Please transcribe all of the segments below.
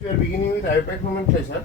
We are beginning with IUPAC nomenclature.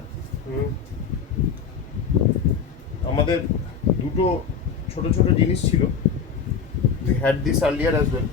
আমাদের দুটো ছোট ছোট জিনিস ছিল. We had this earlier as well.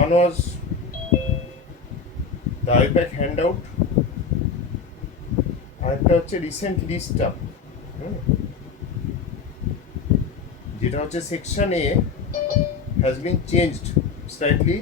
One was the IUPAC handout. আরেকটা হচ্ছে রিসেন্ট লিস্ট আপ, যেটা হচ্ছে section A has been changed slightly.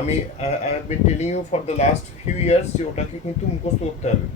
আমি I have been telling you for the last few years যে ওটাকে কিন্তু মুখস্থ করতে হবে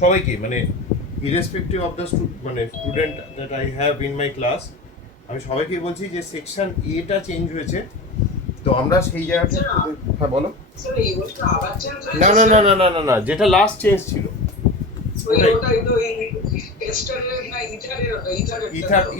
সবাইকে, মানে irrespective of the student that I have in my class. আমি সবাইকে বলছি যে সেকশন এটা চেঞ্জ হয়েছে, তো আমরা সেই জায়গাটা. হ্যাঁ বলো. না না না না না না না যেটা লাস্ট চেঞ্জ ছিল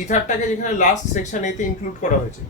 ইথারটাকে যেখানে লাস্ট সেকশন এতে ইনক্লুড করা হয়েছে.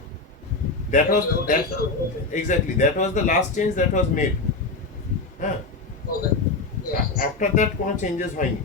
That was the last change that was made. After that কোনো চেঞ্জেস হয়নি.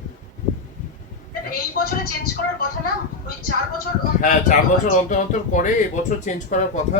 এই বছরে চেঞ্জ করার কথা না, ওই 4 বছর. হ্যাঁ 4 বছর অন্তর অন্তর করে এই বছর চেঞ্জ করার কথা,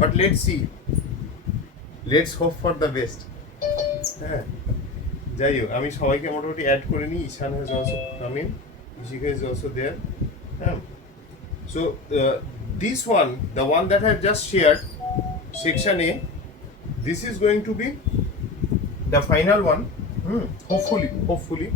but let's see, let's hope for the best. হ্যাঁ যাই হোক, আমি সবাইকে মোটামুটি অ্যাড করে নিই. Ishan has also come in, Ishika is also there. হ্যাঁ, so this one, the one that I have just shared, section A, this is going to be the final one. Hopefully.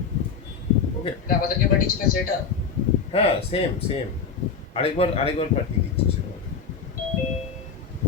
Okay. আমাদেরকে পাঠিয়েছিল সেটা. হ্যাঁ সেম আরেকবার পাঠিয়ে দিচ্ছি সেটা.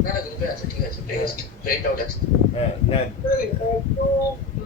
না গ্রুপে আছে, ঠিক আছে, প্রিন্ট আউট আছে. হ্যাঁ না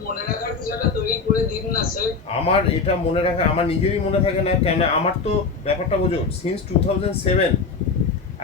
মনে রাখার কিছুটা তৈরি করে দিন না স্যার. আমার এটা মনে রাখা আমার নিজেরই মনে থাকে না কেন, আমার তো ব্যাপারটা বোঝো, since 2007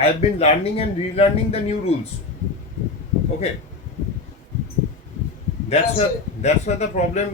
I have been learning and relearning the new rules. Okay. That's where the problem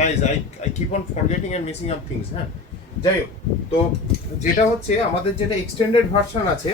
lies. I keep on forgetting and messing up things. হ্যাঁ যাই হোক, তো যেটা হচ্ছে আমাদের যেটা এক্সটেন্ডেড ভার্সন আছে,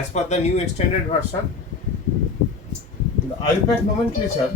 as per the new extended version, the IUPAC nomenclature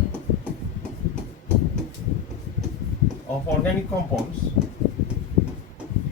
of organic compounds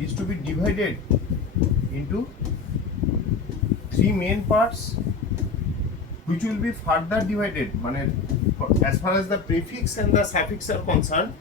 is to be divided into 3 main parts, which will be further divided. As far as the prefix and the suffix are concerned,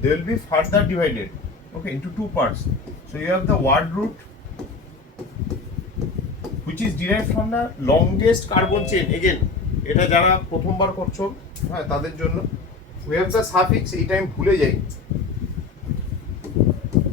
they will be further divided, okay, into 2 parts. So you have the word root, which is derived from the longest carbon chain. Again, এটা যারা প্রথমবার করছো, হ্যাঁ তাদের জন্য. We have the suffix, এটা আমি ভুলে যাই.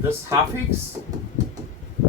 The suffix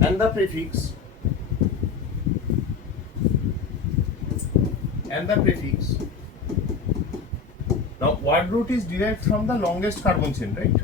and the prefix Now word root is derived from the longest carbon chain, right?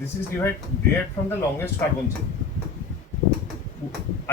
This is derived from the longest carbon chain.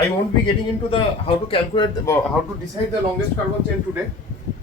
I won't be getting into the how to calculate how to decide the longest carbon chain today.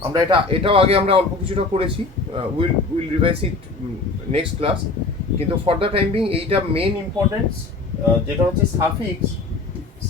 আমরা এটাও আগে আমরা অল্প কিছুটা করেছি. We'll revise it next class. কিন্তু for the time being এইটা main importance, যেটা হচ্ছে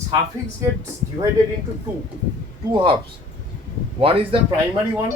suffix gets divided into two halves. One is the primary one,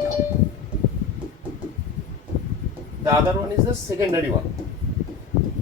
the other one is the secondary one.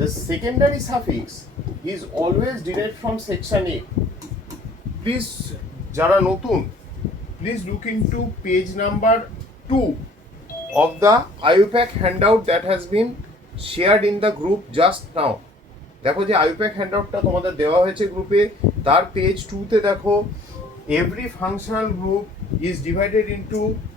The secondary suffix is always derived from section A. Please jara notun, please look into page number 2 of the IUPAC handout that has been shared in the group just now. দেখো যে IUPAC হ্যান্ডআউটটা তোমাদের দেওয়া হয়েছে গ্রুপে, তার page 2তে দেখো every functional group is divided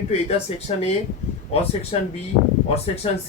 into either section A or section B or section C.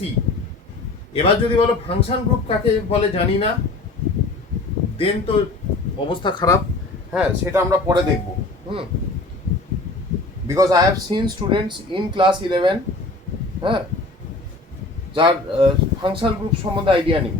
এবার যদি বলো ফাংশন গ্রুপ কাকে বলে জানি না, দেন তো অবস্থা খারাপ. হ্যাঁ সেটা আমরা পরে দেখব. Because I have seen students in class 11, হ্যাঁ, যার ফাংশন গ্রুপ সম্বন্ধে আইডিয়া নেই,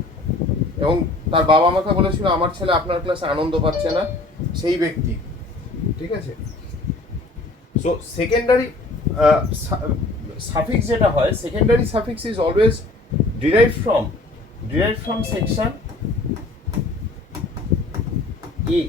এবং তার বাবা আমাকে বলেছিল আমার ছেলে আপনার ক্লাসে আনন্দ পাচ্ছে না, সেই ব্যক্তি. ঠিক আছে, সো সেকেন্ডারি সাফিক্স যেটা হয়, secondary suffix is always derived from section A,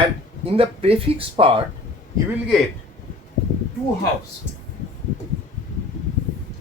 and in the prefix part you will get 2 halves.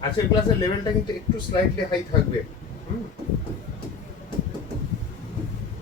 আজকের ক্লাসের লেভেলটা কিন্তু একটু স্লাইটলি হাই থাকবে.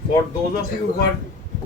For those of you who are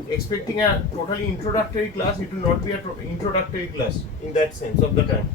expecting a totally introductory class, it will not be a introductory class in that sense of the term.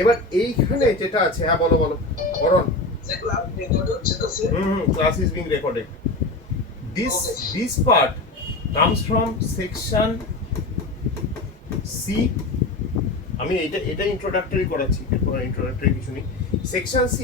এবার এইখানে যেটা আছে, হ্যাঁ বলো বলো অরণ। Class is being recorded. This part comes from section C. আমি এটা introductory করাচ্ছি, এরপর introductory কিছু নেই। Section C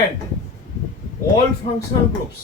and all functional groups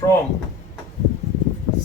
from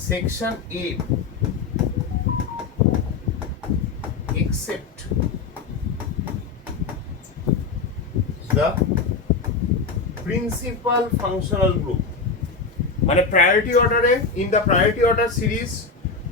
section A except the principal functional group. মানে priority order in the priority order series,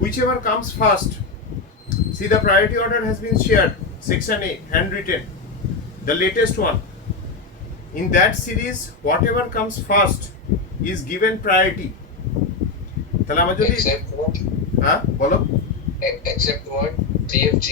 whichever comes first. See, the priority order has been shared. Section A, handwritten, the latest one. In that series, whatever comes first is given priority. তাহলে আমরা যদি হ্যাঁ বলো, except what? PFG.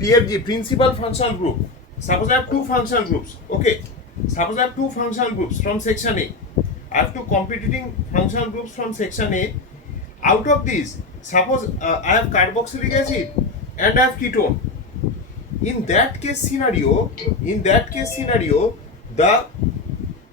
PFG, principal functional group. Suppose I have two functional groups. Okay. Suppose I have two functional groups from section A. I have two competing functional groups from section A. Out of these, suppose I have carboxylic acid and I have ketone. In that case scenario, the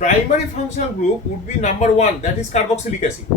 primary functional group would be number 1, that is carboxylic acid.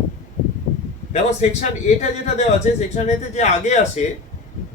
দেখো section এটা যেটা দেওয়া আছে, section এতে যে আগে আসে,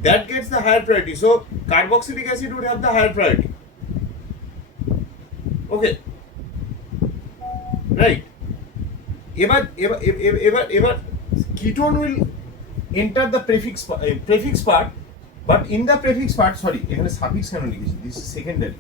that gets the higher priority. So carboxylic acid would have the higher priority. Okay, right. এবার ketone will enter the prefix part, but in the prefix part, sorry, এখানে suffix কেন লিখেছি, this is secondary.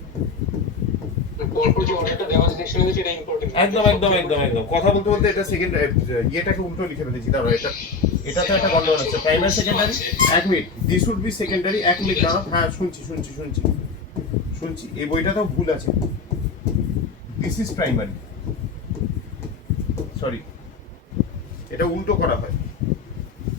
একদম কথা বলতে এটা second ইয়েটাকে উল্টো লিখে ফেলেছি। দাঁড়াও, এটা তো একটা গন্ডগোল আছে। প্রাইমারি সেকেন্ডারি, এক minute, this would be secondary. এক মিনিট দাঁড়াও, হ্যাঁ শুনছি এই বইটা তো ভুল আছে। দিস ইজ প্রাইমারি, সরি, এটা উল্টো করা হয়,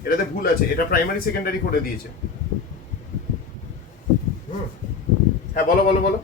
এটাতে ভুল আছে, এটা প্রাইমারি সেকেন্ডারি করে দিয়েছে। হ্যাঁ বলো।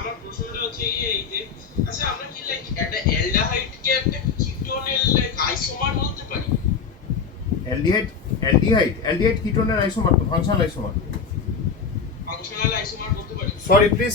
আমার প্রশ্নটা হচ্ছে এই যে, আচ্ছা আমরা কি লাইক একটা অ্যালডিহাইড কে একটা কিটোনের লাইক আইসোমার বলতে পারি? অ্যালডিহাইড কিটোনের আইসোমার তো ফাংশনাল আইসোমার বলতে পারি। Sorry, please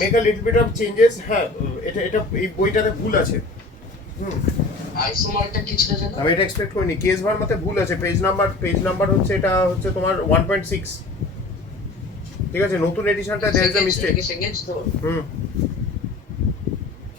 make a little bit of changes. হ্যাঁ, এটা এই বইটাতে ভুল আছে। আইসোমারটা কি ছিল জানো? আমি এটা এক্সপেক্ট করিনি। কেস ভার্মাতে ভুল আছে, পেজ নাম্বার হচ্ছে, এটা হচ্ছে তোমার 1.6। ঠিক আছে, নতুন এডিশনটা there is a mistake.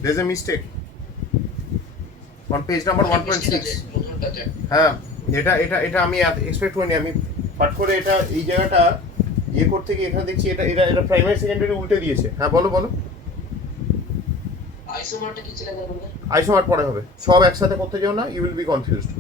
There is a mistake on page number 1.6. হ্যাঁ, এটা আমি এক্সপেক্ট করিনি। আমি পাট করে এটা এই জায়গাটা ইয়ে করতে গিয়ে এখানে দেখছি এটা প্রাইমারি সেকেন্ডারি উল্টে দিয়েছে। হ্যাঁ বলো। আইসোমারটা কি ছিল জানো? আইসোমার পরে হবে, সব একসাথে করতে যাও না, you will be confused.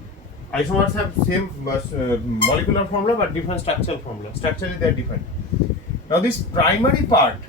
Isomers have same molecular formula but different structural formula. Structurally they are different. Now this primary part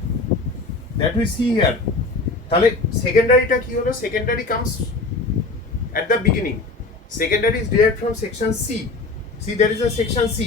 that we see here, তাহলে সেকেন্ডারিটা কি হলো? Secondary comes at the beginning. Secondary is derived from section C. See, there is a section C.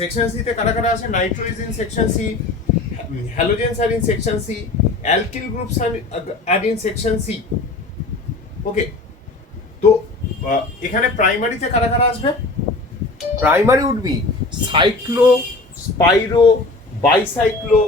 Section C তে কারা আছে? Nitro is in section C, halogens are in section C, alkyl groups are in section C. Okay, তো এখানে প্রাইমারিতে কারা আসবে? Primary would be cyclo, spiro, bicyclo.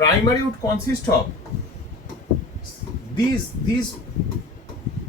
Primary would consist of these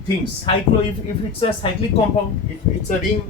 things. Cyclo, if it's a cyclic compound, if it's a ring,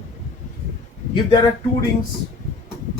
if there are two rings,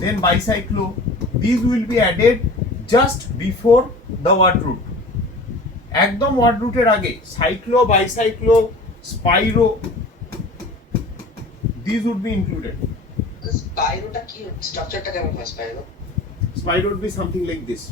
then bicyclo. These will be added just before the word root. একদম word root এর আগে cyclo, bicyclo, spiro, these would be included. স্পাইরোটা কি, স্ট্রাকচারটা কেমন হয় স্পাইরো? Spiro would be something like this.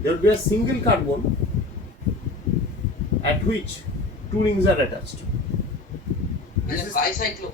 There would be a single carbon at which two rings are attached. This is bicyclo.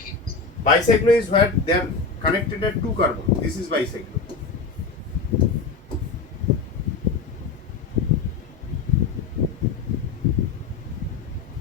Bicyclo is where they are connected at two carbon. This is bicyclo.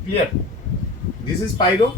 Clear? This is spiro.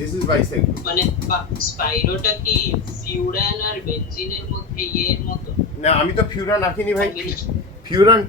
This is bicycle. মানে স্পাইরোটা কি furan আর বেনজিনের মধ্যে এর মতো না আমি তো furan আঁকিনি ভাই। combination?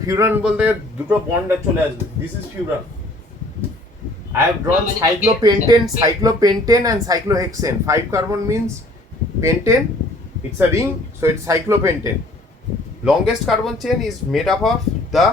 Furan বলতে দুটো বন্ড চলে আসবে। This is furan. I have drawn মানে cyclopentane and cyclohexane. 5 carbon means pentane. It's a ring, so it's cyclopentane. Longest carbon chain is made up of the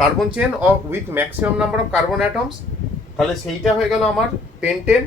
carbon chain with maximum number of carbon atoms. তাহলে সেইটা হয়ে গেল আমার pentane,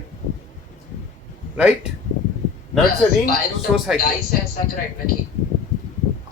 right? Now it's a ring, so cyclo. Disaccharide নাকি?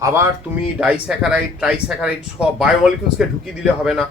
আবার তুমি disaccharide trisaccharide সব বায়োমলিকুলসকে ঢুকিয়ে দিলে হবে না,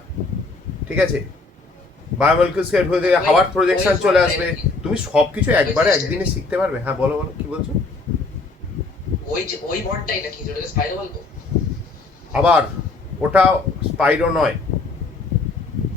ঠিক আছে? বায়োমলিকুলসকে ঢুকিয়ে দিলে হাওয়ার প্রজেকশন চলে আসবে। তুমি সব কিছু একবারে একদিনে শিখতে পারবে? হ্যাঁ বলো কি বলছো? ওই বন্ডটাই নাকি যেটাকে স্পাইরো বলবো? আবার ওটা স্পাইরো নয়,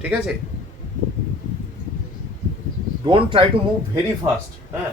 ঠিক আছে? Don't try to move very fast, হ্যাঁ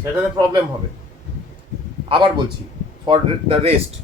সেটাতে প্রবলেম হবে। আবার বলছি, for the rest,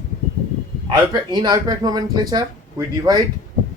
in IUPAC nomenclature we divide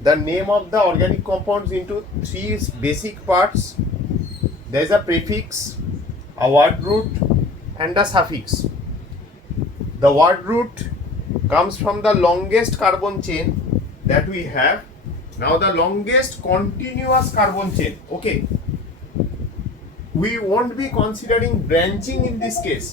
the name of the organic compounds into 3 basic parts. There is a prefix, a word root and a suffix. The word root comes from the longest carbon chain that we have. Now the longest continuous carbon chain, okay? We won't be considering branching in this case.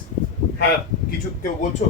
হ্যাঁ কিছু কেউ বলছো?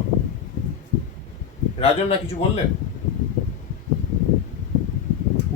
রাজন না কিছু বললেন?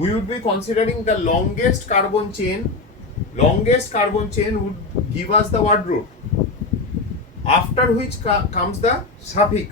We would be considering the longest carbon chain. Longest carbon chain would give us the word root, after which comes the suffix.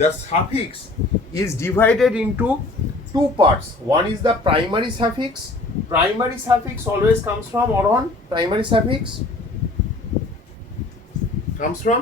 The suffix is divided into 2 parts. One is the primary suffix. Primary suffix always comes from Orhan. Primary suffix comes from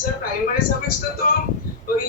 sir primary সাফিক্সটা তো ওই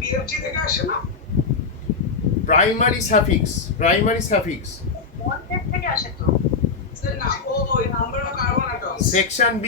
পিএফজি থেকে আসে না? primary suffix বন্ডের থেকে আসে তো স্যার না, ওই number of carbon atoms. section B.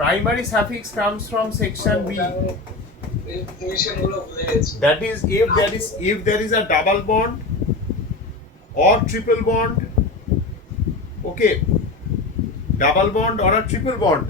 Primary suffix comes from section B. মিশনগুলো ভুলে গেছি। That is if there is a double bond or triple bond, okay, double bond or a triple bond,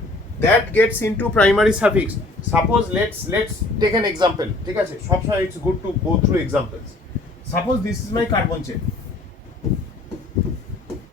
that gets into primary suffix. Suppose let's take an example, ঠিক আছে? সবসময় it's good to go through examples. Suppose this is my carbon chain.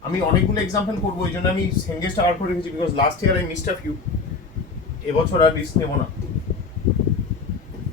আমি অনেকগুলো example করবো, এই জন্য আমি সেঙ্গেজটা out করে রেখেছি, because last year I missed a few. এবছর আর রিস্ক নেব না।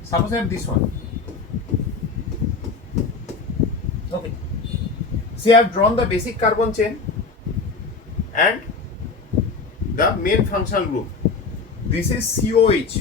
Suppose I have this one. Okay. See, I have drawn the basic carbon chain and the main functional group. This is COH.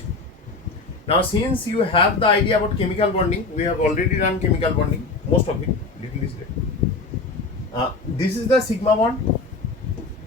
Now, since you have the idea about chemical bonding, we have already done chemical bonding, most of it, little is left. This is the sigma bond,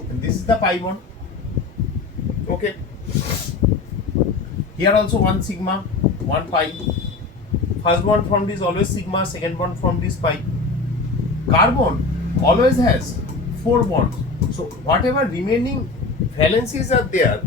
and this is the pi bond. Okay. Here also one sigma, one pi. First bond formed is always sigma, second bond formed is pi. Carbon always has 4 bonds. So whatever remaining valencies are there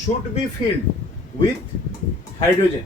should be filled with hydrogen.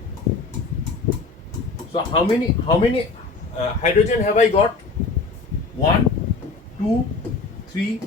So how many hydrogen have I got? 1, 2, 3,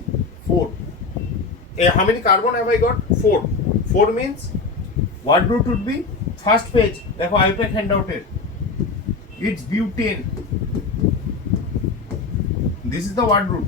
4. How many carbon have I got? 4. 4 means word root would be first page. দেখো IUPAC handout এর, it's butane. This is the word root.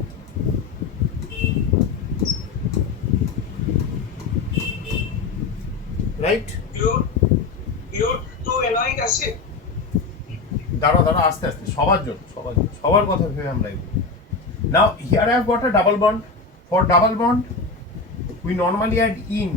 Right? Pure to enoic acid. দাঁড়া আস্তে আস্তে সবার কথা ভেবে আমরা এগোবো। Now here I have got a double bond. For double bond we normally add in.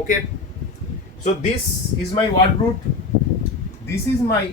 Okay, so this is my word root, this is my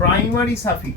primary suffix,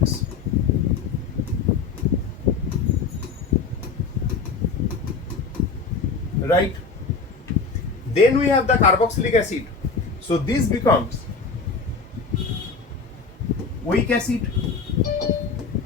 right? Then we have the carboxylic acid, so this becomes weak acid.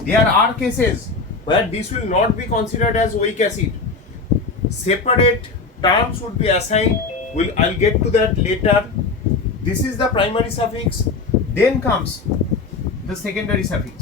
There are cases where this will not be considered as weak acid. Separate terms would be assigned. I'll get to that later. This is the primary suffix. Then comes the secondary suffix.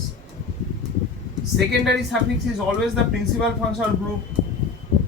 secondary suffix is always the principal functional group,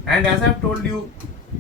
and as I've told you,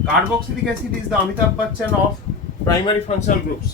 carboxylic acid is the Amitabh Bachchan of primary functional groups.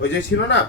ওই যে ছিল না,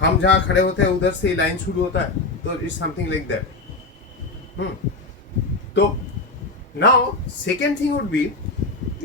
हम जहाँ खड़े होते हैं उधर से ही लाइन शुरू होता है, तो इट्स समथिंग लाइक दैट. तो now second thing would be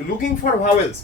looking for vowels.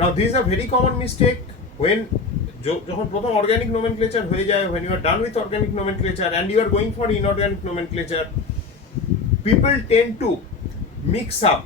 Now this is a very common mistake when যখন প্রথম অর্গানিক নোমেনক্লেচার হয়ে যায়, when you are done with organic nomenclature and you are going for inorganic nomenclature, people tend to mix up.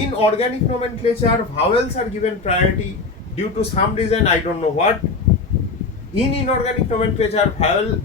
In organic nomenclature, vowels are given priority due to some reason, I don't know what. In inorganic nomenclature,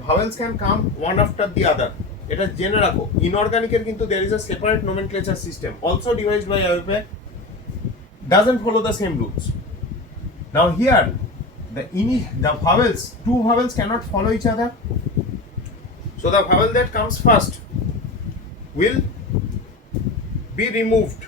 vowels can come one after the other. এটা জেনে রাখো, ইনঅর্গানিকের কিন্তু there is a separate nomenclature system also devised by IUPAC, doesn't follow the same rules. Now here the vowels, two vowels cannot follow each other, so the vowel that comes first will be removed.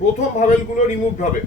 প্রথম ভাওয়েলগুলো removed হবে.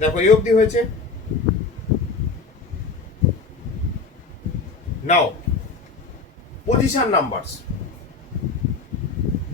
দেখো এই অবধি হয়েছে. Now position numbers.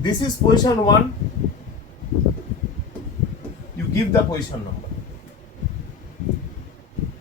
This is position 1. You give the position number.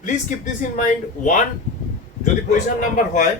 Please keep this in mind. 1 যদি position number হয়,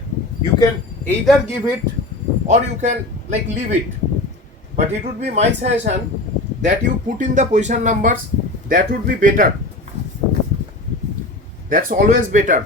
you can either give it or you can like leave it, but it would be my suggestion that you put in the position numbers. That would be better. That's always better.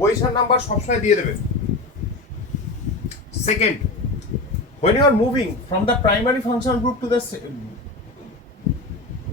Position number সবসময় দিয়ে দেবে. Second, when you are moving from the primary functional group to the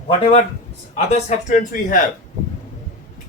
whatever other substituents we have,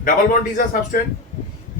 double bond is a substituent,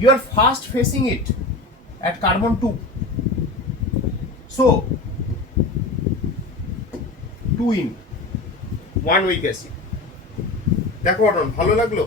you are first facing it at carbon 2. So 2 in 1 weak acid. দেখো Orton, ভালো লাগলো?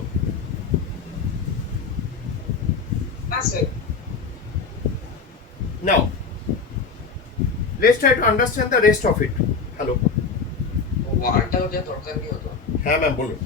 Now let's try to understand the rest of it. Hello. ওয়ানটা ওটা দরকার কি হতো? হ্যাঁ ma'am বলুন.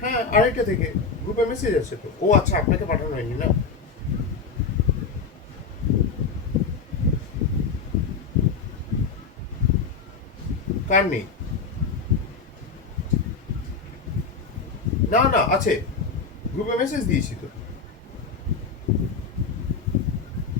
হ্যাঁ আরেকটা থেকে গ্রুপে মেসেজ আসছে তো. ও আচ্ছা, আপনাকে পাঠানো হয়নি না? কার নেই? না না আছে, গ্রুপে মেসেজ দিয়েছি তো.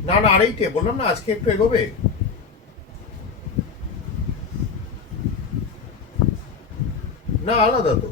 না না আরেকটে বললাম না, আজকে একটু এগোবে. না আলাদা তো.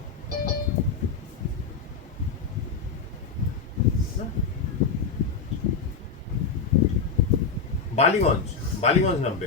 বালিগঞ্জ নামবে.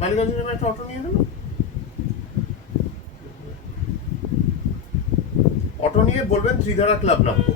বালিগঞ্জ নামে একটা অটো নিয়ে নেব. অটো নিয়ে বলবেন ত্রিধারা ক্লাব নামবো.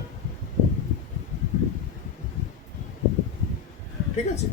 ঠিক আছে,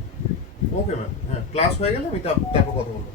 ওকে ম্যাম. হ্যাঁ ক্লাস হয়ে গেলে আমি তারপর কথা বলবো.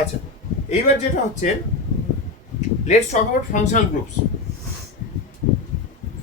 আচ্ছা, এইবার যেটা হচ্ছে, let's talk about functional groups.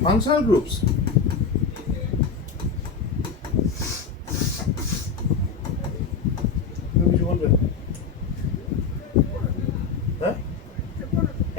Functional groups কিছু বলবেন? হ্যাঁ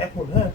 এখন, হ্যাঁ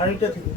আরেকটা থেকে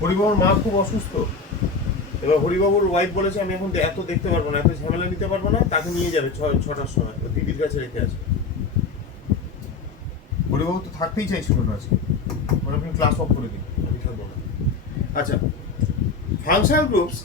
হরিবাবুর মা খুব অসুস্থ. এবার হরিবাবুর ওয়াইফ বলেছে আমি এখন এত দেখতে পারবো না, এত ঝামেলা নিতে পারবো না, তাকে নিয়ে যাবে 6টার সময়, দিদির কাছে রেখে আছে. হরিবাবু তো থাকতেই চাইছিল না আজকে, মানে আপনি ক্লাস অফ করে দিন, আমি থাকবো না. আচ্ছা, ফাংশনাল গ্রুপস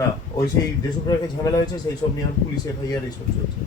না, ওই সেই দেশপ্রায়কে ঝামেলা হয়েছে, সেই সব নিয়ে পুলিশ এফআইআর এইসব চলছে.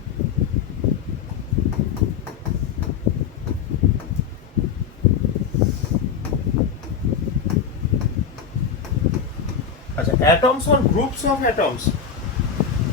আচ্ছা, atoms or groups of atoms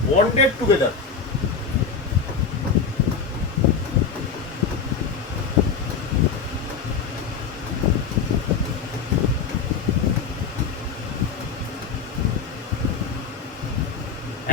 bonded together.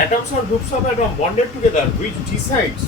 Atoms or groups of atoms bonded together which decides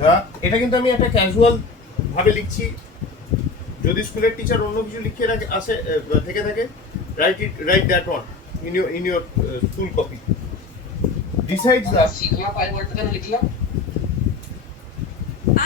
the, এটা কিন্তু আমি একটা ক্যাজুয়াল ভাবে লিখছি, যদি স্কুলের টিচার অন্য কিছু লিখে রাখে আসে থেকে থাকে, right that one in your school copy. Decides the sigma pi ওয়ার্ডটা কেন লিখলাম?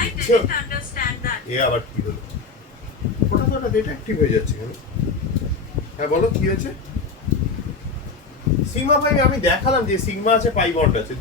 I didn't understand that. এ আবার কি হলো? ওটা ডিটেকটিভ হয়ে যাচ্ছে কেন? হ্যাঁ বলো কি হয়েছে? সিগমা পাই আমি দেখালাম যে সিগমা আছে, পাই বন্ড আছে।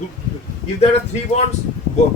ইফ দেয়ার আর 3 বন্ডস,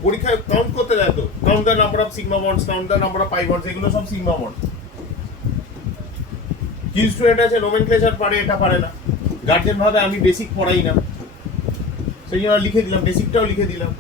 পরীক্ষায় কাউন্ট করতে দেয় তো, count the number of sigma bonds, count the number of pi bonds, এগুলো সব সিগমা বন্ড। কি স্টুডেন্ট আছে নোমেনক্লেচার পারে, এটা পারে না। গার্জেন ভাবে আমি বেসিক পড়াই না, সেই জন্য লিখে দিলাম, বেসিকটাও লিখে দিলাম।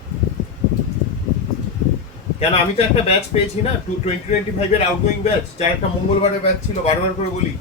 কেন আমি তো একটা ব্যাচ পেয়েছি না, 2025 এর আউটগোয়িং ব্যাচ, যার একটা মঙ্গলবারের ব্যাচ ছিল, বারবার করে বলি,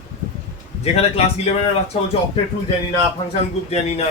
যেখানে ক্লাস 11 এর বাচ্চা বলছে অক্টেট রুল জানি না, ফাংশন গ্রুপ জানি না,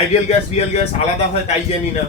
আইডিয়াল গ্যাস রিয়েল গ্যাস আলাদা হয় তাই জানি না।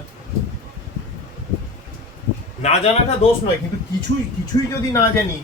না জানাটা দোষ নয়, কিন্তু কিছুই যদি না জানি,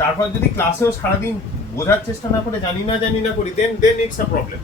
তারপর যদি ক্লাসেও সারাদিন বোঝার চেষ্টা না করে জানি না করি, দেন ইটস আ প্রবলেম।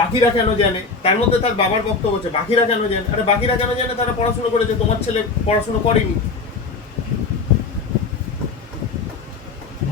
বাকিরা কেন জানে, তার মধ্যে তার বাবার বক্তব্য হচ্ছে বাকিরা কেন জানে। আরে বাকিরা কেন জানে? তারা পড়াশোনা করেছে, তোমার ছেলে পড়াশোনা করেনি,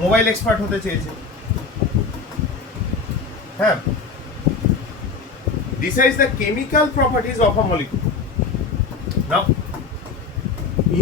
মোবাইল এক্সপার্ট হতে চেয়েছে। হ্যাঁ, decides the chemical properties of a molecule. Now,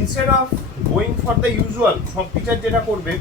instead of going for the usual, সব টিচার যেটা করবে,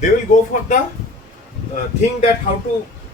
they will go for the thing that how to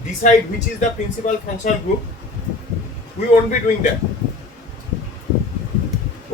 decide which is the principal functional group. We won't be doing that.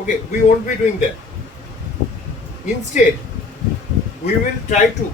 Okay, we won't be doing that. Instead, we will try to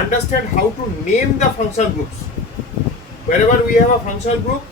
understand how to name the functional groups. Wherever we have a functional group,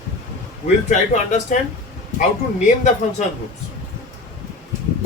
we will try to understand how to name the functional groups.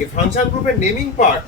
A functional group and naming part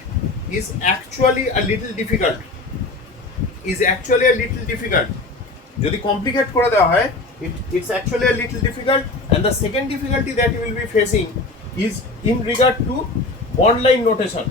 is actually a little difficult. যদি complicate করে দেওয়া হয়, it's actually a little difficult, and the second difficulty that you will be facing is in regard to bond line notation.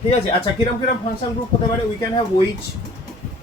ঠিক আছে? আচ্ছা, কিরম function group হতে পারে? We can have OH,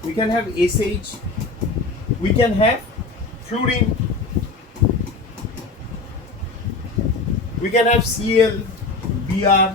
we can have SH, we can have fluorine, we can have Cl, Br,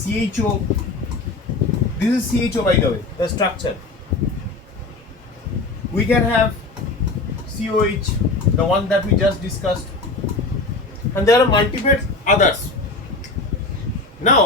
CHO. This is CHO, by the way, the structure. We can have COH, the one that we just discussed, and there are multiple others. Now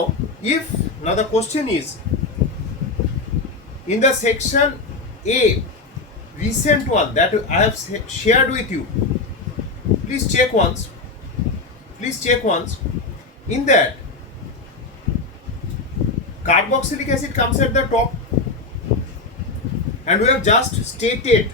the question is, in the section A, recent one that I have shared with you, please check once. In that, carboxylic acid comes at the top, and we have just stated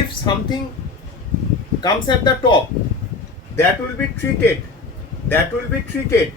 if something comes at the top, that will be treated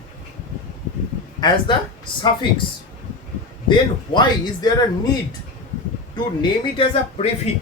as the suffix. Then why is there a need to name it as a prefix?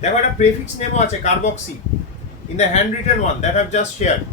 দেখো একটা prefix নেমও আছে, carboxy, in the handwritten one that I have just shared.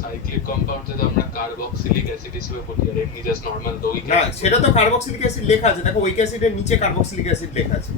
Cyclic compound যেটা আমরা carboxylic acid হিসেবে বলি, আর এমনি just normal দই না, সেটা তো কার্বক্সিলিক অ্যাসিড লেখা আছে, দেখো ওইক অ্যাসিডের নিচে কার্বক্সিলিক অ্যাসিড লেখা আছে।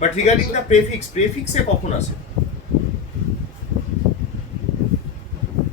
বাট রিগার্ডিং দ্য প্রেফিক্সে কখন আসে?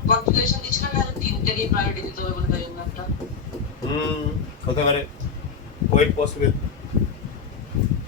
কনফিগারেশন দিছিলাম না, তিনটেরই প্রায়োরিটি দিতে হবে বলে, তাই জন্য একটা হতে পারে, quite possible.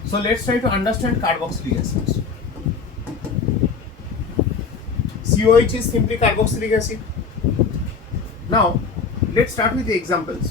So let's try to understand carboxylic acids. COH is simply carboxylic acid. Now let's start with the examples.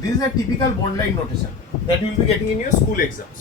This is a typical bond line notation that you will be getting in your school exams.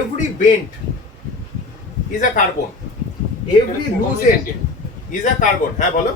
Every bent is a carbon, every loose end is a carbon. হ্যাঁ বলো।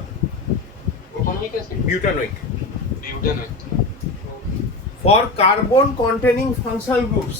Butanoic. For carbon containing functional groups,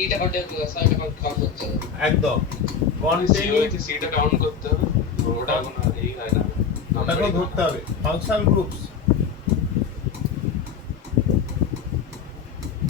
এইটা content side count করতে হবে একদম সিওতে সিটা count করতে হবে, ওটা কোনো এই হয় না, ওটাকে ধরতে হবে। functional groups,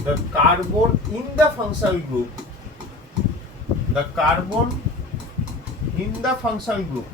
the carbon in the functional group, the carbon in the functional group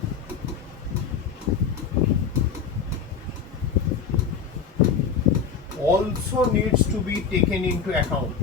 also needs to be taken into account.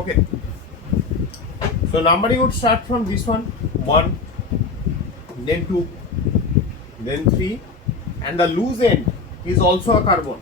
Okay, so numbering would start from this one, 1, then 2, then 3, and the loose end is also a carbon.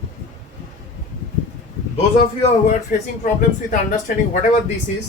Those of you who are facing problems with understanding whatever this is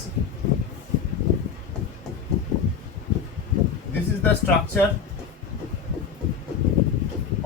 the structure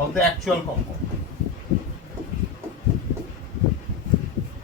of the actual compound.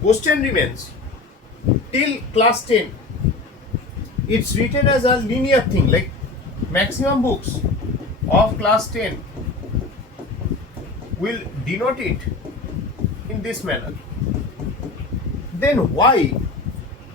Question remains, till class 10 it's written as a linear thing, like maximum books of class 10 will denote it in this manner. Then why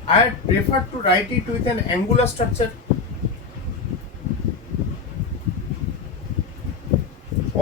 I had preferred to write it with an angular structure?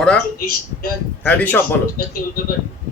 ওরা হ্যাঁ ঋষভ বলো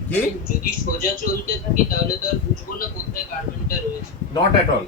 কি যদি সোজা চলতে থাকি তাহলে তো আর বুঝবো না কোথায় কার্বনটা রয়েছে। Not at all.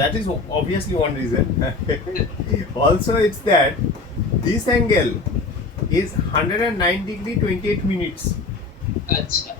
That is obviously one reason. Also, it's that this angle is 109 degree 28 minutes. আচ্ছা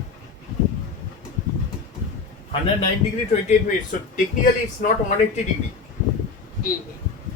109 degree 28 minutes. So technically, it's not 180 degree.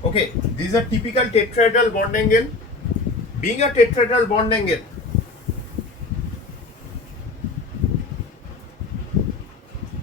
Okay, this is a typical tetrahedral bond angle. Being a tetrahedral bond angle,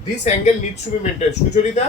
this angle needs to be maintained. Sucharita,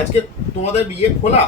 আজকে তোমাদের বিয়ে খোলা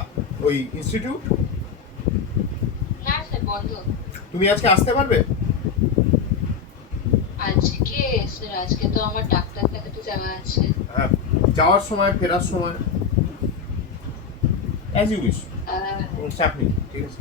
ওই institute? না sir বন্ধ। তুমি আজকে আসতে পারবে? আজকে স্যার আজকে তো আমার ডাক্তার দেখাতে যাওয়া আছে। হ্যাঁ, যাওয়ার সময় ফেরার সময় অ্যাজ ইউ উইশ, চাপ নেই, ঠিক আছে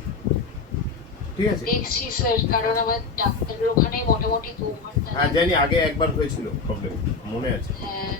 ঠিক আছে। দেখছি স্যার, কারণ আমার ডাক্তারের ওখানেই মোটামুটি 2 ঘন্টা। হ্যাঁ জানি, আগে একবার হয়েছিল প্রবলেম, মনে আছে। হ্যাঁ।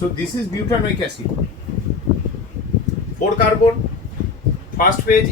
So this is butanoic acid, 4 carbon, first page.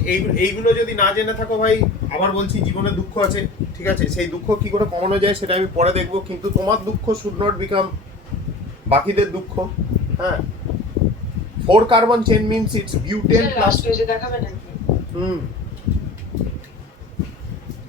এইগুলো যদি না জেনে থাকো ভাই, আবার বলছি জীবনে দুঃখ আছে, ঠিক আছে? সেই দুঃখ কি করে কমানো যায় সেটা আমি পরে দেখবো, কিন্তু তোমার দুঃখ শুড নট বিকাম বাকিদের দুঃখ। হ্যাঁ, 4 carbon chain means it's butane plus, দেখাবেন নাকি?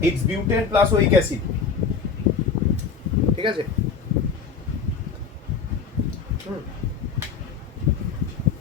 ইটস বিউটেন প্লাস ওইক অ্যাসিড, ঠিক আছে?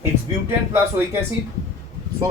It's butane plus oic acid, so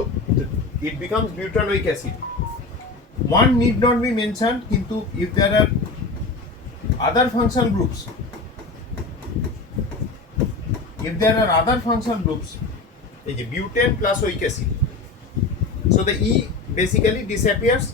it becomes butanoic acid. One need not be mentioned, kintu if there are other functional groups, like butane plus oic acid, so the E basically disappears.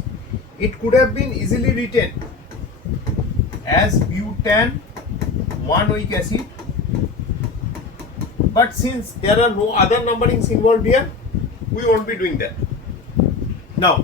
It could have been easily written as butane 1 oic acid, but since there are no other numberings involved here, we won't be doing that. Now,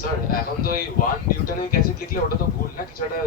sir এখন তো এই 1 butanoic acid লিখলে ওটা তো ভুল না, কিছু একটা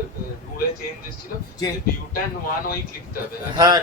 রুলে চেঞ্জ এসেছিল যে বিউটান 1 ওইক লিখতে হবে। হ্যাঁ,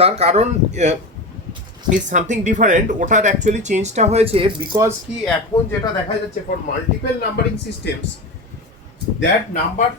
তার কারণ is something different. ওটার অ্যাকচুয়ালি চেঞ্জটা হয়েছে বিকজ কি এখন যেটা দেখা যাচ্ছে for multiple numbering systems, that number,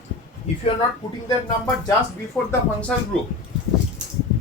if you are not putting that number just before the functional group,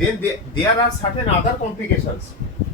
then there are certain other complications.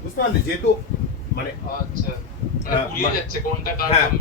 বুঝতে পারলে? যেহেতু মানে আচ্ছা ভুলে যাচ্ছে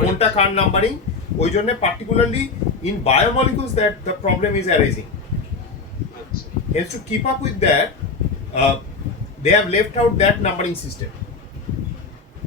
কোনটা কার নাম্বারিং, ওই জন্য particularly in biomolecules that the problem is arising. আচ্ছা, hence to keep up with that, they have left out that numbering system.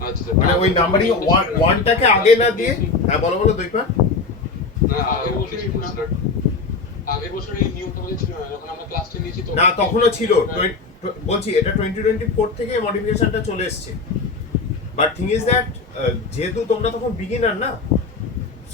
আচ্ছা মানে ওই নাম্বারিং ওয়ানটাকে আগে না দিয়ে, হ্যাঁ বলো দৈপা। না আগের বছর এই নিয়মটা বলে ছিল না, যখন আমরা ক্লাস 10 নিয়েছি তো না, তখনও ছিল। বলছি এটা 2024 থেকে মডিফিকেশনটা চলে এসেছে। বাট থিং ইজ দ্যাট যেহেতু তোমরা তখন বিগিনার না,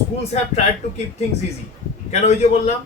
schools have tried to keep things easy. কেন? ওই যে বললাম,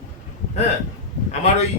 হ্যাঁ, আমার ওই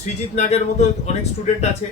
সৃজিত নাগের মতো অনেক স্টুডেন্ট আছে,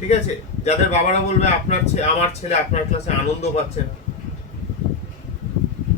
ঠিক আছে, যাদের বাবারা বলবে আমার ছেলে আপনার ক্লাসে আনন্দ পাচ্ছে না,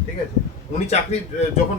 ঠিক আছে? উনি চাকরি যখন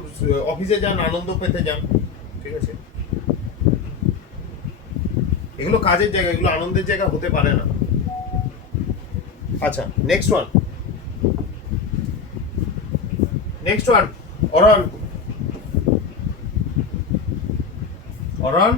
অফিসে যান আনন্দ পেতে যান, ঠিক আছে? এগুলো কাজের জায়গা, এগুলো আনন্দের জায়গা হতে পারে না। আচ্ছা, নেক্সট ওয়ান, নেক্সট ওয়ান, অরণ। অরণ,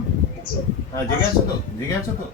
হ্যাঁ জেগে আছো তো? জেগে আছো তো?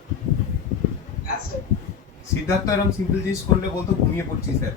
সিদ্ধার্থ এরকম সিম্পল জিনিস করলে বলতো ঘুমিয়ে পড়ছি sir.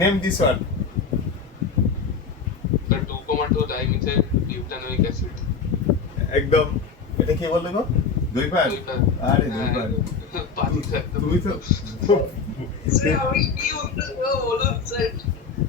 Name this one. The 2,2 dimethyl butanoic acid. একদম। এটা কে বললো গো? দইপান? আরে দইপান। তুই তো স্যার আমি কি উত্তর দেবো বলুন স্যার?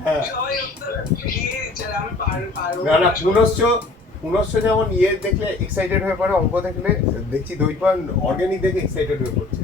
হ্যাঁ। সবাই উত্তর দিয়ে দিচ্ছে, আমি পারবো না না, পুনশ্চ যেমন ইয়ে দেখলে এক্সাইটেড হয়ে পড়ে, অঙ্ক দেখলে দেখছি দইপান অর্গানিক দেখে এক্সাইটেড হয়ে পড়ছে।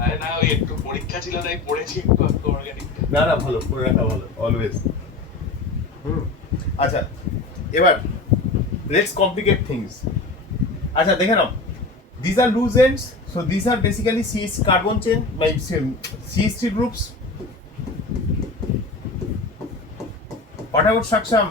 আরে না, ওই একটু পরীক্ষা ছিল তাই পড়েছি একটু অর্গানিক। না না, ভালো, পড়ে রাখা ভালো, অলওয়েজ। আচ্ছা, এবার লেটস কমপ্লিকেট থিংস। আচ্ছা দেখে নাও, these are loose ends, so these are basically CH carbon chain, like CH3 groups. What about Saksham?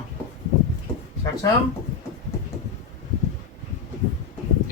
Saksham,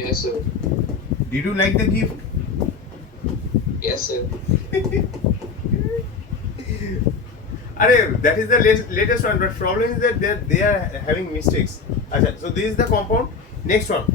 Yes, sir. did you like the gift? Yes, sir. Arey, that is the latest one, but problem is that they are having mistakes. Acha, so this is the compound. Next one.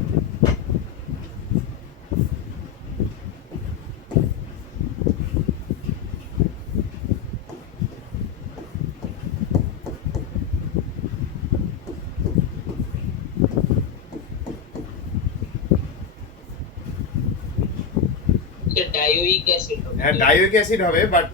Dioic acid. হ্যাঁ, dioic acid হবে, but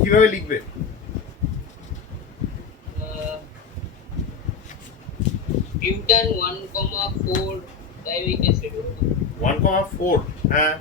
কিভাবে লিখবে? বিউটান 1,4 ডায়োইক acid. 1,4, হ্যাঁ।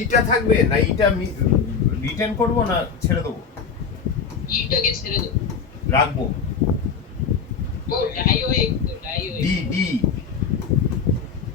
ইটা থাকবে না, ইটা return করব না ছেড়ে দেবো? ইটাকে ছেড়ে দাও, রাখবো। ও ডায়োইক তো dioic. Di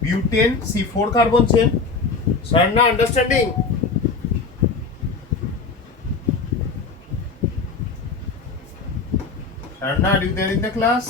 butane C4 carbon chain. Sarna, understanding? Sarna, are you there in the class?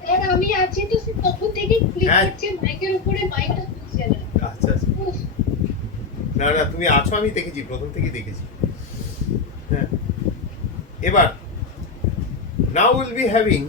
Sir আমি আছি তো, সে তখন থেকে ক্লিক হ্যাঁ। করছে মাইকের উপরে, মাইকটা খুলছে না। আচ্ছা আচ্ছা, উফ, না না, তুমি আছো, আমি দেখেছি, প্রথম থেকেই দেখেছি। হ্যাঁ, এবার now we'll be having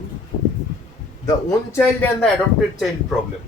the own child and the adopted child problem.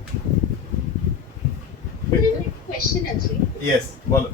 Question আছে। Yes, বলো।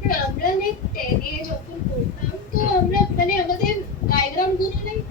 স্যার আমরা লাইক 10 এ যখন পড়তাম তো আমরা মানে আমাদের ডায়াগ্রাম গুলো লাইক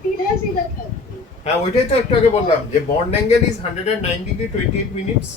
সিধা সিধা থাকতো। হ্যাঁ, ওইটাই তো একটু আগে বললাম যে bond angle is 109 degree 28 minutes.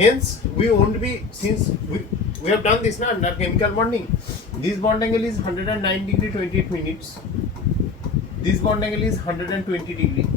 Hence, we won't be, since we have done this now under chemical bonding. This bond angle is 109 degree 28 minutes. This bond angle is 120 degree.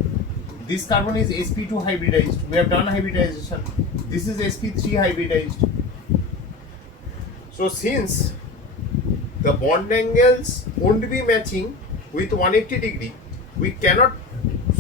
This carbon is sp2 hybridized. We have done hybridization. This is sp3 hybridized. So since the bond angles won't be matching with 180 degree, we cannot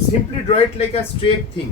simply draw it like a straight thing.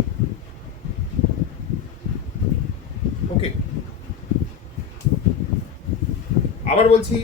Okay. আবার বলছি,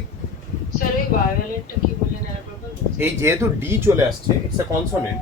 sir ওই ভায়োলেটটা কি বললেন আরেকবার বলুন। এই যেহেতু D চলে আসছে, it's a consonant,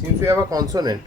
since we have a consonant,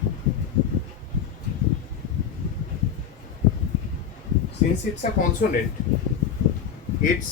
since it's a consonant, it's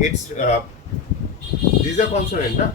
this is a consonant না,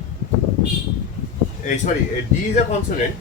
এই sorry, D is a consonant,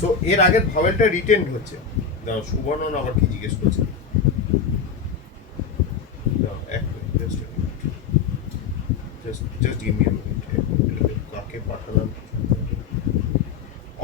so এর আগের ভাওয়েলটা রিটেন্ড হচ্ছে। দাও, সুবর্ণ আবার কি জিজ্ঞেস করছে? দাও, এক minute, just give me a minute. কাকে পাঠালাম?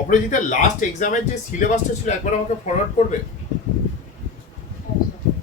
অপরাজিতা, লাস্ট এক্সামের যে সিলেবাসটা ছিল একবার আমাকে ফরওয়ার্ড করবে?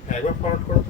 হ্যাঁ, একবার ফরওয়ার্ড করো,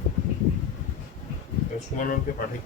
সুমনকে পাঠাই।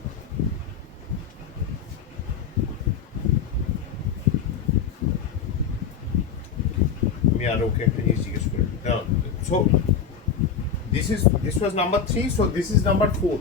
আমি আর ওকে একটা জিনিস জিজ্ঞেস করি। So this was number 3, so this is number 4.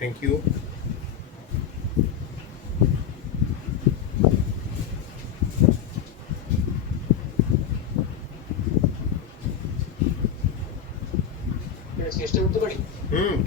Thank you.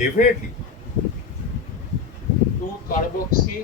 Definitely. 2 carboxy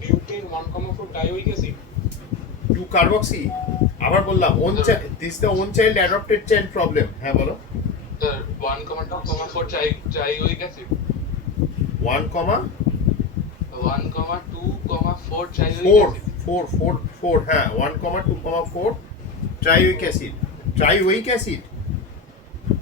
butane 1,4 dioic acid. 2 carboxy আবার বললাম this is the own child adopted child problem. হ্যাঁ বলো। The 1,2,4 trioic acid. 1, 1,2,4 trioic 4 acid. 4 হ্যাঁ 1,2,4 trioic acid. Trioic acid.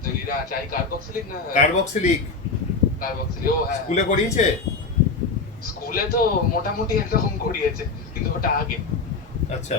তো এরা carboxylic না carboxylic carboxylic ও হ্যাঁ স্কুলে করিয়েছে। স্কুলে তো মোটামুটি একরকম করিয়েছে কিন্তু ওটা আগে আচ্ছা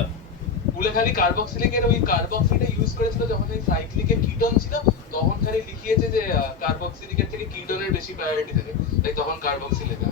স্কুলে খালি কার্বক্সিলিকের ওই কার্বক্সিটা ইউজ করেছিল যখন এই সাইক্লিকের কিটোন ছিল তখন খালি লিখিয়েছে যে কার্বক্সিলিকের থেকে কিটোনের বেশি প্রায়োরিটি থাকে তাই তখন কার্বক্সি লেখা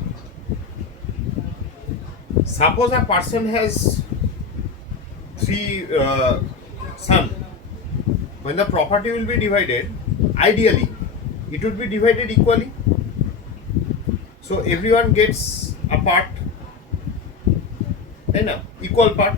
Suppose a person has 3 son. When the property will be divided, ideally, it would be divided equally. So everyone gets a part, তাই না? Equal part.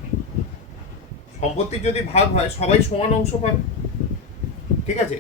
সম্পত্তি যদি ভাগ হয় সবাই সমান অংশ পাবে। ঠিক আছে?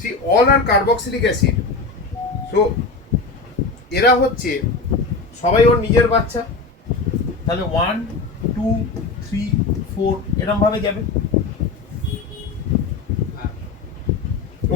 See, all are carboxylic acid. So এরা হচ্ছে সবাই ওর নিজের বাচ্চা। তাহলে 1, 2, 3, 4 এরকম ভাবে যাবে।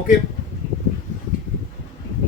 ওকে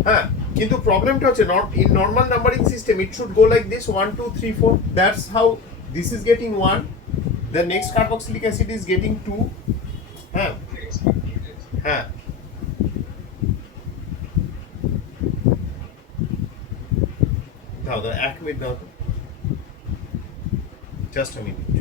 হ্যাঁ কিন্তু প্রবলেমটা হচ্ছে not in normal numbering system it should go like this 1, 2, 3, 4 that's how this is getting 1 the next carboxylic acid is getting 2 হ্যাঁ হ্যাঁ দাও 1 মিনিট দাও just a minute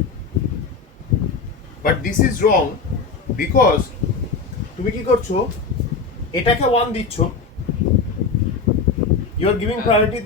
but this is wrong because তুমি কি করছো এটাকে 1 দিচ্ছ you are giving priority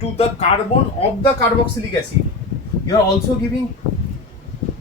to the carbon of the carboxylic acid you are also giving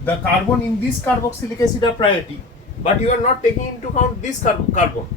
the carbon in this carboxylic acid a priority but you are not taking into account this carbon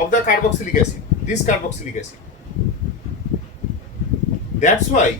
of the carboxylic acid this carboxylic acid that's why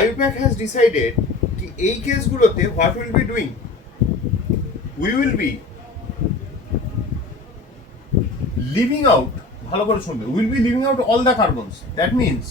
IUPAC has decided कि এই কেসগুলোতে what will be doing we will be leaving out ভালো করে শুনবে we will be leaving out all the carbons that means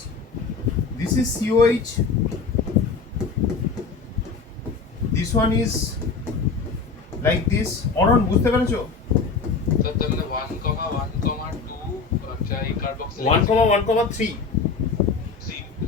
this is COH this one is like this অরণ বুঝতে পেরেছো sir তার মানে 1,1,2 try carboxylic 1,1,3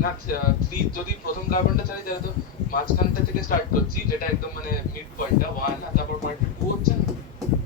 না 3 যদি প্রথম কার্বনটা চাই তাহলে তো মাঝখানটা থেকে স্টার্ট করছি যেটা একদম মানে মিড পয়েন্টটা 1 আর তারপর পয়েন্ট 2 হচ্ছে না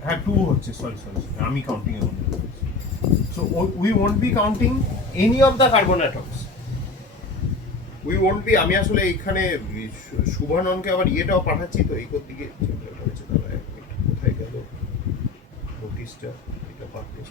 হ্যাঁ 2 হচ্ছে সরি আমি counting A so we won't be counting any of the carbon atoms we won't be আমি আসলে এখানে শুভাননকে আবার ইয়েটাও পাঠাচ্ছি তো এই দিকে কোথায় গেল নোটিশটা এটা পাবলিশ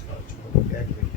সার্চ করো এক মিনিট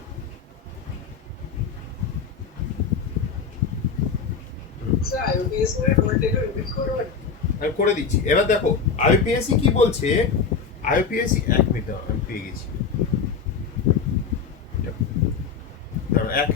স্যার আইইউপিএস এর নোটটা রিপিট করবেন আমি করে দিচ্ছি এবার দেখো আইইউপিএসি কি বলছে আইইউপিএসি এক মিনিট আমি পেয়ে গেছি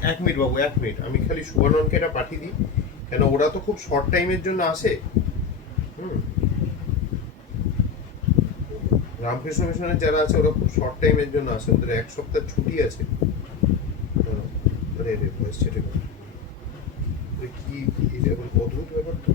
এক মিনিট বাবু এক মিনিট আমি খালি সুবর্ণকে এটা পাঠিয়ে দিই কেন ওরা তো খুব শর্ট টাইমের জন্য আসে রামকৃষ্ণ মিশনের যারা আছে ওরা খুব শর্ট টাইমের জন্য আসে ওদের এক সপ্তাহ ছুটি আছে কি এটা অদ্ভুত ব্যাপার তো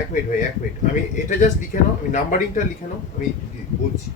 এক মিনিট ভাই এক মিনিট আমি এটা জাস্ট লিখে নাও আমি নাম্বারিংটা লিখে নাও আমি বলছি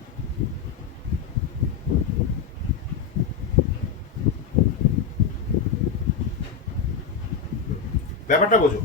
ব্যাপারটা বোঝো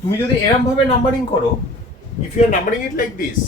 তুমি যদি এরকম ভাবে নাম্বারিং করো if you are numbering it like this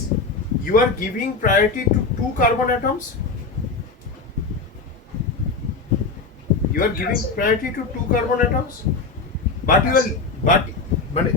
you are giving priority to 2 carbon atoms you are giving priority to 2 carbon atoms but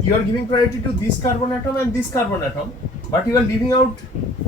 you are giving priority to this carbon atom and this carbon atom but you are leaving out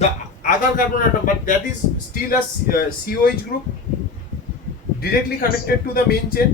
the other carbon atom but that is still a COH group directly connected to the main chain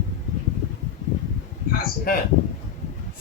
হ্যাঁ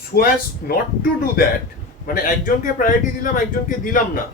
so as not to do that মানে একজনকে priority দিলাম একজনকে দিলাম না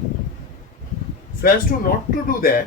so as to not to do that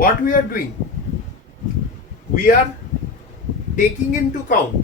what we are doing we are taking into count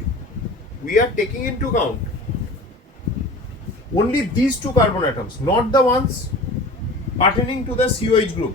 only these 2 carbon atoms not the ones pertaining to the COH group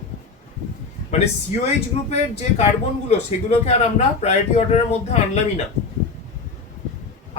মানে COH গ্রুপের যে কার্বনগুলো সেগুলোকে আর আমরা প্রায়োরিটি অর্ডারের মধ্যে আনলামই না,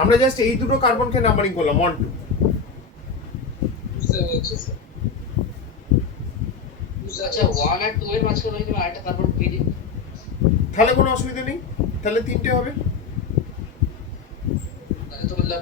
আমরা জাস্ট এই দুটো কার্বনকে নাম্বারিং করলাম 1 2। বুঝতে পেরেছি স্যার। আচ্ছা 1 আর 2 এর মাঝখানে যদি আরেকটা কার্বন পেয়ে দিই তাহলে কোনো অসুবিধা নেই, তাহলে 3টে হবে। তাহলে তো বললাম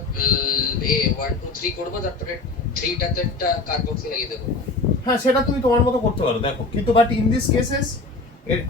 1 2 3 করবো, তারপরে 3টাতে একটা কার্বক্সি লাগিয়ে দেবো। হ্যাঁ সেটা তুমি তোমার মতো করতে পারো, দেখো। কিন্তু but in this cases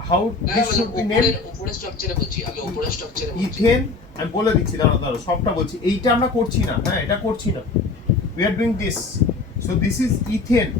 how this should be named, উপরে স্ট্রাকচারে বলছি আমি, উপরে স্ট্রাকচারে বলছি। ইথেন, আমি বলে দিচ্ছি, দাঁড়াও দাঁড়াও, সবটা বলছি। এইটা আমরা করছি না, হ্যাঁ এটা করছি না, we are doing this. So this is ethane,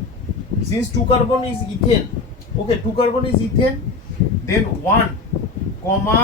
since 2 carbon is ethane, okay, 2 carbon is ethane, then 1 comma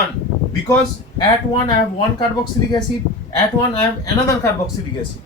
1, because at 1 I have 1 carboxylic acid, at 1 I have another carboxylic acid,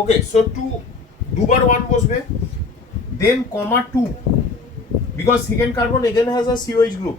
okay, so 2 দুবার 1 বসবে, then comma 2, because second carbon again has a COH group.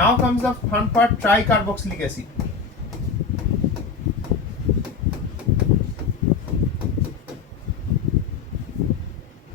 Now comes the fun part, tricarboxylic acid.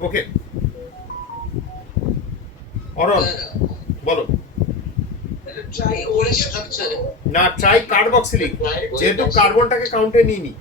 Okay. Oral বলো। উপরে স্ট্রাকচারে না, tricarboxylic, যেহেতু কার্বনটাকে কাউন্টে নিইনি,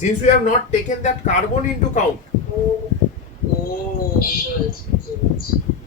since we have not taken that carbon into count. ও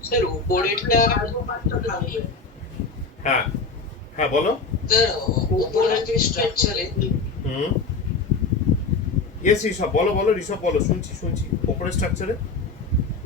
sir উপরেরটা হ্যাঁ হ্যাঁ বলো। স্যার উপরের যে স্ট্রাকচারে হুম, ইয়েস ঋষভ বলো বলো, ঋষভ বলো, শুনছি শুনছি। উপরের স্ট্রাকচারে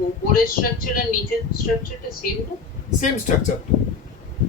উপরের স্ট্রাকচার আর নিচের স্ট্রাকচারটা সেম না? সেম স্ট্রাকচার,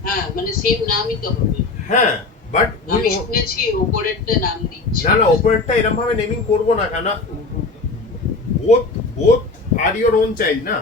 হ্যাঁ মানে সেম নামই তো হবে। হ্যাঁ বাট আমি শুনেছি উপরেরটা নাম দিচ্ছে। না না, উপরেরটা এরকম ভাবে নেমিং করব না, কেন both both are your own child না।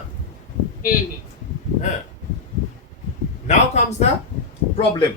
হুম হুম। হ্যাঁ, নাও কামস দ্য প্রবলেম।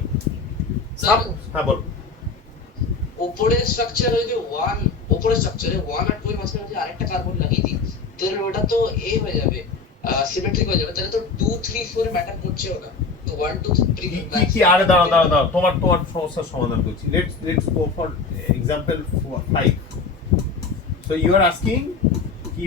হ্যাঁ বলো। উপরের স্ট্রাকচারে যদি 1 উপরের স্ট্রাকচারে 1 আর 2 এর মাঝখানে যদি আরেকটা কার্বন লাগিয়ে দিই, তাহলে ওটা তো হয়ে যাবে, সিমেট্রিক হয়ে যাবে। তাহলে তো 2 3 4 ম্যাটার করছেও না, তো 1 2 3 কি আরে দাঁড়াও দাঁড়াও দাঁড়াও, তোমার সমস্যার সমাধান করছি। Let's go for example 5. So you are asking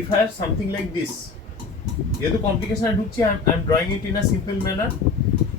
if I have something like this, যেহেতু কমপ্লিকেশনে ঢুকছি, I am drawing it in a simple manner,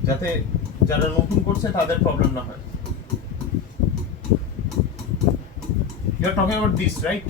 যাতে যারা নতুন করছে তাদের প্রবলেম না হয়। You are talking about this, right?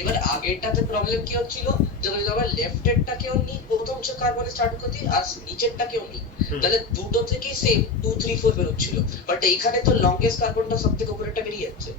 এবার আগেরটাতে প্রবলেম কি হচ্ছিল, যখন আমরা লেফট এরটাকেও নিই, প্রথম যে কার্বনে স্টার্ট করতে, আর নিচেরটাকেও নিই, তাহলে দুটো থেকেই সেম 2 3 4 বের হচ্ছিল। বাট এইখানে তো লংগেস্ট কার্বনটা সবথেকে উপরেরটা বেরিয়ে যাচ্ছে।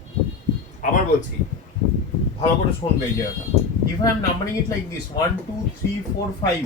আবার বলছি, ভালো করে শুনবে এই জায়গাটা। If I am numbering it like this 1 2 3 4 5,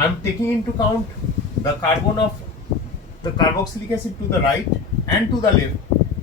I am taking into count the carbon of the carboxylic acid to the right and to the left,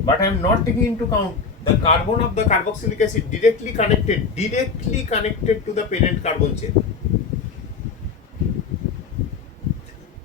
but I am not taking into count the carbon of the carboxylic acid directly connected to the parent carbon chain.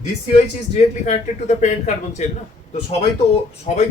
This COH is directly connected to the parent carbon chain, না? তো সবাই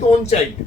তো on child.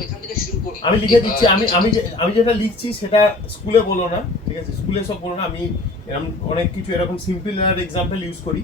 ওইখান থেকে শুরু করি, আমি লিখে দিচ্ছি, আমি যেটা লিখছি সেটা স্কুলে বলো না, ঠিক আছে? স্কুলে সব বলো না, আমি অনেক কিছু এরকম সিম্পল আর এক্সাম্পল ইউজ করি।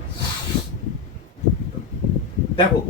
দেখো,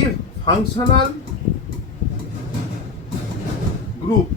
if functional group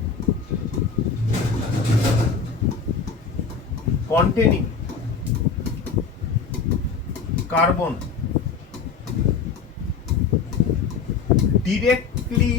containing carbon directly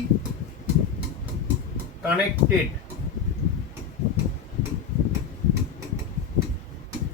connected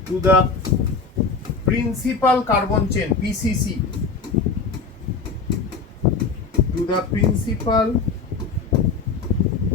to the principal carbon chain PCC, to the principal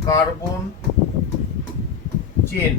carbon chain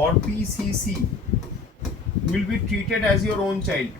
or PCC, will be treated as your own child.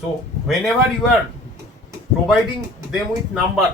So whenever you are providing them with number,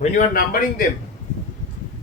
when you are numbering them,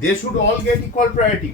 they should all get equal priority.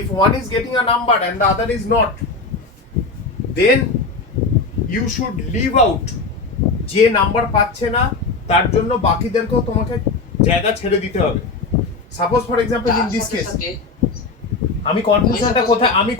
If one is getting a number and the other is not, then you should leave out যে number পাচ্ছে না তার জন্য বাকিদেরকেও তোমাকে জায়গা ছেড়ে দিতে হবে। Suppose for example in this case, আমি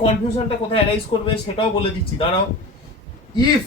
কনফিউশনটা কোথায় অ্যারাইজ করবে সেটাও বলে দিচ্ছি, দাঁড়াও। If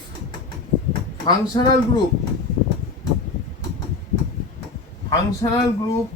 functional group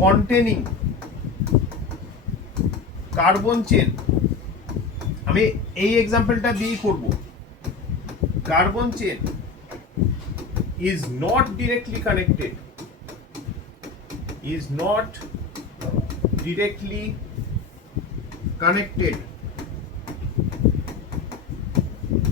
containing carbon chain, আমি এই এক্সাম্পলটা দিয়েই করব। Carbon chain is not directly connected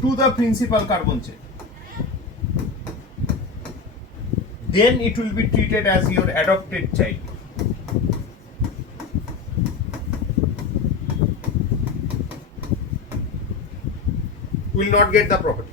to the principal carbon chain, then it will be treated as your adopted child. Will not get the property.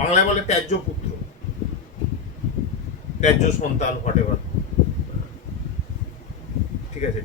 বাংলায় বলে ত্যায্য পুত্র, ত্যায্য সন্তান, whatever. ঠিক আছে,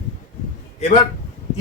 এবার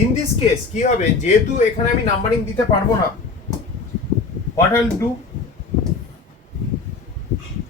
ইন দিস কেস কি হবে, যেহেতু এখানে আমি নাম্বারিং দিতে পারবো না, what I'll do,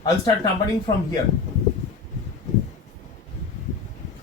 I'll start numbering from here.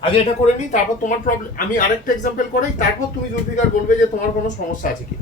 আগে এটা করে নিই, তারপর তোমার প্রবলেম, আমি আরেকটা এক্সাম্পল করাই, তারপর তুমি জুলফিকার বলবে যে তোমার কোনো সমস্যা আছে কি।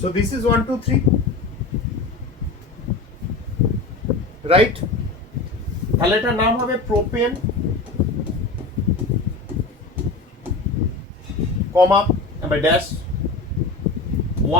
So this is 1 2 3, right? তাহলে এটার নাম হবে প্রোপেন, কমা এবার ড্যাশ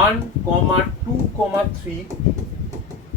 1, 2, 3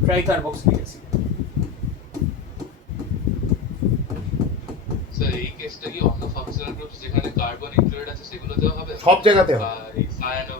ট্রাইকার্বক্সিলিক অ্যাসিড। স্যার এই কেসটা কি অন্য ফাংশনাল গ্রুপস যেখানে কার্বন ইনক্লুডেড আছে সেগুলোতেও হবে? সব জায়গাতে হবে, এই সায়ানো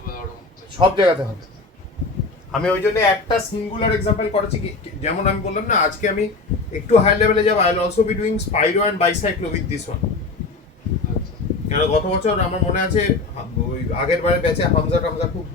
সব জায়গাতে হবে। আমি ওই জন্য একটা সিঙ্গুলার এক্সাম্পল করেছি, যেমন আমি বললাম না আজকে আমি একটু হাই লেভেলে যাব, I will also be doing spiro and bicyclo with this one. কেন গত বছর আমার মনে আছে ওই আগের বারে ব্যাচে হামজা খুব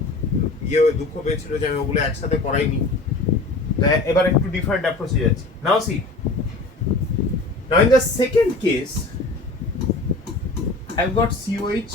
দুঃখ পেয়েছিল যে আমি ওগুলো একসাথে করাইনি, তাই এবার একটু ডিফারেন্ট অ্যাপ্রোচে যাচ্ছি। Now see, now in the second case I have got COH।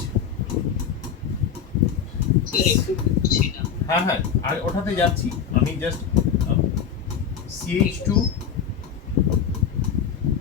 হ্যাঁ, আর ওঠাতে যাচ্ছি আমি, জাস্ট CH2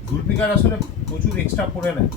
জুলফিকার আসলে প্রচুর এক্সট্রা পড়ে নেয়,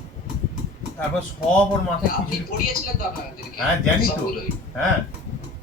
তারপর সব ওর মাথায় আপনি খিচুড়ি। পড়িয়েছিলেন তো আপনাদেরকে? হ্যাঁ জানি তো, হ্যাঁ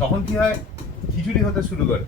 তখন কি হয়, খিচুড়ি হতে শুরু করে।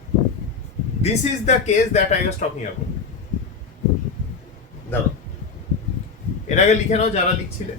This is the case that I was talking about. দাঁড়াও, এর আগে লিখে নাও যারা লিখছিলেন,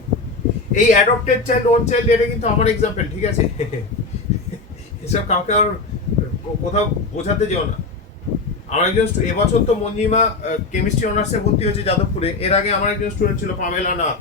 এই অ্যাডপ্টেড চাইল্ড, ওন চাইল্ড, এটা কিন্তু আমার এক্সাম্পল, ঠিক আছে? এসব কাউকে আর কোথাও বোঝাতে যেও না। আমার একজন এবছর তো মঞ্জিমা কেমিস্ট্রি অনার্সে ভর্তি হয়েছে যাদবপুরে, এর আগে আমার একজন স্টুডেন্ট ছিল পামেলা নাথ,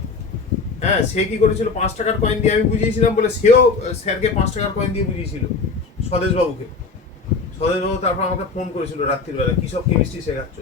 হ্যাঁ সে কি করেছিল, 5 টাকার কয়েন দিয়ে আমি বুঝিয়েছিলাম বলে সেও স্যারকে 5 টাকার কয়েন দিয়ে বুঝিয়েছিল, স্বদেশবাবুকে। স্বদেশবাবু তারপর আমাকে ফোন করেছিল রাত্রির বেলা, কি সব কেমিস্ট্রি শেখাচ্ছ।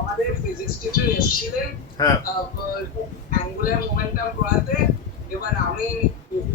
আমাদের ফিজিক্স টিচার এসেছিলেন হ্যাঁ অ্যাঙ্গুলার মোমেন্টাম পড়াতে। এবার আমি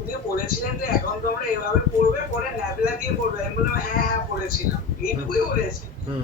উনি বলেছিলেন যে এখন তোমরা এভাবে পড়বে, পরে ন্যাবলা দিয়ে পড়বে। আমি বললাম হ্যাঁ পড়েছিলাম, এইটুকুই বলেছি।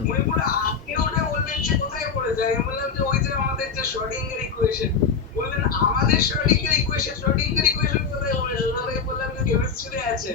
উনি পুরো আটকে ওঠে বললেন যে কোথায় পড়েছে। আমি বললাম যে ওই যে আমাদের যে শ্রোডিঙ্গার ইকুয়েশন। বললেন আমাদের শ্রোডিঙ্গার ইকুয়েশন কোথায় পড়েছে? ওনাকে বললাম যে কেমিস্ট্রিতে আছে।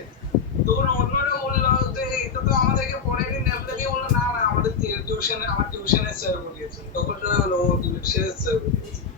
তখন অন্যরা বললো যে এটা তো আমাদেরকে পড়ায়নি, ন্যাবলা দিয়ে বললো না আমাদের টিউশনের স্যার বলিয়েছেন। তখন টিউশনের স্যার বলিয়েছেন।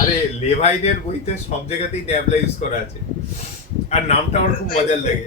আরে লেভাইনের বইতে সব জায়গাতেই ট্যাবলা ইউজ করা আছে, আর নামটা আমার খুব মজার লাগে।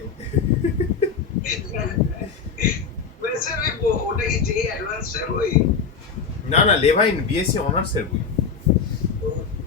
ওটা কি যে অ্যাডভান্সড বই? না লেভাইন বিএসসি অনার্স এর বই।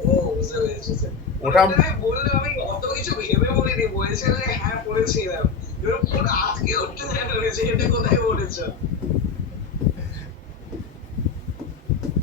ও বুঝতে পেরেছি স্যার। ওটা আমি বললাম, আমি অত কিছু ভেবে বলিনি, বলেছে যে হ্যাঁ পড়েছিলাম। এরকম আজকে উঠতে জানলে এটা কোথায় পড়েছো?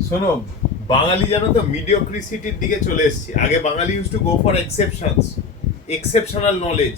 শোনো, বাঙালি জানো তো মিডিওক্রিসিটির দিকে চলে এসেছি। আগে Bengali use to go for exceptions, exceptional knowledge,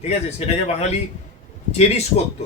ঠিক আছে, সেটাকে বাঙালি চেরিশ করতো।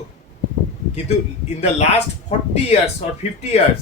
কিন্তু in the last 40 years or 50 years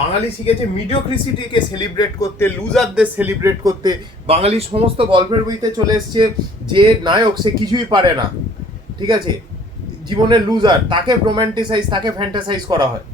Bengali শিখেছে মিডিওক্রিসিটিকে সেলিব্রেট করতে, লুজারদের সেলিব্রেট করতে। বাঙালি সমস্ত গল্পের বইতে চলে এসছে যে নায়ক সে কিছুই পারে না, ঠিক আছে, জীবনের লুজার, তাকে রোম্যান্টিসাইজ, তাকে ফ্যান্টাসাইজ করা হয়।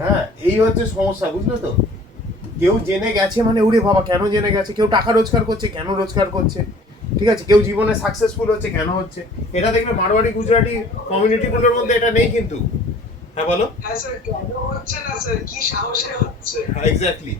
হ্যাঁ এই হচ্ছে সমস্যা, বুঝলে তো? কেউ জেনে গেছে মানে ওরে বাবা কেন জেনে গেছে, কেউ টাকা রোজগার করছে কেন রোজগার করছে, ঠিক আছে, কেউ জীবনে সাকসেসফুল হচ্ছে কেন হচ্ছে। এটা দেখবে মারওয়াড়ি গুজরাটি কমিউনিটিগুলোর মধ্যে এটা নেই কিন্তু। হ্যাঁ বলো। হ্যাঁ স্যার, কেন হচ্ছে না স্যার, কি সাহসে হচ্ছে? Exactly.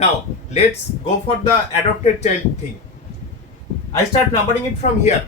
Now let's go for the adopted child thing. I start numbering it from here.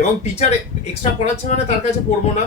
এবং টিচার এক্সট্রা পড়াচ্ছে মানে তার কাছে পড়বো না,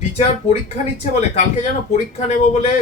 টিচার পরীক্ষা নিচ্ছে বলে কালকে যেন পরীক্ষা নেব বলে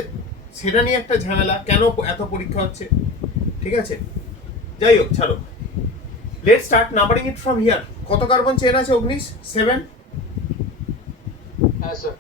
সেটা নিয়ে একটা ঝামেলা, কেন এত পরীক্ষা হচ্ছে, ঠিক আছে? যাই হোক, ছাড়ো। Let's start numbering it from here. কত কার্বন চেন আছে অগ্নিশ? 7। হ্যাঁ স্যার।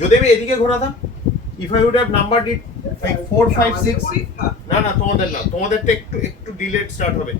যদি আমি এদিকে ঘোরাতাম, if I would have numbered it like 4 5 6, না না তোমাদের না, তোমাদেরটা একটু একটু ডিলেড স্টার্ট হবে।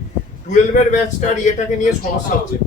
12 এর ব্যাচটার ইয়েটাকে নিয়ে সমস্যা হচ্ছে।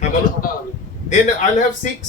হ্যাঁ বলো। Then I'll have 6,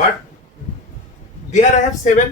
but there I have 7,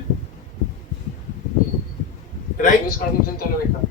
right?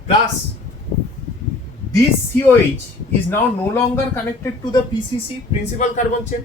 Plus this COH is now no longer connected to the PCC, principal carbon chain.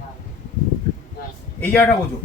এই জায়গাটা বোঝো।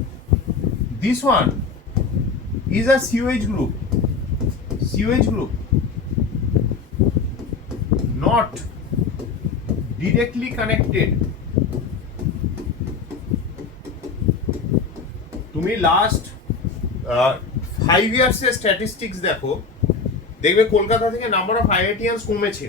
This one is a COH group, not directly connected. তুমি last 5 ইয়ার্সের statistics দেখো, দেখবে কলকাতা থেকে number of আইআইটিয়ানস কমেছে।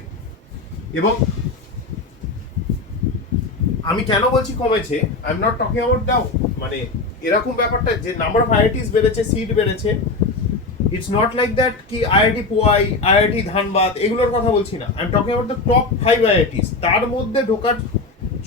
এবং আমি কেন বলছি কমেছে, I am not talking about দাও, মানে এরকম ব্যাপারটা যে নাম্বার অফ আইআইটিস বেড়েছে, সিট বেড়েছে, ইটস নট লাইক দ্যাট কি আইআইটি পোয়াই, আইআইটি ধানবাদ এগুলোর কথা বলছি না। I am talking about the top 5 আইআইটিস, তার মধ্যে ঢোকার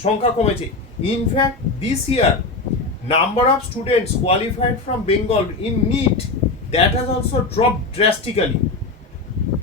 সংখ্যা কমেছে। In fact this year number of students qualified from Bengal in NEET, that has also dropped drastically.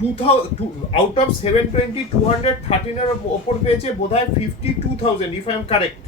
2000 out of 720, 213 এর উপর পেয়েছে বোধহয় 52,000 if I am correct.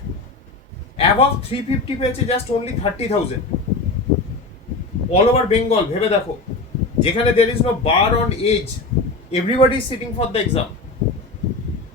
Above 350 পেয়েছে just only 30,000. All over Bengal, ভেবে দেখো, যেখানে there is no bar on age, everybody is sitting for the exam.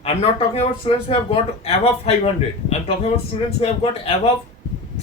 I'm not talking about students who have got above 500. I'm talking about students who have got above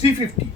350.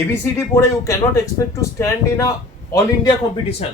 ABCD পড়ে you cannot expect to stand in a all India competition.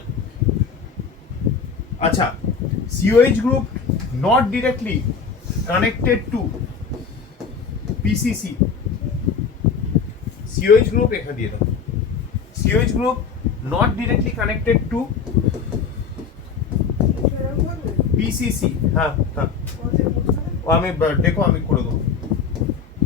আচ্ছা, COH group not directly connected to PCC. COH group এখানে দিয়ে দাও। COH group not directly connected to PCC. হ্যাঁ হ্যাঁ, আমি দেখো আমি করে দেবো।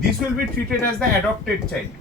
This will be treated as the adopted child.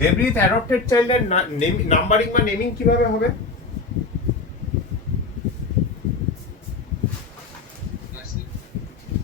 Debrit adopted চাইল্ডের নাম্বারিং বা নেমিং কিভাবে হবে?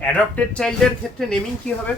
অ্যাডপ্টেড চাইল্ডের ক্ষেত্রে নেমিং কি হবে?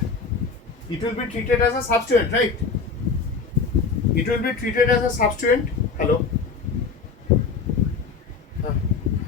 It will be treated as a substituent, right? It will be treated as a substituent. Hello.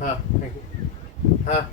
হ্যাঁ, থ্যাংক ইউ। হ্যাঁ,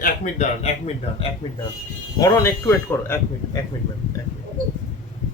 এক মিনিট দাঁড়ান। বরণ একটু ওয়েট করো, এক মিনিট ম্যাম,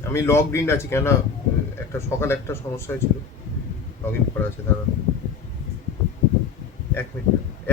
আমি লগ ইন আছি, কেন একটা সকালে একটা সমস্যা হয়েছিল, লগ ইন করা আছে, দাঁড়ান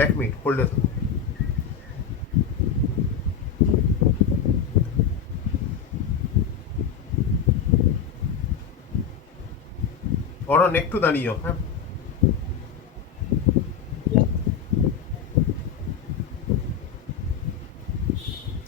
এক মিনিট হোল্ডে তো। বরণ একটু দাঁড়িয়ে যাও। হ্যাঁ,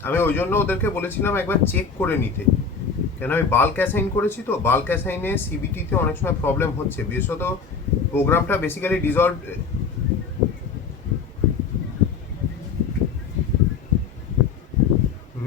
আমি ওই জন্য ওদেরকে বলেছিলাম একবার চেক করে নিতে, কেন আমি বাল্ক অ্যাসাইন করেছি, তো বাল্ক অ্যাসাইনে সিবিটিতে অনেক সময় প্রবলেম হচ্ছে, বিশেষত প্রোগ্রামটা বেসিক্যালি ডিজলভ।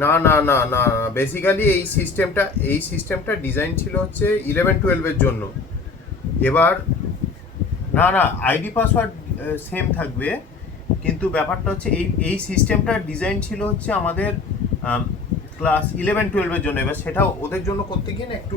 না, বেসিক্যালি এই সিস্টেমটা ডিজাইন ছিল হচ্ছে 11-12 জন্য। এবার না আইডি পাসওয়ার্ড সেম থাকবে, কিন্তু ব্যাপারটা হচ্ছে এই সিস্টেমটার ডিজাইন ছিল হচ্ছে আমাদের ক্লাস 11-12 জন্য। এবার সেটা ওদের জন্য করতে গিয়ে না একটু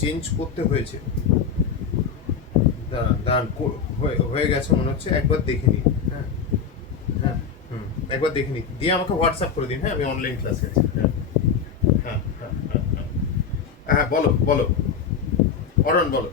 চেঞ্জ করতে হয়েছে। দাঁড়ান হয়ে গেছে মনে হচ্ছে, একবার দেখে নিন। হ্যাঁ একবার দেখে নিন, দিয়ে আমাকে হোয়াটসঅ্যাপ করে দিন। হ্যাঁ, আমি অনলাইন ক্লাসে আছি। হ্যাঁ বলো অরণ বলো।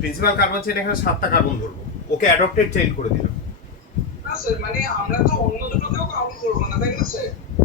প্রিন্সিপাল কার্বন চেইন এখানে 7টা কার্বন ধরবো, ওকে অ্যাডপ্টেড চাইল্ড করে দিলাম।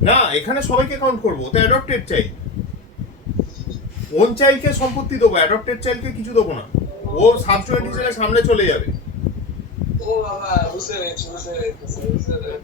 না, এখানে সবাইকে কাউন্ট করবো, তো অ্যাডপ্টেড চাইল্ড। ওন চাইল্ডকে সম্পত্তি দেবো, অ্যাডপ্টেড চাইল্ডকে কিছু দেবো না। ও সাবস্টিটিউয়েন্ট হিসেবে সামনে চলে যাবে। ও বাবা, বুঝতে পেরেছি।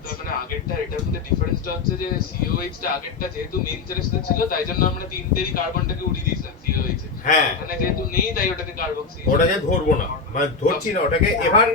তার মানে আগেরটা এটার মধ্যে ডিফারেন্সটা হচ্ছে যে COH টা আগেরটা যেহেতু মেইন চেনের সাথে ছিল তাই জন্য আমরা তিনটেরই কার্বনটাকে উড়িয়ে দিয়েছিলাম COH এ। হ্যাঁ, এখানে যেহেতু নেই তাই ওটাকে কার্বক্সি। ওটাকে ধরবো না, মানে ধরছি না ওটাকে। এবার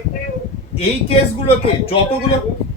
এই কেসগুলোতে যতগুলো,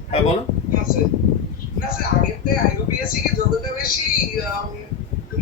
হ্যাঁ বলো। না স্যার, আগেরটা IUPAC কে যতটা বেশি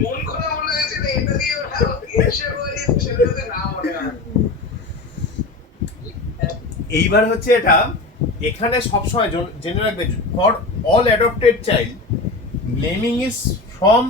মন খোলা মনে হয়েছে না, এটা দিয়ে ওরা এসে বলে সেটাতে না মনে হয়। এইবার হচ্ছে এটা এখানে সবসময় জেনে রাখবে, for all adopted child naming is from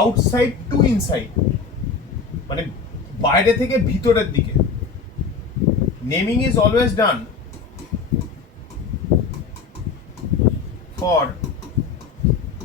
outside to inside, মানে বাইরে থেকে ভিতরের দিকে। Naming is always done for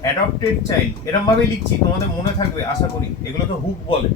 adopted child, এরকম ভাবে লিখছি, তোমাদের মনে থাকবে আশা করি, এগুলোকে হুক বলে।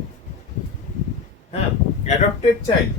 হ্যাঁ, adopted child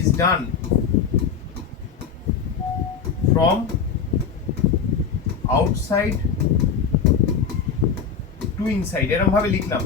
is done from outside to inside, এরকম ভাবে লিখলাম,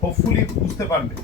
হোপফুলি বুঝতে পারবে।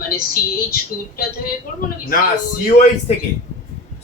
মানে CH2 টা থেকে করব নাকি না, COH থেকে।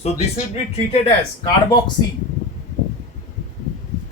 So this will be treated as carboxy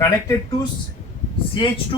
connected to CH2.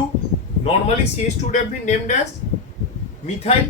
Normally CH2 would have been named as methyl.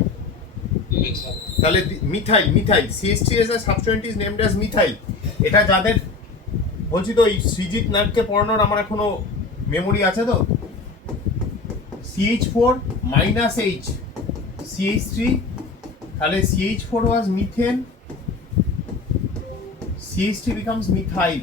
তাহলে methyl, CH3 as a substituent is named as methyl. এটা যাদের বলছি তো, এই সৃজিত নাটকে পড়ানোর আমার এখনো মেমোরি আছে তো। CH4 minus H, CH3, তাহলে CH4 was methane, CH3 becomes methyl.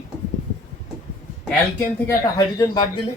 Alkane থেকে একটা হাইড্রোজেন বাদ দিলে,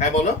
হ্যাঁ বলো।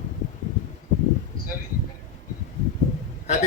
হ্যাঁ,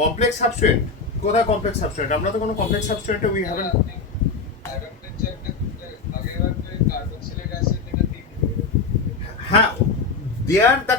কমপ্লেক্স সাবস্টিটিউয়েন্ট কোথায়? কমপ্লেক্স সাবস্টিটিউয়েন্ট আমরা তো কোনো কমপ্লেক্স সাবস্টিটিউয়েন্ট উই হ্যাভেন্ট। হ্যাঁ, there the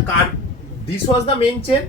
this was the main chain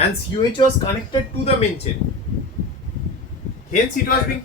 and COH was connected to the main chain, hence it was being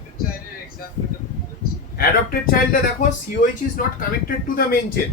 adopted child এ দেখো COH is not connected to the main chain,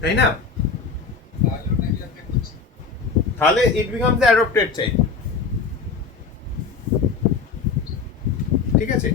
তাই না? তাহলে it becomes the adopted child, ঠিক আছে?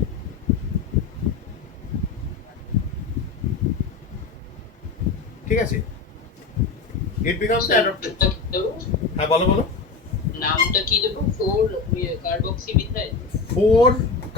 ঠিক আছে, it becomes the adopted. হ্যাঁ বলো বলো। নামটা কি দেব? 4 carboxy methyl. 4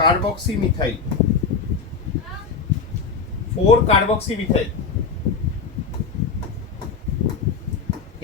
carboxy methyl, 4 carboxy methyl.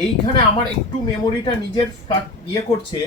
এইখানে আমার একটু মেমোরিটা নিজের ইয়ে করছে,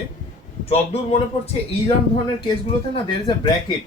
যতদূর মনে পড়ছে এই ধরনের কেসগুলোতে না there is a bracket।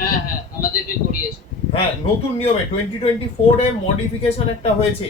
হ্যাঁ হ্যাঁ, আমাদেরকে করিয়েছে। হ্যাঁ, নতুন নিয়মে 2024 এ মডিফিকেশন একটা হয়েছে,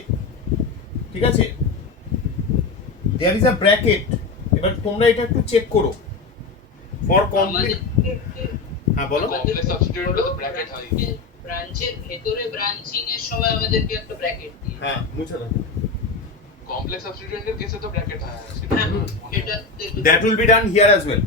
ঠিক আছে? there is a bracket। এবার তোমরা এটা একটু চেক করো ফর কমপ্লিট। হ্যাঁ বলো। কমপ্লেক্স সাবস্টিটিউয়েন্টে তো ব্র্যাকেট হয়। ব্রাঞ্চের ভেতরে ব্রাঞ্চিং এর সময় আমাদেরকে একটা ব্র্যাকেট দিয়ে। হ্যাঁ, মুছে দাও। কমপ্লেক্স সাবস্টিটিউয়েন্টের কেসে তো ব্র্যাকেট হয়। এটা that will be done here as well,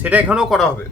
সেটা এখানেও করা হবে।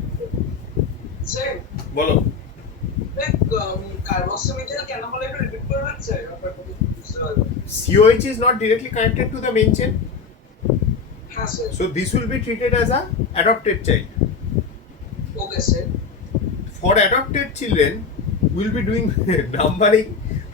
স্যার, বলো। কার্বক্সিমিথাইল কেন বলে একটু রিপিট করবেন স্যার? আপনার কথা বুঝতে পারলাম। COH is not directly connected to the main chain, হ্যাঁ sir. so this will be treated as a adopted child. Okay sir. For adopted children, we'll be doing numbering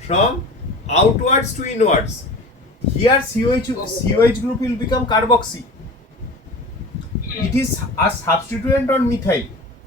from outwards to inwards. Here COH group will become carboxy. It is a substituent on methyl.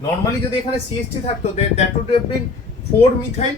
Normally যদি এখানে CH3 থাকতো, that would have been 4 methyl.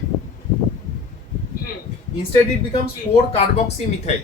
Instead it becomes 4 carboxy methyl.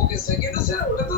Okay sir, কিন্তু sir ওটা তো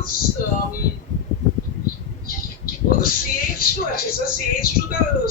CH2 আছে sir.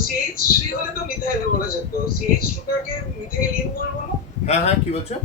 CH3 হলে তো methyl বলা যেত। CH2 টাকে মিথাইলিন বলবো না? হ্যাঁ, কি বলছো?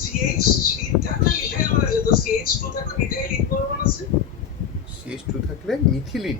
CH3 থাকলে মিথাইল বলা যেত, CH2 থাকলে মিথাইলিন বলবো না স্যার? CH2 থাকলে মিথিলিন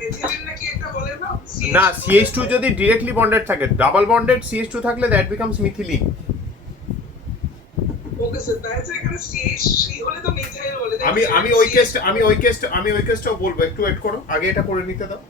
মিথিলিন নাকি একটা বলে না? না, CH2 যদি ডিরেক্টলি বন্ডেড থাকে, ডাবল বন্ডেড CH2 থাকলে that becomes methylene. Okay sir, তাই স্যার এখানে CH3 হলে তো মিথাইল বলে। আমি ওই কেসটাও বলবো, একটু ওয়েট করো, আগে এটা করে নিতে দাও।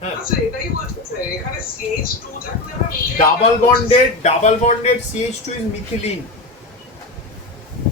হ্যাঁ, আচ্ছা এটাই বলছি স্যার, এখানে CH2 থাকলে আমরা methyl double bonded CH2 is methylene.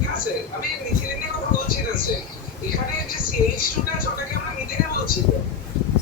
হ্যাঁ স্যার, আমি মিথিলিনের কথা বলছি না স্যার, এখানে যে CH2 টা আছে ওটাকে আমরা মিথাইল বলছি তো।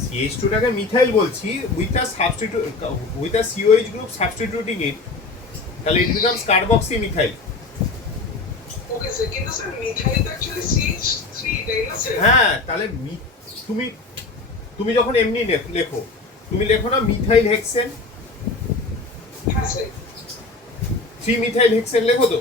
CH2 টাকে মিথাইল বলছি with a COH group substituting it, তাহলে it becomes carboxy methyl. Okay sir, কিন্তু স্যার মিথাইল তো অ্যাকচুয়ালি CH3 তাই না স্যার? হ্যাঁ, তাহলে তুমি যখন এমনি লেখো, তুমি লেখো না মিথাইল হেক্সেন, হ্যাঁ স্যার, 3 মিথাইল হেক্সেন লেখো তো।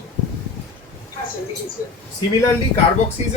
হ্যাঁ স্যার লিখি স্যার। সিমিলারলি কার্বক্সি ইজ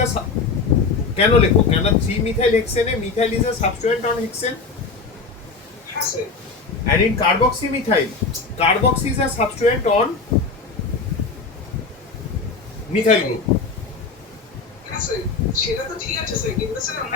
কেন লেখো, কেন 3 মিথাইল হেক্সেনে methyl is a substituent on hexane, হ্যাঁ sir, and in carboxy methyl, carboxy is a substituent on methyl group. হ্যাঁ স্যার, সেটা তো ঠিক আছে স্যার, কিন্তু স্যার আমরা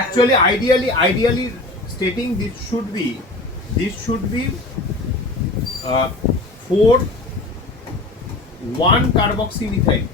Actually ideally stating this should be 4 1 carboxy methyl.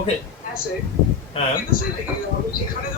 Okay. হ্যাঁ স্যার, হ্যাঁ, কিন্তু স্যার সেখানে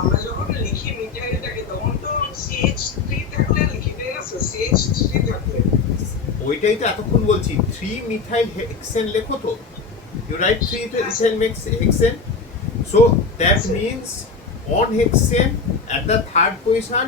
আমরা যখন লিখি মিথাইলটাকে তখন তো CH3 থাকলে লিখি তাই না স্যার? CH3 থাকলে ওইটাই তো এতক্ষণ বলছি, 3 মিথাইল হেক্সেন লেখো তো, you write 3 methyl hexane, so that means on hexane at the third position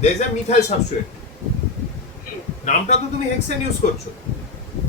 there is a methyl substituent. নামটা তো তুমি হেক্সেন ইউজ করছো,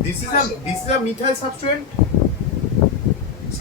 this is a methyl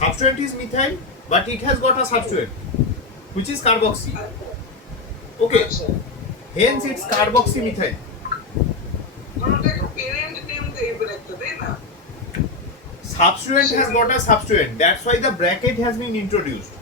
substituent is methyl but it has got a substituent which is carboxy. Okay, hence it's carboxy methyl. ওটাকে parent name দেবে একটা তাই না? Substituent has got a substituent, that's why the bracket has been introduced.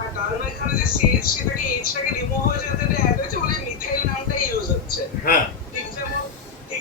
আর কারণ এখানে যে CH3 থেকে H টাকে রিমুভ হয়ে যেতে অ্যাড হয়েছে বলে মিথাইল নামটাই ইউজ হচ্ছে। হ্যাঁ, ঠিক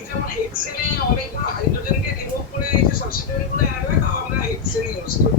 যেমন হেক্সেনে অনেকগুলো হাইড্রোজেনকে রিমুভ করে এই যে সাবস্টিটিউয়েন্ট গুলো অ্যাড হয় তাও আমরা হেক্সেন ইউজ করি।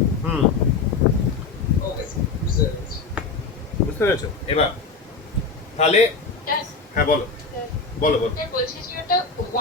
ওকে স্যার, বুঝতে পেরেছো এবার? তাহলে হ্যাঁ বলো। বলছি যে ওটা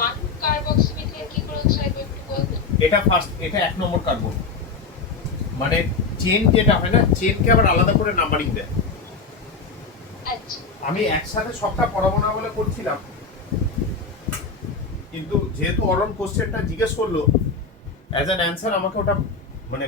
1 কার্বক্সি মিথাইল কি করে হচ্ছে একটু বলবেন? এটা ফার্স্ট, এটা 1 নম্বর কার্বন, মানে চেন যেটা হয় না, চেনকে আবার আলাদা করে নাম্বারিং দেয়। আচ্ছা, আমি একসাথে সবটা পড়াবো না বলে করছিলাম, কিন্তু যেহেতু অরণ কোশ্চেনটা জিজ্ঞেস করলো অ্যাজ অ্যান অ্যান্সার, আমাকে ওটা মানে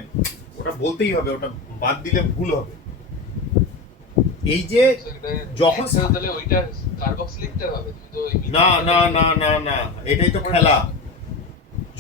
ওটা বলতেই হবে, ওটা বাদ দিলে ভুল হবে। এই যে যখন তাহলে ওইটা কার্বক্স লিখতে হবে, তুমি তো না না না না না, এটাই তো খেলা।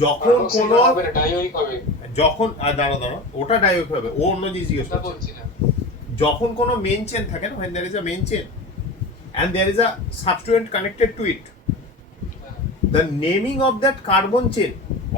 যখন কোনো ডাইওইক হবে, যখন দাঁড়া ওটা ডাইওইক হবে, ও অন্য জিনিস জিজ্ঞেস করছে। বলছি না, যখন কোনো মেইন চেন থাকে না, when there is a main chain and there is a substituent connected to it, the naming of that carbon chain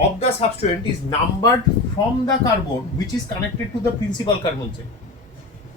of the substituent is numbered from the carbon which is connected to the principal carbon chain,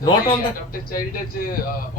not on the adapted চাইল্ডের যে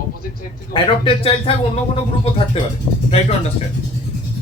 opposite side থেকে adopted child থাক, অন্য কোনো গ্রুপও থাকতে পারে, try to understand.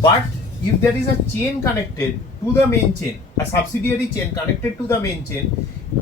But if there is a chain connected to the main chain, a subsidiary chain connected to the main chain,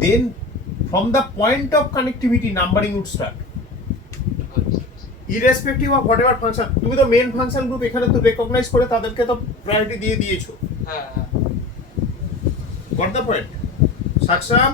then from the point of connectivity numbering would start, irrespective of whatever function. তুমি তো main function group এখানে তো recognise করে তাদেরকে তো priority দিয়ে দিয়েছো। হ্যাঁ, গট দ্য পয়েন্ট সাকসাম?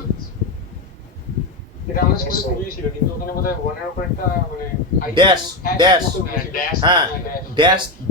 এটা আমাদের স্কুলে খুবই ছিল, কিন্তু ওখানে বোধহয় ওয়ানের উপর একটা মানে ড্যাশ হ্যাঁ,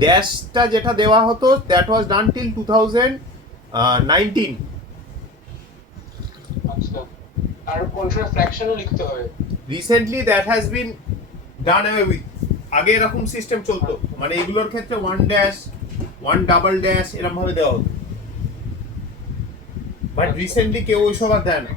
ড্যাশটা যেটা দেওয়া হতো দ্যাট ওয়াজ ডান টিল 2019। আচ্ছা, আর কোনটা ফ্র্যাকশনও লিখতে হবে। Recently that has been done away with. আগে এরকম সিস্টেম চলতো, মানে এগুলোর ক্ষেত্রে 1 ড্যাশ 1 ডাবল ড্যাশ এরকম ভাবে দেওয়া হতো, বাট রিসেন্টলি কেউ ওইসব আর দেয় না।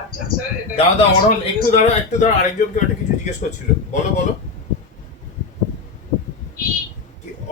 আচ্ছা স্যার, দাদা অরণ একটু দাঁড়াও, আরেকজনকে একটা কিছু জিজ্ঞেস করছিল, বলো।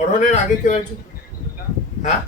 অরণের আগে কেউ একজন, হ্যাঁ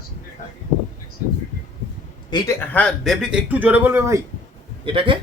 এইটা, হ্যাঁ দেবজিৎ একটু জোরে বলবে ভাই এটাকে।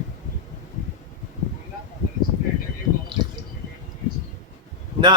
না,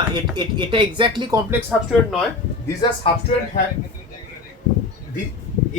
এটা এক্স্যাক্টলি কমপ্লেক্স সাবস্টিটিউয়েন্ট নয়, this are substituent have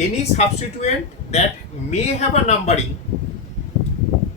any substituent that may have a numbering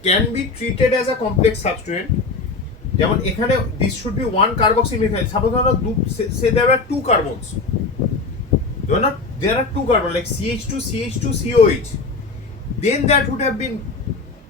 can be treated as a complex substituent, যেমন এখানে this should be one carboxyl methyl. Suppose say there are two carbons. There are two carbons like CH2, CH2, COH. Then that would have been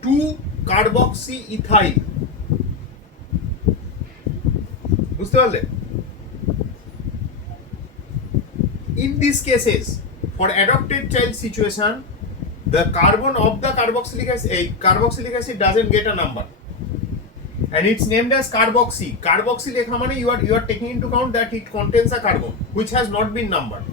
2 carboxy ethyl. বুঝতে পারলে? In these cases, for adopted child situation, the carbon of the carboxylic acid doesn't get a number, and it's named as carboxy. Carboxy লেখা মানে you are taking into account that it contains a carbon which has not been numbered.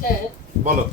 Sir বলো।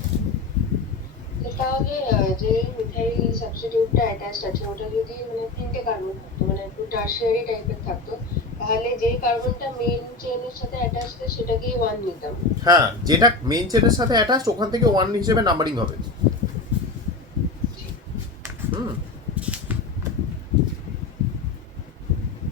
তাহলে যে methyl সাবস্টিটিউটটা attached আছে ওটা যদি মানে 3টে কার্বন থাকতো মানে একটু টারশিয়ারি টাইপের থাকতো তাহলে যে কার্বনটা মেইন চেইনের সাথে অ্যাটাচড সেটাকেই 1 নিতাম। হ্যাঁ, যেটা মেইন চেইনের সাথে অ্যাটাচড ওখান থেকে 1 হিসেবে নাম্বারিং হবে।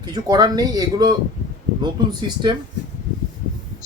কিছু করার নেই, এগুলো নতুন সিস্টেম।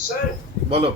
স্যার বলো।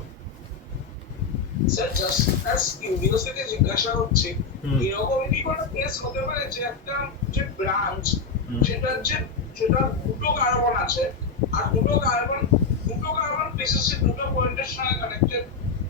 স্যার জাস্ট অ্যাজ কিউরিওসিটি জিজ্ঞাসা হচ্ছে এরকম কি কোনো কেস হতে পারে যে একটা যে ব্রাঞ্চ সেটা দুটো কার্বন আছে আর দুটো কার্বন পিসিসি দুটো পয়েন্টের সঙ্গে কানেক্টেড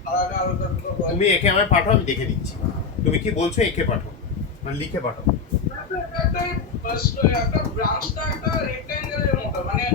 আলাদা আলাদা দুটো পয়েন্ট। তুমি একে আমায় পাঠাও, আমি দেখে নিচ্ছি। তুমি কি বলছো, একে পাঠাও মানে লিখে পাঠাও। একটা ব্রাঞ্চটা একটা রেক্ট্যাঙ্গেলের মতো মানে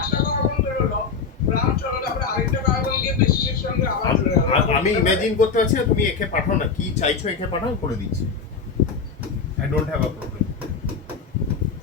একটা কার্বন বেরোলো ব্রাঞ্চ হলো তারপরে আরেকটা কার্বন গিয়ে পিসিসির সঙ্গে আবার জুড়ে গেল। আমি ইমাজিন করতে পারছি না, তুমি একে পাঠাও না, কি চাইছো একে পাঠাও, করে দিচ্ছি। I don't have a problem.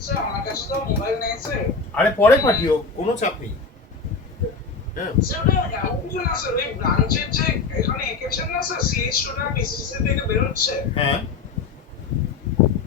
Sir আমার কাছে তো মোবাইল নেই স্যার। আরে পরে পাঠিও, কোনো চাপ নেই। হ্যাঁ স্যার এমন কিছু না স্যার, ওই ব্রাঞ্চের যে এখানে একেশন না স্যার CH2টা পিসিসি থেকে বেরোচ্ছে। হ্যাঁ,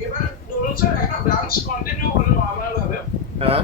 এবার ধরুন স্যার একটা ব্রাঞ্চ কন্টিনিউ হলো নরমাল ভাবে, হ্যাঁ,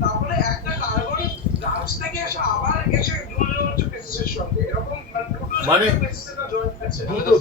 তারপরে একটা কার্বন ব্রাঞ্চ থেকে এসে আবার এসে জুড়লো হচ্ছে পিসিসির সঙ্গে, এরকম মানে পিসিসিটা জয়েন্ট আছে। দুটো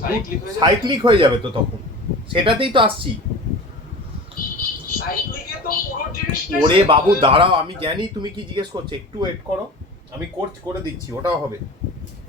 সাইক্লিক হয়ে যাবে তো তখন, সেটাতেই তো আসছি। সাইক্লিকে তো পুরো জিনিসটা ওরে বাবু দাঁড়াও, আমি জানি তুমি কি জিজ্ঞেস করছো, একটু ওয়েট করো, আমি করে দিচ্ছি, ওটাও হবে।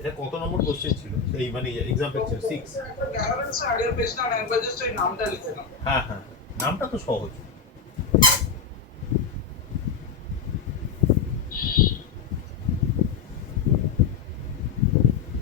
এটা কত নম্বর কোশ্চেন ছিল এই মানে एग्जांपल ছিল 6। গ্যারান্টি আগের পেজটা আমি একবার জাস্ট ওই নামটা লিখে দাও। হ্যাঁ হ্যাঁ, নামটা তো সহজ।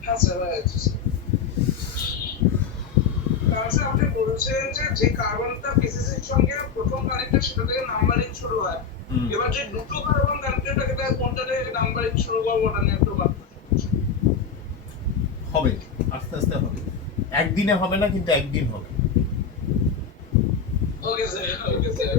হ্যাঁ স্যার কারণ স্যার আপনি বলছেন যে কার্বনটা পিসিসির সঙ্গে প্রথম কানেক্টেড সেটা থেকে নাম্বারিং শুরু হয়, এবার যে দুটো কার্বন কানেক্টেড থাকে তার কোনটা থেকে নাম্বারিং শুরু করবো ওটা নিয়ে একটু ভাবতে হবে, আস্তে আস্তে হবে, একদিনে হবে না কিন্তু একদিন হবে। Okay sir okay sir.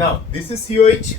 Now this is COH.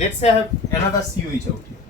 Let's say I have another COH out here.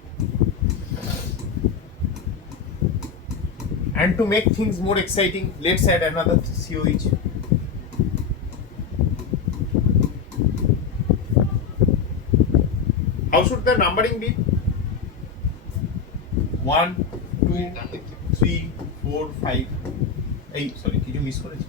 And to make things more exciting, let's add another COH. How should the numbering be? 1, 2, 3, 4, 5. Hey, sorry, did you miss it?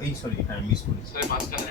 Hey, sorry, I missed it. Sir মাঝখানে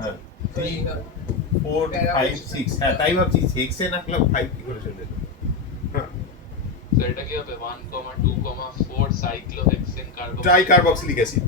হ্যাঁ 3, 4, 5, 6। হ্যাঁ তাই ভাবছি 6 এ না club 5 কি করে চলে এলো। হ্যাঁ, স্যার এটা কি হবে 1, 2, 4 cyclohexane carbon tricarboxylic acid.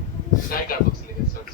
Tricarboxylic acid.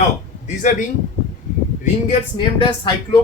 Now these are ring gets named as cyclo,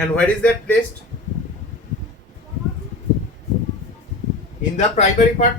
and where is that placed? In the primary part.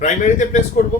প্রাইমারিতে প্লেস করব,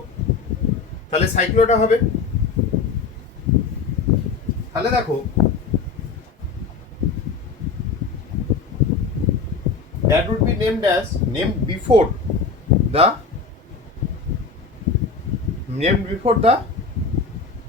তাহলে সাইক্লোটা হবে। তাহলে দেখো that would be named before the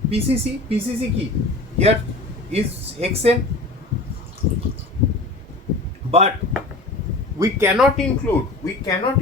PCC কি here is hexane, but we cannot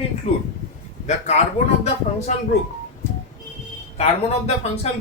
include the carbon of the functional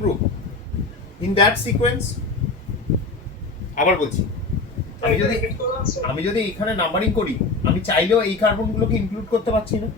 group in that sequence. আবার বলছি, আমি যদি এখানে নাম্বারিং করি, আমি চাইলেও এই কার্বনগুলোকে ইনক্লুড করতে পারছি না,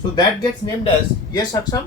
so that gets named as, yes Aksham,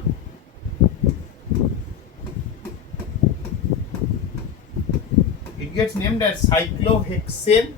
it gets named as cyclohexane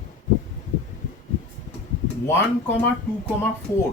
1,2,4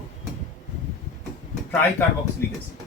tricarboxylic acid.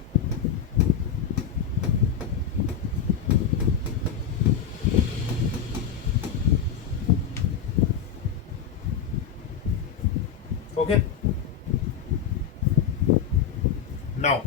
Okay, now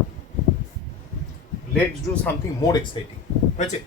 let's do something more exciting. হয়েছে,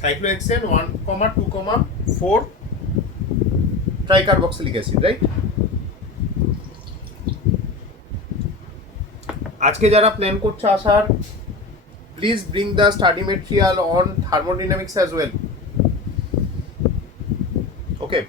cyclohexane 1,2,4 ট্রাইকার্বক্সিলিক অ্যাসিড, রাইট? আজকে যারা প্ল্যান করছে আসার, please bring the study material on thermodynamics as well. Okay,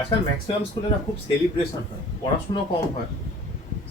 আজকাল maximum স্কুলে না খুব celebration হয়, পড়াশুনো কম হয়,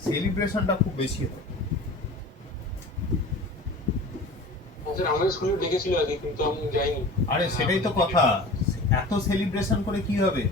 সেলিব্রেশনটা খুব বেশি হয়। আমাদের স্কুলে ডেকেছিল আগে, কিন্তু আমি যাইনি। আরে সেটাই তো কথা, এত সেলিব্রেশন করে কি হবে?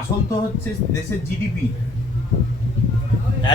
আসল তো হচ্ছে দেশের জিডিপি।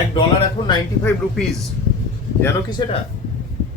$1 এখন 95 রুপিস, জানো কি সেটা?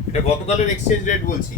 এটা গতকালের এক্সচেঞ্জ রেট বলছি।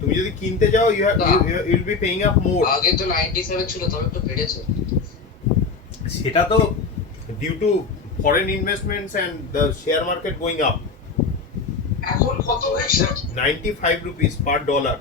তুমি যদি কিনতে যাও you will be paying up more. আগে তো 97 ছিল, তবে একটু বেড়েছে। সেটা তো due to foreign investments and the share market going up. এখন কত হয়েছে? 95 রুপিস পার ডলার।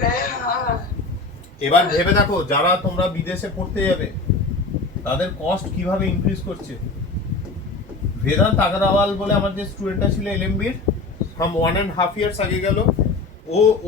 হ্যাঁ, এবার ভেবে দেখো, যারা তোমরা বিদেশে পড়তে যাবে তাদের কস্ট কিভাবে ইনক্রিজ করছে। বেদান্ত আগরওয়াল বলে আমার যে স্টুডেন্টটা ছিল এলএমবির, হাম 1.5 ইয়ার্স আগে গেল,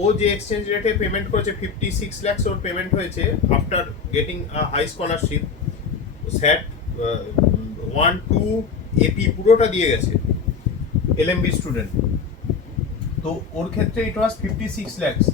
ও যে এক্সচেঞ্জ রেটে পেমেন্ট করেছে 56 lakhs ওর পেমেন্ট হয়েছে আফটার গেটিং হাই স্কলারশিপ। স্যাট 1-2 এপি পুরোটা দিয়ে গেছে এলএমবি স্টুডেন্ট। তো ওর ক্ষেত্রে ইট ওয়াজ 56 lakhs।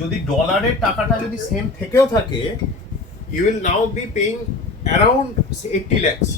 যদি ডলারের টাকাটা যদি সেম থেকেও থাকে, you will now be paying around 80 lakhs।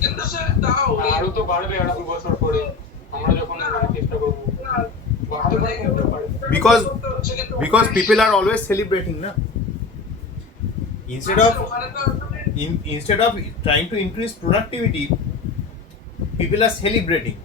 কিন্তু স্যার তাও আরো তো বাড়বে আর 2 বছর পরে, আমরা যখন চেষ্টা করবো। Because people are always celebrating, na? Instead of trying to increase productivity, people are celebrating.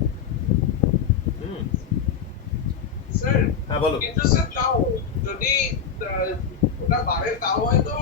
Sir হ্যাঁ বলো। কিন্তু স্যার তাও যদি ওটা বাড়ে, তাও হয়তো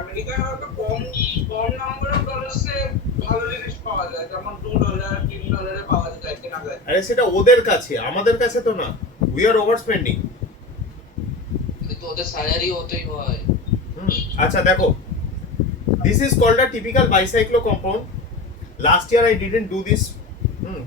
আমেরিকায় হয়তো কম নাম্বার অফ ডলার্সে ভালো জিনিস পাওয়া যায়, যেমন $2 $3 পাওয়া যায় কেনাকাটা। আরে সেটা ওদের কাছে, আমাদের কাছে তো না। We are over spending. কিন্তু ওদের স্যালারি হতেই হয়। আচ্ছা দেখো, this is called a typical bicyclo compound. Last year I didn't do this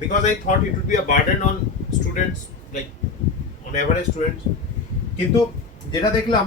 because I thought it would be a burden on students, like on average students. কিন্তু যেটা দেখলাম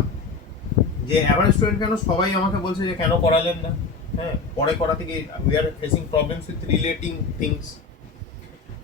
যে অ্যাভারেজ স্টুডেন্ট কেন সবাই আমাকে বলছে যে কেন করালেন না। হ্যাঁ, পরে করাতে গিয়ে we are facing problems with relating things.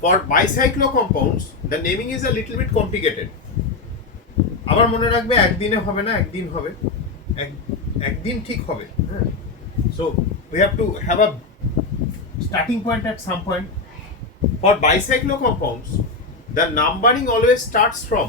For bicyclo compounds the naming is a little bit complicated. আবার মনে রাখবে, একদিনে হবে না, একদিন হবে, একদিন ঠিক হবে। হ্যাঁ, so we have to have a starting point at some point. For bicyclo compounds, the numbering always starts from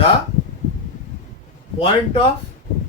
the point of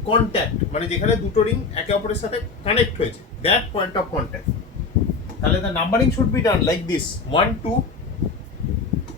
contact, মানে যেখানে দুটো রিং একে অপরের সাথে কানেক্ট হয়েছে, that point of contact. তাহলে the numbering should be done like this: 1 2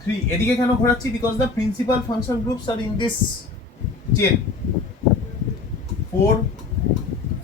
3. এদিকে কেন ঘোরাচ্ছি? because the principal function groups are in this chain. 4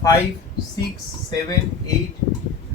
5 6 7 8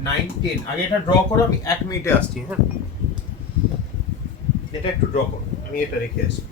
9 10. আগে এটা ড্র করো, আমি 1 মিনিটে আসছি। হ্যাঁ, এটা একটু ড্র করো, আমি এটা রেখে আসি,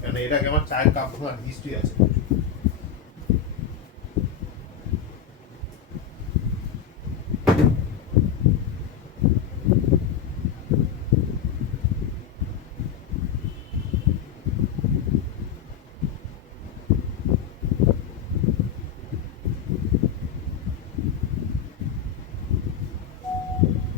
কারণ এটাকে আমার চায়ের কাপ ভাঙার হিস্ট্রি আছে।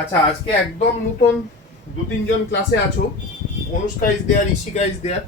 আচ্ছা আজকে একদম নতুন 2-3 জন ক্লাসে আছো। Anushka is there, Ishika is there.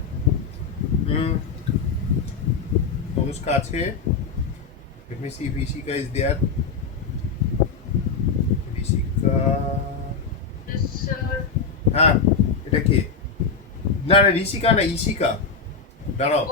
Anushka আছে, let me see if Ishika is there. Ishika, হ্যাঁ এটা কে? না না ঋষিকা না, ইশিকা। দাঁড়াও,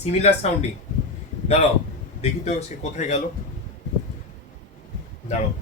সিমিলার সাউন্ডিং। দাঁড়াও দেখি তো সে কোথায় গেল। দাঁড়াও,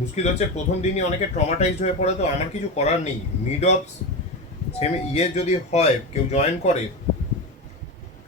মুশকিল হচ্ছে প্রথম দিনই অনেকে ট্রমাটাইজড হয়ে পড়ে, তো আমার কিছু করার নেই। মিড অফ সেমি ইয়ে যদি হয় কেউ জয়েন করে,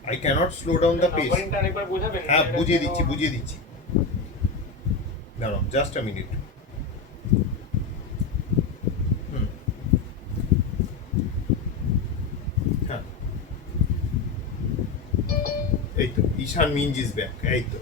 I can't slow down the pace. হ্যাঁ বুঝিয়ে দিচ্ছি। দাঁড়াও জাস্ট আ মিনিট। হ্যাঁ এই তো ঈশান মিনজ ইজ ব্যাক। এই তো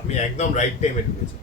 আমি একদম রাইট টাইমে ঢুকেছি।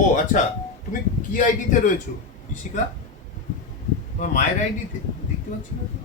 ও আচ্ছা, তুমি কি আইডিতে রয়েছো ইশিকা? তোমার মায়ের আইডিতে দেখতে পাচ্ছি না তো।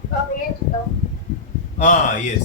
Yes.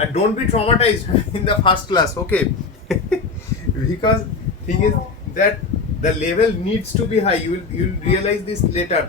And don't be traumatized in the first class, okay? Because thing is that the level needs to be high. You'll realize this later.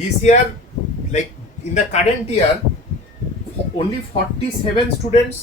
This year, like in the current year, only 47 students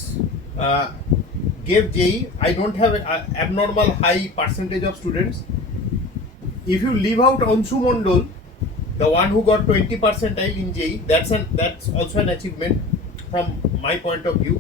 gave JEE. I don't have an abnormal high percentage of students. If you leave out Anshu Mondol, the one who got 20 percentile in JEE, that's also an achievement from my point of view.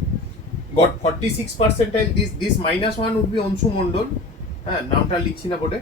Got 46 percentile. This -1 would be Anshu Mondol. নামটা লিখছি না বোর্ডে।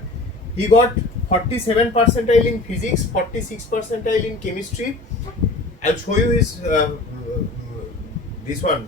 He got 47 percentile in physics, 46 percentile in chemistry. I'll show you his this one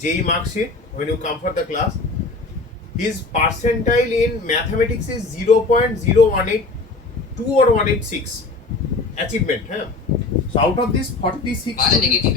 JEE mark sheet when you come for the class. His percentile in mathematics is 0.0182 or 186 achievement. So out of this 46 negative.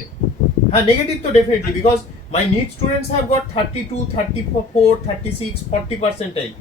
Negative to definitely, because my NEET students have got 32, 34, 36, 40 percentile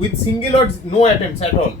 with single or no attempts at all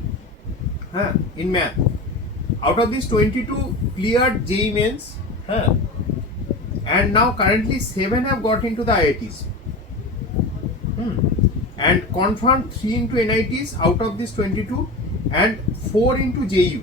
in math. Out of these 22 cleared JEE mains, and now currently 7 have got into the IITs. And confirmed 3 into NITs out of this 22 and 4 into JU.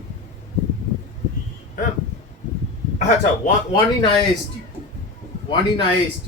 One in IIST.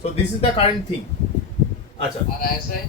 So this is the current thing. Acha. R ISI?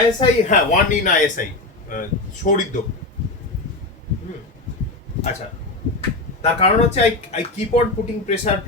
ISI, one in ISI. Shoriddo. আচ্ছা, তার কারণ হচ্ছে I keep on putting pressure,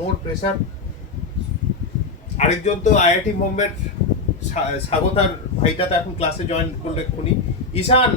more pressure. আরেকজন তো IIT বোম্বের স্বাগতার ভাইটা তো এখন ক্লাসে জয়েন করলে এক্ষুনি। Ishan,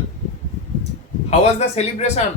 how was the celebration?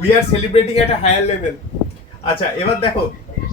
We are celebrating at a higher level. আচ্ছা এবার দেখো,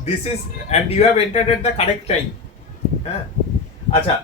this is and you have entered at the correct time. আচ্ছা,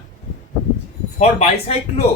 for bicyclo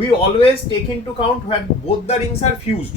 we always take into count when both the rings are fused.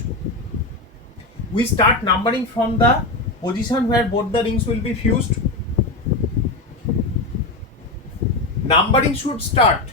We start numbering from the position where both the rings will be fused. Numbering should start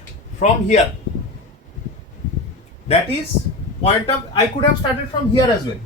from here. That is point of, I could have started from here as well,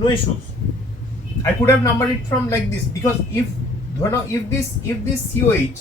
no issues. I could have numbered it from like this, because if this COH,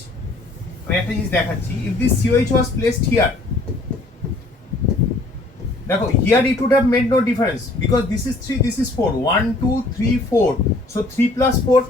আমি একটা জিনিস দেখাচ্ছি, if this COH was placed here, দেখো here it would have made no difference, because this is 3, this is 4, 1 2 3 4, so 3 plus 4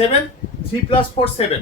7, 3 plus 4 7.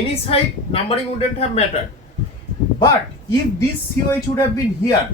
Any side numbering wouldn't have mattered. But if this COH would have been here,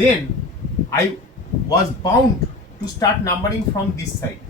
then I was bound to start numbering from this side.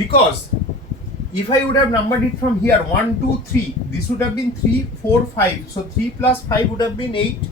Because if I would have numbered it from here 1 2 3, this would have been 3 4 5, so 3 plus 5 would have been 8.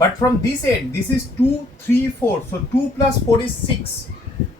But from this end, this is 2 3 4, so 2 plus 4 is 6.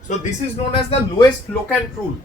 So this is known as the lowest locant rule.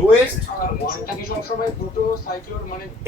Lowest.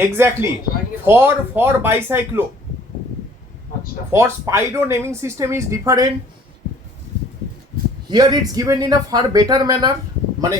Exactly. For bicyclo. For Spyro naming system is different. Here it's given in a far better manner, মানে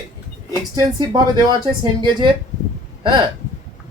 extensive ভাবে দেওয়া আছে সেনগেজের,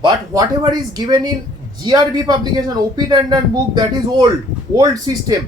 but whatever is given in GRB publication, OP Tandon book, that is old system.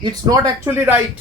It's not actually right.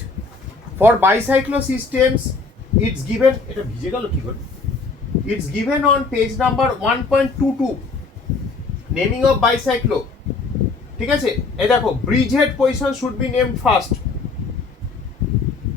For bicyclo systems, it's given, এটা ভিজে গেল কি করে? It's given on page number 1.22, naming of bicyclo. ঠিক আছে, এই দেখো bridge head position should be named first.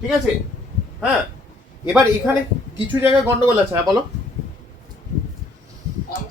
ঠিক আছে, হ্যাঁ, এবার এখানে কিছু জায়গায় গন্ডগোল আছে। হ্যাঁ বলো।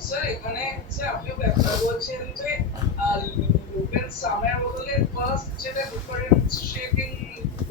স্যার এখানে স্যার আপনি ব্যাপার বলছেন যে লোকের সামের বদলে ফার্স্ট যেটা ডিফারেন্সিয়েটিং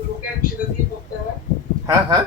লোকের সেটা দিয়ে করতে হবে। হ্যাঁ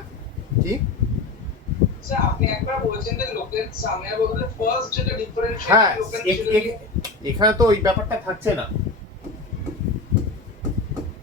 কি স্যার আপনি একবার বলছেন যে লোকের সামের বদলে ফার্স্ট যেটা হ্যাঁ, ডিফারেন্সিয়েটিং লোকের সেটা দিয়ে এখানে তো ওই ব্যাপারটা থাকছে না।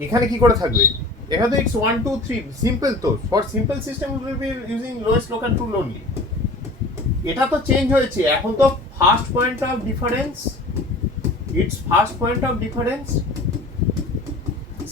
এখানে কি করে থাকবে? এখানে তো it's 1 2 3 সিম্পল। তো for simple system will be using lowest local tool only. এটা তো চেঞ্জ হয়েছে, এখন তো first point of difference, its first point of difference,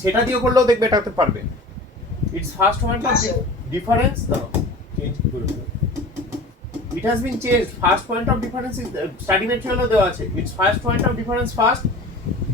সেটা দিয়ে করলেও দেখবে এটাতে পারবে। Its first point of difference, দাঁড়াও চেঞ্জ করে দেবো। It has been changed. First point of difference is study material দেওয়া আছে। Its first point of difference first,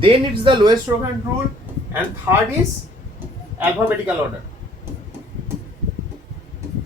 then it's the lowest locant rule, and third is alphabetical order.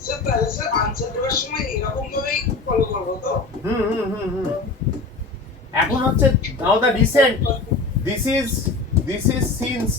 Sir তাহলে sir answer দেওয়ার সময় এরকম ভাবেই follow করবো তো? এখন হচ্ছে now the descent. This is since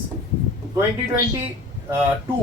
2022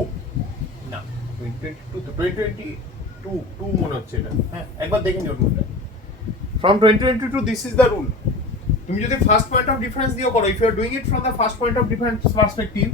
না 2022 তো 2022 মনে হচ্ছে এটা। হ্যাঁ একবার দেখে নিও রুলটা। From 2022 this is the rule. তুমি যদি ফার্স্ট পয়েন্ট অফ ডিফারেন্স দিও করো, if you are doing it from the first point of difference perspective,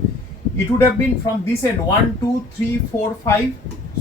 it would have been from this end 1 2 3 4 5,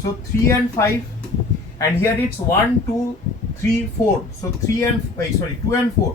so 3 and 5, and here it's 1 2 3 4, so 2 and 4.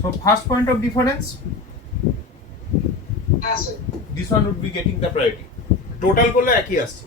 So first point of difference, হ্যাঁ sir this one would be getting the priority. Total করলে একই আসছে।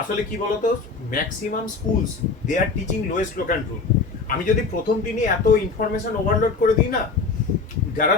আসলে কি বলতো, maximum schools দে আর teaching lowest local rule. আমি যদি প্রথম দিনই এত ইনফরমেশন ওভারলোড করে দিই না, যারা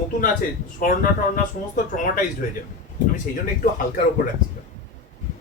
নতুন আছে স্বর্ণা সমস্ত ট্রমাটাইজড হয়ে যাবে। আমি সেই জন্য একটু হালকার ওপর রাখছিলাম,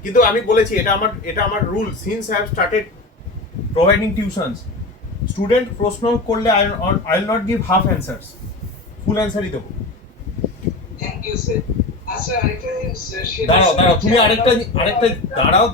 কিন্তু আমি বলেছি এটা আমার rule since I have started providing tuitions. Student প্রশ্ন করলে I will not give half answers, full অ্যান্সারই দেবো। Thank you sir. আচ্ছা আরেকটা স্যার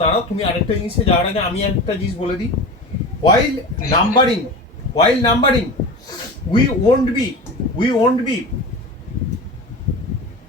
দাঁড়াও তুমি আরেকটা জিনিসে যাওয়ার আগে আমি একটা জিনিস বলে দিই। while numbering we won't be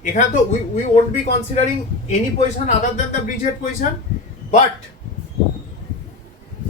এখানে তো we won't be considering any position other than the bridgehead position, but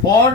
for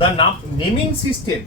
the naming system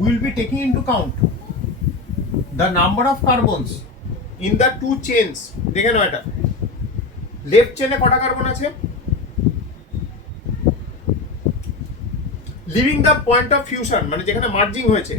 we will be taking into count the number of carbons in the two chains. দেখে নাও, এটা left চেনে কটা carbon আছে, living the point of fusion মানে যেখানে merging হয়েছে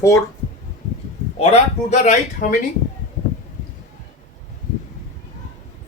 4, or to the right how many?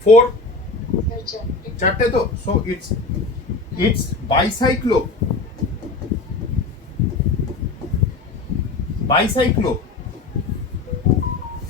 4, চারটে তো। so it's bicyclo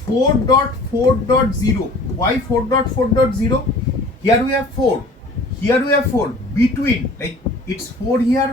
4.4.0. Why 4.4.0? Here we have 4. Here we have 4. Between, like it's 4 here,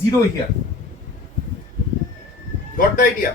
0 here. Got the idea?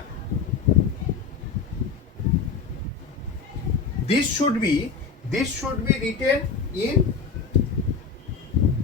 This should be written in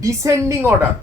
descending order.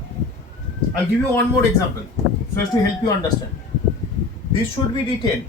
I'll give you one more example so as to help you understand. This should be written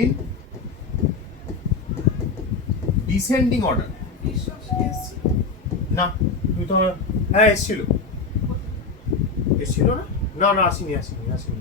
in descending order. না তুই তো হ্যাঁ এসেছিল না আসেনি।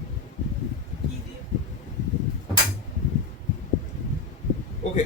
ওকে,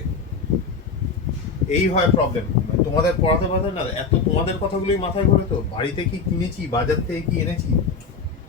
এই হয় problem. তোমাদের পড়াতে না এত তোমাদের কথাগুলোই মাথায় ঘোরে, তো বাড়িতে কি কিনেছি, বাজার থেকে কি এনেছি,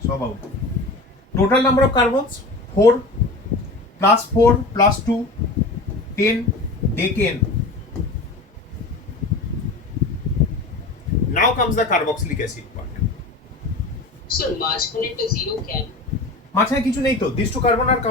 সব out. Total number of carbons 4 plus 4 plus 2 10 decane. Now comes the carboxylic acid part. Sir মাঝখানে একটা জিরো কেন? মাঝখানে কিছু নেই তো, these two carbon are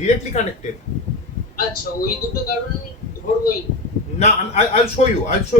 directly connected. আচ্ছা ওই দুটো কার্বন ধরবই না, I'll show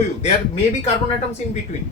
you there may be carbon atoms in between.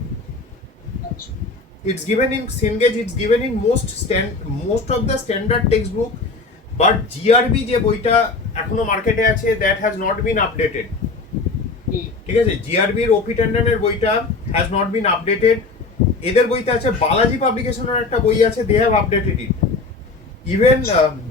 It's given in Cengage, it's given in most of the standard textbook, but GRB যে বইটা এখনো মার্কেটে আছে, that has not been updated. ঠিক আছে, জিআরবির ওপি ট্যান্ডনের বইটা হ্যাজ নট বিন আপডেটেড। এদের বইতে আছে, বালাজি পাবলিকেশনের একটা বই আছে, they have updated it. Even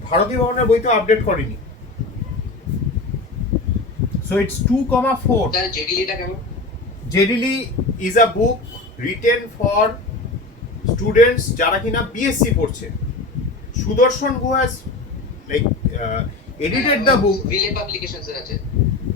Bharatiya ভবনের বইতেও আপডেট করেনি। So it's 2,4। তাহলে জেডিলিটা কেমন? J D Lee is a book written for students যারা কিনা বিএসসি পড়ছে। Sudarshan who has like edited the book, Wiley publications এর আছে।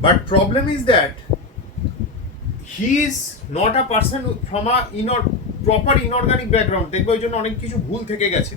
but problem is that he is not a person from a proper inorganic background. দেখবো ওই জন্য অনেক কিছু ভুল থেকে গেছে।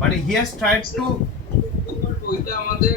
মানে he has tried to ওইটা আমাদের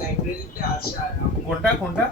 লাইব্রেরিতে আছে। কোনটা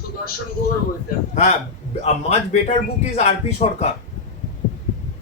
সুদর্শন গুহর বইটা। হ্যাঁ, a much better book is RP Sarkar,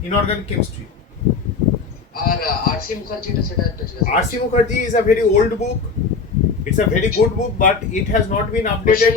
inorganic chemistry. আর আরসি মুখার্জিটা সেটা একটা ছিল। RC Mukherjee is a very old book. It's a very good book, but it has not been updated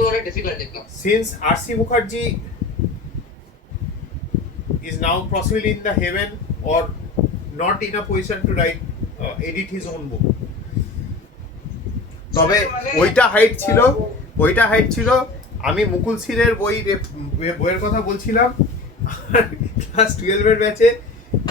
since RC Mukherjee is now possibly in the heaven or not in a position to write edit his own book. তবে ওইটা height ছিল। আমি মুকুল সিরের বইয়ের কথা বলছিলাম, class 12 এর ব্যাচে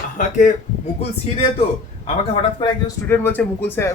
আমাকে মুকুল সিরে তো আমাকে হঠাৎ করে একজন স্টুডেন্ট বলছে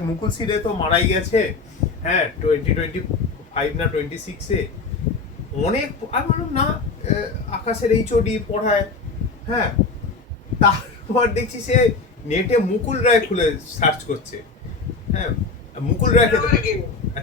মুকুল সিরে তো মারাই গেছে, হ্যাঁ 2025 না 26-এ অনেক। আমি বললাম না, আকাশের এইচওডি পড়ায়। হ্যাঁ, তারপর দেখছি সে নেটে মুকুল রায় খুলে সার্চ করছে। হ্যাঁ, মুকুল রায়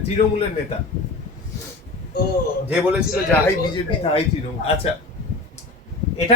তৃণমূলের নেতা, যে বলেছিল যাহাই বিজেপি তাহাই তৃণমূল। আচ্ছা, এটা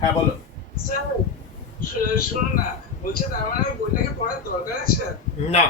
হ্যাঁ বলো। শোনো না, বলছে তার মানে বইটাকে পড়ার দরকার আছে না?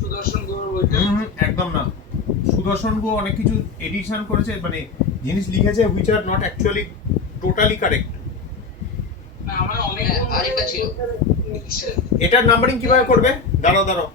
সুদর্শন গুহর বইটা একদম না। সুদর্শন গুহ অনেক কিছু এডিশন করেছে, মানে জিনিস লিখেছে which are not actually totally correct. না, আমার অনেক আরেকটা ছিল। এটার নাম্বারিং কিভাবে করবে? দাঁড়াও,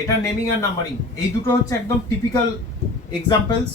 এটার নেমিং আর নাম্বারিং এই দুটো হচ্ছে একদম টিপিক্যাল এক্সাম্পলস।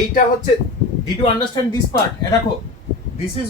এইটা হচ্ছে, did you understand this part? দেখো, this is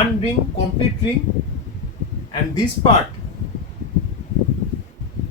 one ring, complete ring, and this part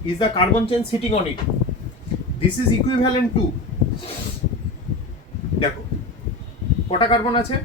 is the carbon chain sitting on it. This is equivalent to, দেখো কটা কার্বন আছে?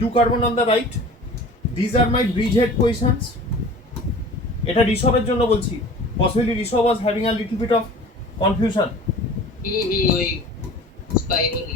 2 carbon on the right. These are my bridgehead positions. এটা ঋষভের জন্য বলছি, possibly Rishabh was having a little bit of confusion. ওই spiral.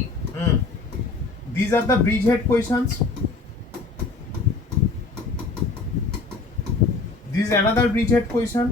These are the bridgehead positions. This is another bridgehead position.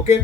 Okay.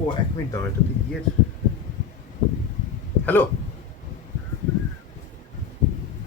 Oh, এক minute দাও, এটা তো ইয়ের। Hello,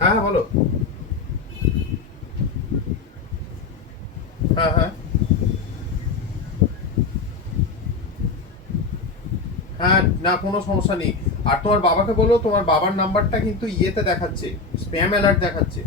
হ্যাঁ বলো। হ্যাঁ, না কোনো সমস্যা নেই। আর তোমার বাবাকে বলো, তোমার বাবার নাম্বারটা কিন্তু ইয়েতে দেখাচ্ছে, স্প্যাম অ্যালার্ট দেখাচ্ছে।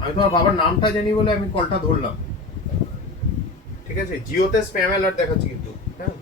আমি তোমার বাবার নামটা জানি বলে আমি কলটা ধরলাম। ঠিক আছে, জিওতে স্প্যাম অ্যালার্ট দেখাচ্ছে কিন্তু। হ্যাঁ,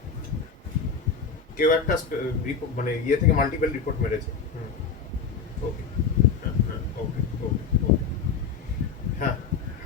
কেউ একটা মানে ইয়ে থেকে মাল্টিপল রিপোর্ট মেরেছে। ওকে,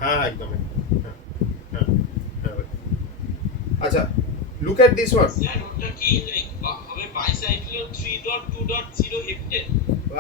হ্যাঁ একদম। হ্যাঁ, আচ্ছা, লুক এট দিস ওয়ান। ওটা কি লাইক হবে বাইসাইক্লোন 3.2.0 হেক্টের?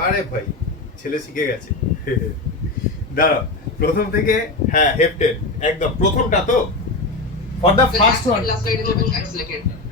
আরে ভাই, ছেলে শিখে গেছে। দাঁড়াও, প্রথম থেকে। হ্যাঁ, হেপ্টেন একদম প্রথমটা তো, ফর দ্য ফার্স্ট ওয়ান।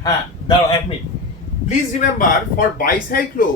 হ্যাঁ, দাঁড়াও এক minute. Please remember, for bicyclo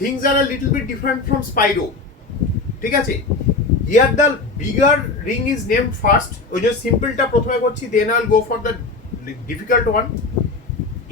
things are a little bit different from spiro. ঠিক আছে, here the bigger ring is named first. ওই জন্য সিম্পলটা প্রথমে করছি, then I will go for the difficult one.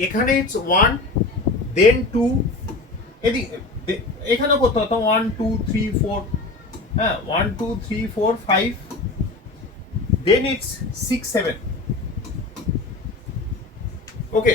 এখানে ইটস 1, দেন 2, এখানেও করতে হতো 1 2 3 4। হ্যাঁ, 1 2 3 4 5, দেন ইটস 6 7। ওকে,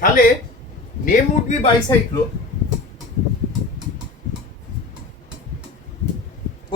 তাহলে name would be bicyclo.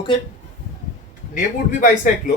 Okay, name would be bicyclo.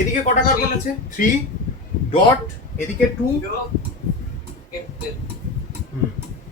এদিকে কটা কার্বন আছে? 3 ডট এদিকে 2।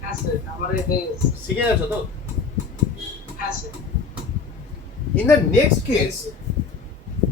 হ্যাঁ স্যার আমার এটাই শিখে গেছো তো? হ্যাঁ sir In the next case,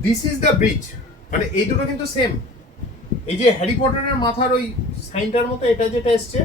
this is the bridge. মানে এই দুটো কিন্তু সেম। এই যে হ্যারি পটারের মাথার ওই সাইনটার মতো এটা যেটা এসছে,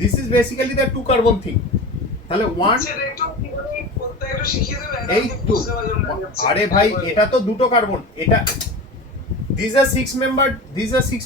this is basically the 2 carbon thing. তাহলে 1 সেটা একটু কি করে করতে একটু শিখিয়ে দেবেন এই তো, আরে ভাই এটা তো দুটো কার্বন, এটা these are 6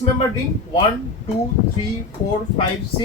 member ring, 1 2 3 4 5 6.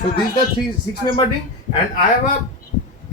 So these are 6 member ring and I have a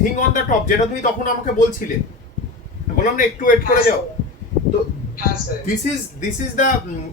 thing on the top যেটা তুমি তখন আমাকে বলছিলে, বললাম না একটু ওয়েট করে যাও। তো হ্যাঁ স্যার দিস ইজ দ্য,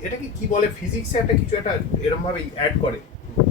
এটাকে কি বলে ফিজিক্সে একটা কিছু একটা এরকম ভাবে অ্যাড করে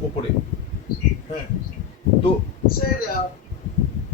উপরে। হ্যাঁ তো স্যার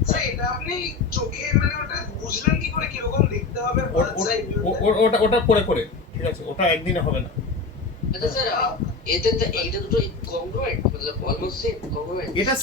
স্যার এটা আপনি চোখে মানে ওটা বুঝলেন কি করে কিরকম দেখতে হবে ওটা করে ঠিক আছে, ওটা একদিনে হবে না। আচ্ছা স্যার এতে তো এইটা দুটো কংগ্রুয়েন্ট मतलब অলমোস্ট সেম কংগ্রুয়েন্ট। এটা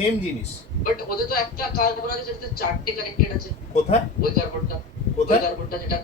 সেম জিনিস, বাট ওদের তো একটা কার্বন আছে যেটাতে চারটে কানেক্টেড আছে। কোথায় ওই কার্বনটা যেটা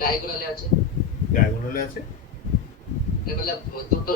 ডায়াগোনালে আছে मतलब দুটো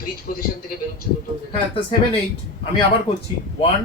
ব্রিজ পজিশন থেকে বেরোচ্ছে দুটো। হ্যাঁ তো 7 8 আমি আবার করছি 1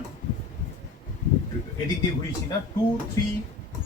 এদিক দিয়ে ঘুরিয়েছি না, 2 3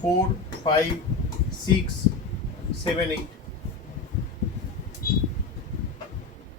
4 5 6 7 8।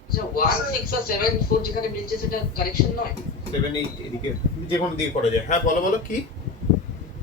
আচ্ছা 1 6 আর 7 4 যেখানে মিলছে সেটা কারেকশন নয়? 7 8 এদিকে যে কোনো দিকে করা যায়। হ্যাঁ বলো কি?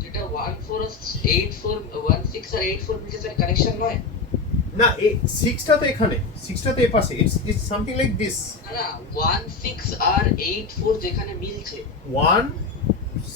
যেটা 1 4 আর 8 4 1 6 আর 8 4 মিলছে সেটা কানেকশন নয়? না এই 6টা তো এখানে, 6টা তো এই পাশে, ইটস সামথিং লাইক দিস। না 1 6 আর 8 4 যেখানে মিলছে 1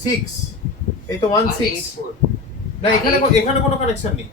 6 এই তো 1 6 না এখানে কোনো কানেকশন নেই,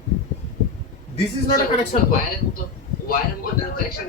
this is not a connection point. ওয়্যারের মধ্যে কানেকশন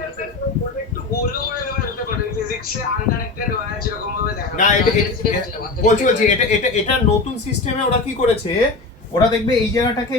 একটু গোলও করে দেওয়া যেতে পারে ফিজিক্সে আনকানেক্টেড ওয়্যার যেরকম ভাবে দেখা না বলছি এটা নতুন সিস্টেমে ওরা কি করেছে, ওরা দেখবে এই জায়গাটাকে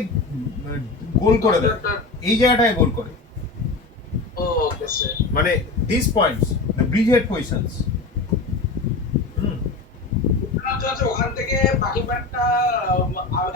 গোল করে দেয়, এই জায়গাটাকে গোল করে। ওকে স্যার মানে this points the bridge head positions. আচ্ছা ওখান থেকে বাকি পার্টটা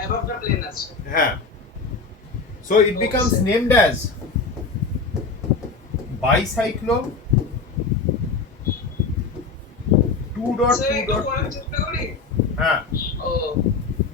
অ্যাবাভটা প্লেন আছে। হ্যাঁ so it becomes named as bicyclo 2.2. চেষ্টা করি। হ্যাঁ ও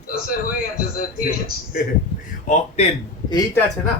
তো স্যার হয়ে গেছে স্যার ঠিক আছে। অক্টেন 8 আছে না,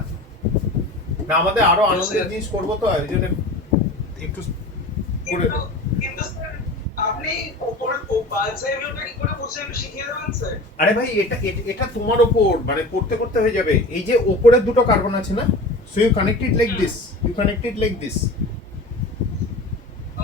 আমাদের আরো আনন্দের জিনিস করবো তো এই জন্য একটু করে কিন্তু স্যার আপনি ওপর বালসাইডটা কি করে বুঝে একটু শিখিয়ে দেবেন স্যার? আরে ভাই এটা তোমার উপর মানে করতে হয়ে যাবে। এই যে উপরের দুটো কার্বন আছে না, so you connect it like this,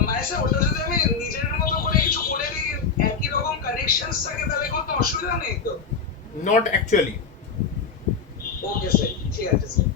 মানে স্যার ওটা যদি আমি নিজের মতো করে কিছু করে দিই একই রকম কানেকশনস থাকে তাহলে কোনো অসুবিধা নেই তো? Not actually. ওকে স্যার ঠিক আছে sir.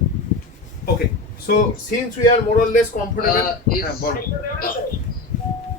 Okay so since we are more or less comfortable. হ্যাঁ বলো।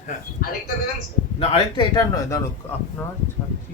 হ্যাঁ আরেকটা দেবেন স্যার? না আরেকটা এটা নয়, দাঁড়ো আপনার ছাত্রী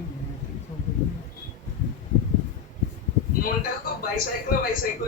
মনটা খুব বাইসাইক্লো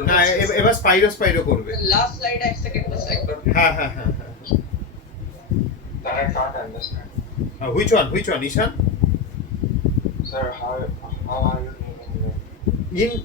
না এবার স্পাইরো করবে। লাস্ট স্লাইড 1 সেকেন্ড বাস একবার। হ্যাঁ That I can't understand. Which one, Ishan? Sir, how are you naming them?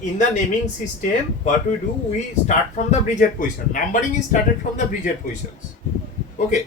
In the naming system, what we do, we start from the bridgehead position. Numbering is started from the bridgehead positions. Okay.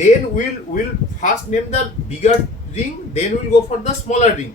Then we'll first name the bigger ring, then we'll go for the smaller ring.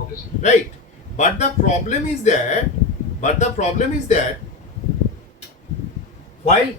Okay, sir. Right? But the problem is that while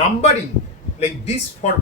numbering like this for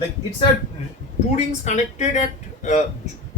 like it's a two rings connected at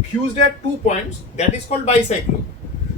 fused at 2 points, that is called bicyclo.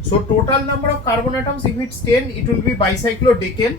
So total number of carbon atoms, if it's 10 it will be bicyclodecane.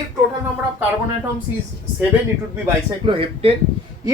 If total number of carbon atoms is 7 it would be bicycloheptane.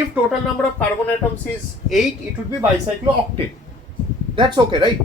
If total number of carbon atoms is 8 it would be bicyclooctane. That's okay, right?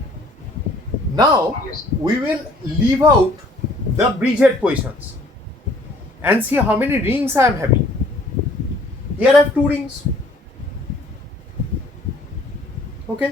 Now we will leave out the bridgehead positions and see how many rings I am having. Here I have 2 rings. Okay.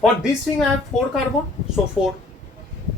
For this ring I have 4 carbon, so 4.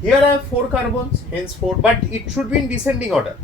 Here I have 4 carbons, hence 4, but it should be in descending order.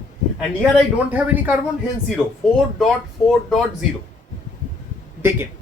And here I don't have any carbon, hence 0. 4.4.0. Decade.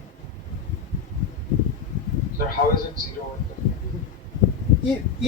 Sir, how is it 0?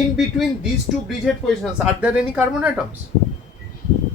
In between these two bridgehead positions, are there any carbon atoms?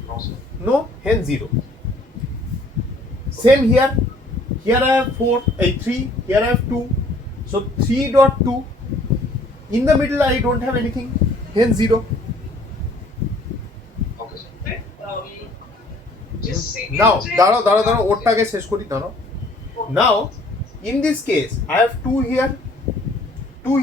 No, sir. No, hence 0. Same here. Here I have 3, here I have 2. So 3.2. In the middle I don't have anything, hence 0. Okay, sir. Just second Now, যে- দাঁড়াও ওরটাকে শেষ করি দাঁড়াও. Now, in this case, I have 2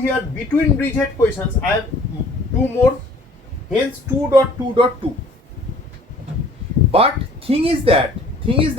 here, between bridgehead positions, I have 2 more, hence 2.2.2. But thing is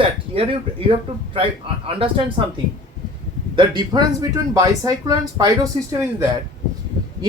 that here you have to try understand something. The difference between bicyclo and spiral system is that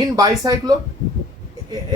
in bicyclo,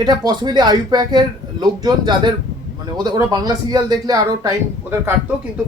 এটা possibly IUPAC এর লোকজন যাদের মানে ওরা Bangla serial দেখলে আরো time ওদের কাটতো, কিন্তু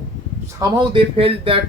somehow they felt that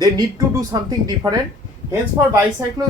they need to do something different. Hence for bicyclo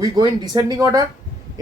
we go in descending order.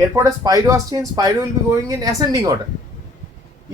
এরপরে স্পাইরো আসছে, স্পাইরো will be going in ascending order.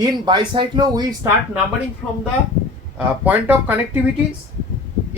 In bicyclo we start numbering from the point of connectivities.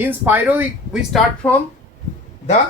In spiral we start from the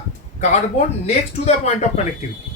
carbon next to the point of connectivity.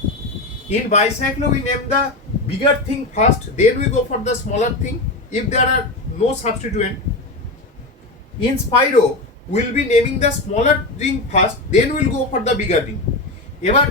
In bicyclo we name the bigger thing first, then we go for the smaller thing if there are no substituent. In spiral we'll be naming the smaller ring first, then we'll go for the bigger ring. এবার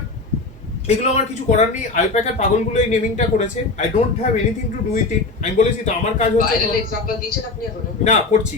এগুলো আমার কিছু করার নেই, IUPAC এর পাগলগুলো এই নেমিংটা করেছে, I don't have anything to do with it. আমি বলেছি তো আমার কাজ হচ্ছে ভাইরাল এক্সাম্পল দিয়েছেন আপনি এখন? না করছি,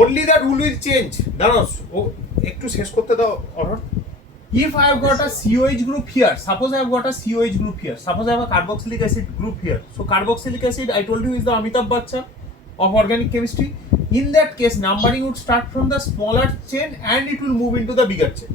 only the rule will change. দাঁড়াও ও একটু শেষ করতে দাও অর্হর। If I have got a COH group here, suppose I have got a COH group here, suppose I have a carboxylic acid group here. So carboxylic acid, I told you, is the Amitabh Bachchan of organic chemistry. In that case, numbering would start from the smaller chain and it will move into the bigger chain.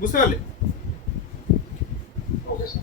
বুঝতে পারলে? Okay, sir.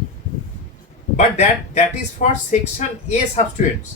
But that is for section A substituents.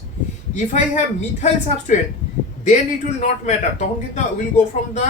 If I have methyl substituent, then it will not matter. তখন কিন্তু will go from the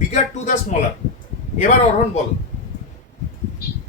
bigger to the smaller. এবার অরহন বলো।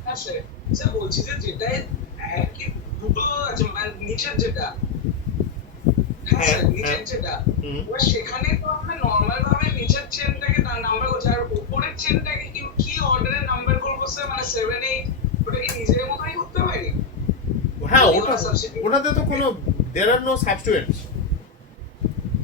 হ্যাঁ sir, sir বলছি যে যেটা একই দুটো আছে মানে নিচের যেটা, হ্যাঁ স্যার নিচের যেটা, এবার সেখানে তো আমরা নর্মাল ভাবে নিচের চেনটাকে নাম্বার করছি, আর উপরের চেনটাকে কি অর্ডারে নাম্বার করবো স্যার? মানে 7 8 ওটা কি নিজের মতোই করতে পারি? হ্যাঁ ওটাতে তো কোনো there are no substituents.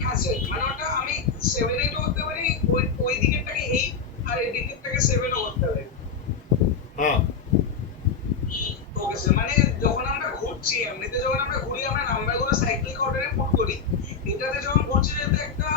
হ্যাঁ স্যার, মানে ওটা আমি 7 8 করতে পারি, ওই দিকেরটাকে 8 আর এই দিকেরটাকে 7 করতে পারি। হ্যাঁ ওকে স্যার, মানে যখন আমরা ঘুরছি এমনিতে যখন আমরা ঘুরি আমরা নাম্বারগুলো সাইক্লিক অর্ডারে পুট করি, এটাতে যখন ঘুরছি যেতে একটা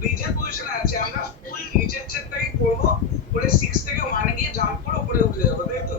ব্রিজের পজিশন আছে, আমরা ফুল নিচের চেনটাকে করব, করে 6 থেকে 1 এ গিয়ে জাম্প করে উপরে উঠে যাব, তাই তো?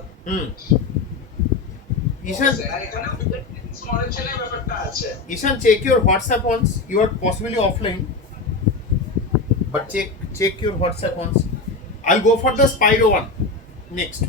ঈশান, আর এখানেও স্মল চেনের ব্যাপারটা আছে। Ishan, check your WhatsApp once. You are possibly offline, but check your WhatsApp once. I'll go for the Spyro one next.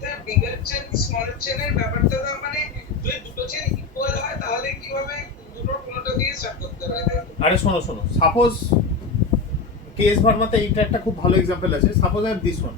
Sir bigger chain small চেনের ব্যাপারটা তো মানে যদি দুটো চেন ইকুয়াল হয় তাহলে কিভাবে দুটোর কোনটা দিয়ে স্টার্ট করতে হয়? আরে শোনো সাপোজ কেএস ভার্মাতে এইটা একটা খুব ভালো এক্সাম্পল আছে। Suppose I have this one,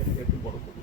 এটাকে একটু বড় করি,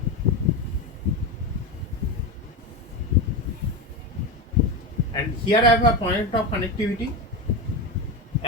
and here I have a point of connectivity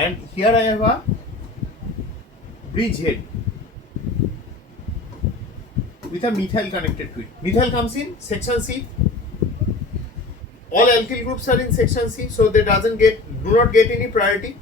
and here I have a bridgehead with a methyl connected to it. Methyl comes in section C. All alkyl groups are in section C, so they do not get any priority.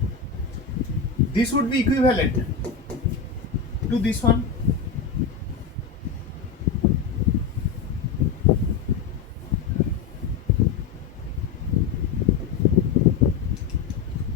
This would be equivalent to this one.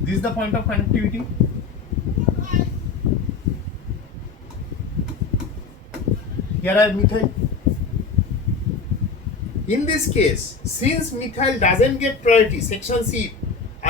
This is the point of connectivity. Here I have methyl. In this case, since methyl doesn't get priority, section C,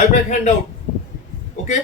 IUPAC handout, okay?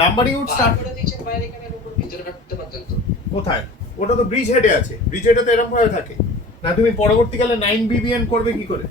Numbering would start. করে দিয়েছেন বাইরে, এখানে এর উপর ভিতরে রাখতে পারতেন তো। কোথায়? ওটা তো ব্রিজ হেডে আছে, ব্রিজ হেডে তো এরকম ভাবে থাকে না। তুমি পরবর্তীকালে 9 BBN করবে কি করে?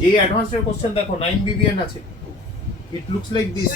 যে অ্যাডভান্সড কোশ্চেন দেখো 9 BBN আছে, it looks like this,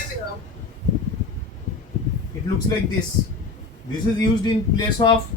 This is used in place of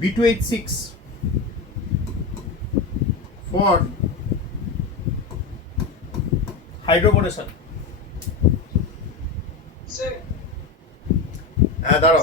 B2H6 for hydroboration. Sir দাঁড়াও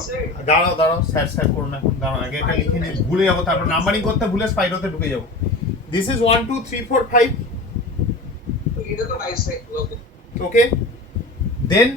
দাঁড়াও দাঁড়াও স্যার স্যার করুন এখন, দাঁড়াও আগে এটা লিখে নিই, ভুলে যাবো তারপর নাম্বারিং করতে ভুলে স্পাইরোতে ঢুকে যাবো। দিস ইজ 1 2 3 4 5, এটা তো bicycle. okay, then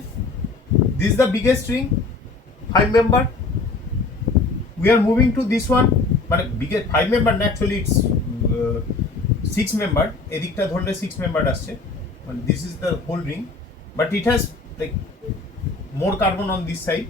this is the biggest ring, 5 member. We are moving to this one, but biggest 5 member actually it's 6 member, এদিকটা ধরলে 6 member আসছে, মানে this is the whole ring, but it has like more carbon on this side.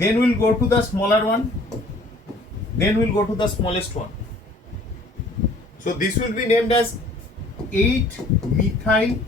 Then we'll go to the smaller one, then we'll go to the smallest one. So this will be named as 8 methyl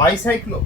bicyclo.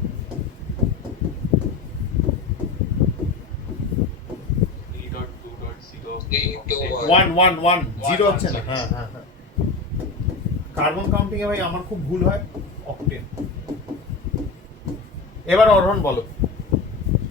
1 0 হচ্ছে না, হ্যাঁ হ্যাঁ হ্যাঁ, carbon counting এ ভাই আমার খুব ভুল হয়, অক্টেন। এবার অরহন বলো,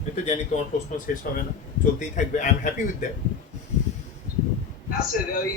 আমি তো জানি তোমার প্রশ্ন শেষ হবে না, চলতেই থাকবে, I am happy with that. না স্যার ওই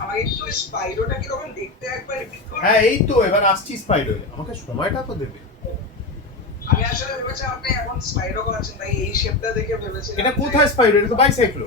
আমাকে একটু স্পাইরোটা কিরকম দেখতে একবার রিপিট করুন। হ্যাঁ এই তো এবার আসছি স্পাইরো, আমাকে সময়টা তো দেবে। আমি আসলে ভেবেছি আপনি এখন স্পাইরো করাচ্ছেন, তাই এই শেপটা দেখে ভেবেছিলাম এটা কোথায় স্পাইরো? এটা তো বাইসাইক্লো।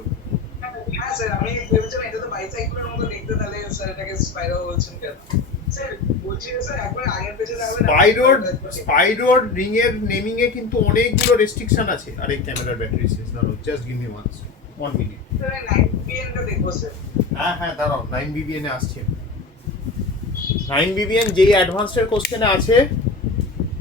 হ্যাঁ স্যার আমি ভেবেছিলাম এটা তো বাইসাইকেলের মতো দেখতে, তাহলে স্যার এটাকে স্পাইরো বলছেন কেন? স্যার বলছি স্যার একবার আগের পেজে যাবেন। স্পাইরোর রিং এর নেমিং এ কিন্তু অনেকগুলো রেস্ট্রিকশন আছে। আরে ক্যামেরার ব্যাটারি শেষ, দাঁড়াও just give me 1 minute. Sir 9 টা দেখবো স্যার। হ্যাঁ হ্যাঁ দাঁড়াও, 9 BBN এ আসছে। 9 BBN যেই অ্যাডভান্সড এর কোশ্চেনে আছে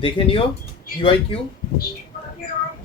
দেখে নিও, QIQ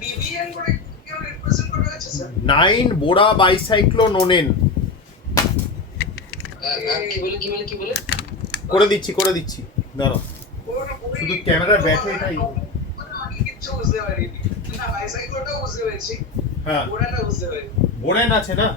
বিবিএন করে কেউ রিপ্রেজেন্ট করা হয়েছে স্যার? 9 বোরা বাইসাইক্লোনোনেন। কি বলে করে দিচ্ছি দাঁড়াও, শুধু ক্যামেরার ব্যাটারিটাই। আমি কিছু বুঝতে পারিনি। না বাইসাইকেলটাও বুঝতে পেরেছি, হ্যাঁ ওরাটা বুঝতে পারিনি। বোরেন আছে না,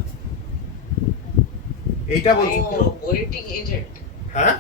এইটা বলছি। বোরেটিং এজেন্ট, হ্যাঁ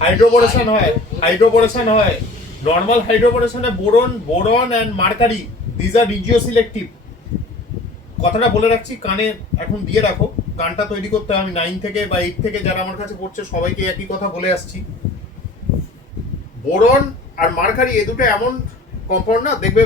হাইড্রোবোরেশন হয়, নরমাল হাইড্রোবোরেশনে boron and mercury, this are regioselective. কথাটা বলে রাখছি, কানে এখন দিয়ে রাখো, কানটা তৈরি করতে হবে। আমি 9 থেকে বা 8 থেকে যারা আমার কাছে পড়ছে সবাইকে একই কথা বলে আসছি, বোরন আর মার্কারি এ দুটো এমন কম্পাউন্ড না, দেখবে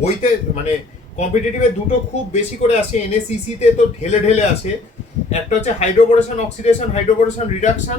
বইতে মানে কম্পিটিটিভে দুটো খুব বেশি করে আসে, NACC তে তো ঢেলে আসে। একটা হচ্ছে হাইড্রোবোরেশন অক্সিডেশন, হাইড্রোবোরেশন রিডাকশন,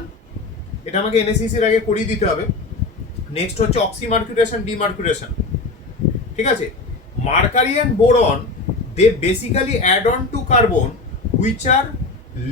এটা আমাকে NACC এর আগে করিয়ে দিতে হবে। নেক্সট হচ্ছে অক্সিমার্কুরেশন, ডিমার্কুরেশন, ঠিক আছে। Mercury and boron they basically add on to carbon which are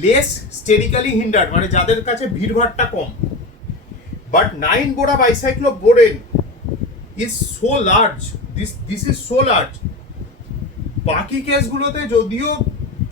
less sterically hindered, মানে যাদের কাছে ভিড়ভাড়টা কম। but 9 bora bicycloborane is so large, this is so large, বাকি কেসগুলোতে যদিও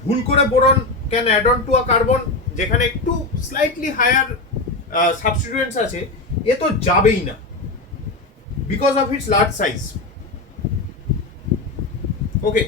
ভুল করে boron can add on to a carbon যেখানে একটু slightly higher সাবস্টিটিউয়েন্টস আছে, এ তো যাবেই না because of its large size. Okay,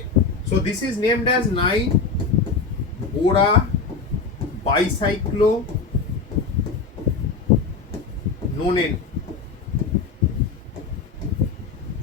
so this is named as 9 bora bicyclononen.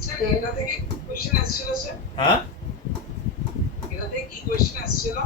Sir এটা থেকে কোশ্চেন আসছিল স্যার? হ্যাঁ এটা থেকে কি কোশ্চেন আসছিল?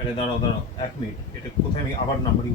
আরে দাঁড়াও 1 মিনিট, এটা কোথায় আমি আবার নাম্বারিং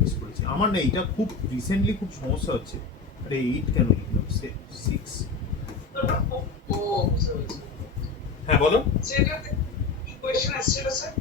মিস করেছি। আমার না এটা খুব রিসেন্টলি খুব সমস্যা হচ্ছে। আরে 8 কেন লিখলাম, 6। ও বুঝতে পেরেছি। হ্যাঁ বলো। সেটা থেকে কি কোশ্চেন আসছিল স্যার?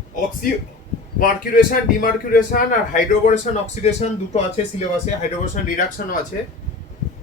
মার্কুরেশন, ডিমার্কুরেশন আর হাইড্রোবোরেশন অক্সিডেশন দুটো আছে সিলেবাসে, হাইড্রোবোরেশন রিডাকশনও আছে।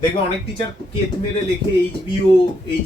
দেখবে অনেক টিচার কেত মেরে লেখে HBO,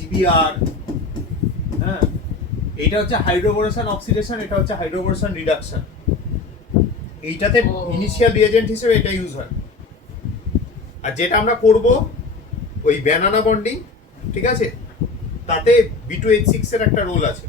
HBR। হ্যাঁ, এইটা হচ্ছে হাইড্রোবোরেশন অক্সিডেশন, এটা হচ্ছে হাইড্রোবোরেশন রিডাকশন। এইটাতে ইনিশিয়াল রিএজেন্ট হিসেবে এটা ইউজ হয়। আর যেটা আমরা করব ওই ব্যানানা বন্ডিং, ঠিক আছে, তাতে B2H6 এর একটা রোল আছে।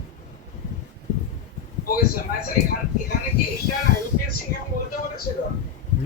ওকে স্যার, মানে স্যার এখানে কি এটা IUPAC সিঙ্গেল বলতে বলেছিল?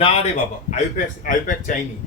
না রে বাবা, IUPAC চাইনি।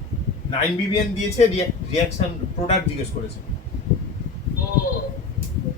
9 BBN দিয়েছে, রিঅ্যাকশন প্রোডাক্ট জিজ্ঞেস করেছে। ও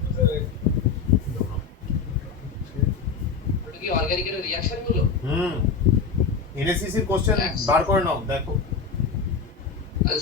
বুঝতে পেরেছি। ওটা কি অর্গানিকের রিঅ্যাকশন গুলো? NACC কোশ্চেন বার করে নাও, দেখো।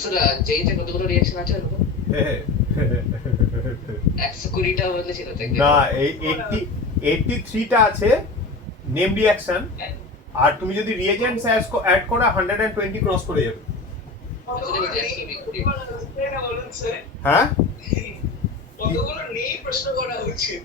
স্যার যেইতে কতগুলো রিঅ্যাকশন আছে? 120টা বলেছিল তাই না, এই 83টা আছে নেম রিঅ্যাকশন, আর তুমি যদি রিএজেন্টস অ্যাড করো 120 ক্রস করে যাবে। কতগুলো বলুন স্যার, হ্যাঁ, কতগুলো নেই প্রশ্ন করা উচিত।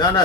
না না,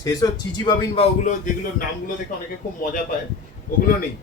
সেসব চিচি বাবিন বা ওগুলো যেগুলো নামগুলো দেখে অনেকে খুব মজা পায়, ওগুলো নেই।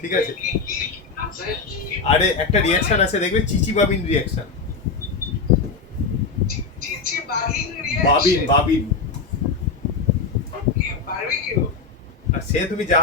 ঠিক আছে, আরে একটা রিঅ্যাকশন আছে দেখবে, চিচি বাবিন রিঅ্যাকশন। চিচি বাগিং বাবিন রিঅ্যাকশন, বাবিন বারবিকিউ, আর সে তুমি যা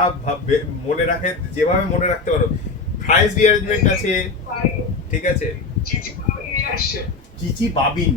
মনে রাখে, যেভাবে মনে রাখতে পারো। ফ্রাইজ রিঅ্যারেঞ্জমেন্ট আছে, ঠিক আছে, চিচি বাগিং রিঅ্যাকশন, চিচি বাবিন।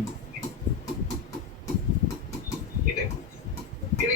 এটা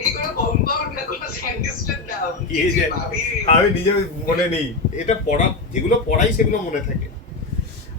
কি কোনো কম্পাউন্ড না কোনো সায়েন্টিস্টের নাম? এই যে, চিচি বাগিং আমি নিজে মনে নেই, এটা পড়া যেগুলো পড়াই সেগুলো মনে থাকে।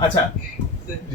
আচ্ছা,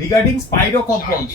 রিগার্ডিং স্পাইরো কম্পাউন্ড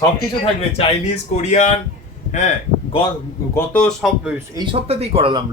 সবকিছু থাকবে, চাইনিজ, কোরিয়ান। হ্যাঁ, গত এই সপ্তাহতেই করালাম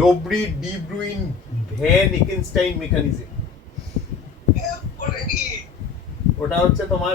লোব্রি, ডি ব্রুইন, ভ্যান একেনস্টাইন মেকানিজম। ওটা কি? ওটা হচ্ছে তোমার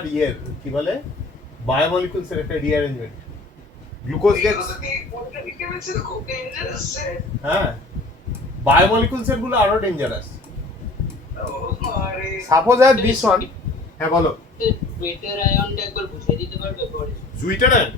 কি বলে, বায়োমলিকুলস এর একটা রিঅ্যারেঞ্জমেন্ট। গ্লুকোজ গ্যাস, ওটা কি কেমিস্ট্রি তো খুব ডেঞ্জারাস স্যার। হ্যাঁ, বায়োমলিকুলস এর গুলো আরো ডেঞ্জারাস। আরে সাপোজ আর দিস ওয়ান, হ্যাঁ বলো। বেটার আয়নটা একবার বুঝিয়ে দিতে পারবে পরে? জুইটার হ্যাঁ,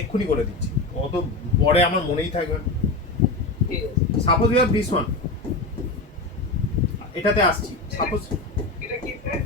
এক্ষুনি করে দিচ্ছি, অত পরে আমার মনেই থাকবে না। ঠিক আছে। Suppose you have this one, এটাতে আসছি। সাপোজ এটা কি স্যার?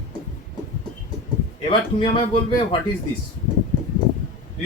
এবার তুমি আমায় বলবে হোয়াট ইজ দিস।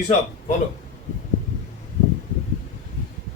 ঋষভ বলো।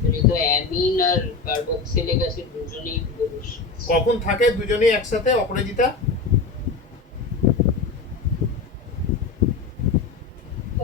এটা তো অ্যামিন আর কার্বক্সিলিক অ্যাসিড দুজনেই পুরুষ। কখন থাকে দুজনেই একসাথে অপরাজিতা?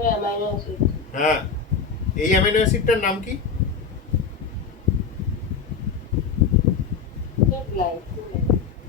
অ্যামাইনো অ্যাসিড, হ্যাঁ, এই অ্যামিনো অ্যাসিডটার নাম কি? গ্লাইসিন,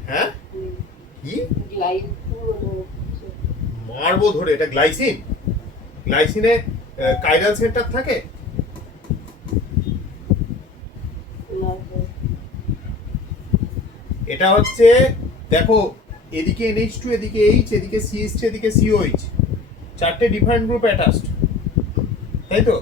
হ্যাঁ, কি গ্লাইসিন মারবো ধরে, এটা গ্লাইসিন। গ্লাইসিনে কাইরাল সেন্টার থাকে। না স্যার, এটা হচ্ছে, দেখো, এদিকে NH2, এদিকে H, এদিকে CH3, এদিকে COH, চারটে ডিফারেন্ট গ্রুপ অ্যাটাচড, তাই তো?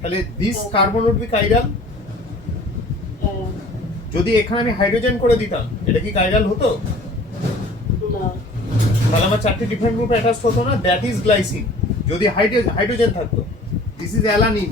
তাহলে this carbon would be chiral. হ্যাঁ, যদি এখানে আমি হাইড্রোজেন করে দিতাম, এটা কি কাইরাল হতো? না, তাহলে আমার চারটে ডিফারেন্ট গ্রুপ অ্যাটাচড হতো না, দ্যাট ইজ গ্লাইসিন। যদি হাইড্রোজেন থাকতো, দিস ইজ অ্যালানিন।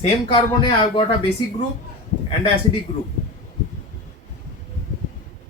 সেম কার্বনে I got a basic group and acidic group,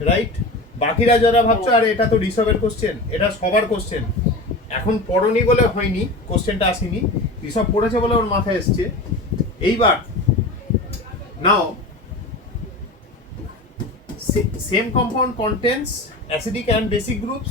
right? বাকিরা যারা ভাবছো আর এটা তো ঋষভের কোশ্চেন, এটা সবার কোশ্চেন, এখন পড়নি বলে হয়নি, কোশ্চেনটা আসেনি, ঋষভ পড়েছে বলে ওর মাথায় এসছে। এইবার নাও, same compound contains acidic and basic groups,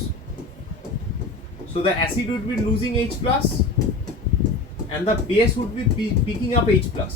so the acid would be losing H plus and the base would be picking up H plus.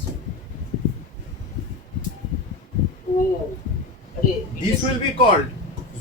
আরে This will be called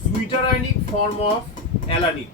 zwitterionic form of alanine.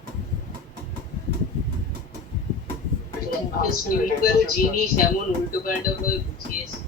Simple জিনিস এমন উল্টো পাল্টা ভাবে বুঝিয়েছে।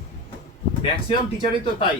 Maximum টিচারই তো তাই,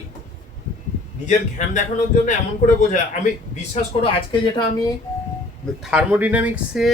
নিজের জ্ঞান দেখানোর জন্য এমন করে বোঝায়। আমি বিশ্বাস করো, আজকে যেটা আমি থার্মোডিনামিক্সে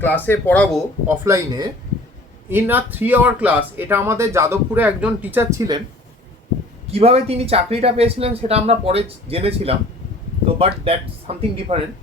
ক্লাসে পড়াবো অফলাইনে, ইন আ 3 আওয়ার ক্লাস, এটা আমাদের যাদবপুরে একজন টিচার ছিলেন। কিভাবে তিনি চাকরিটা পেয়েছিলেন সেটা আমরা পরে জেনেছিলাম, তো বাট দ্যাট সামথিং ডিফারেন্ট।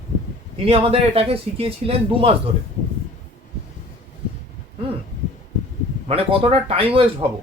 তিনি আমাদের এটাকে শিখিয়েছিলেন 2 মাস ধরে। মানে কতটা টাইম ওয়েস্ট ভাবো।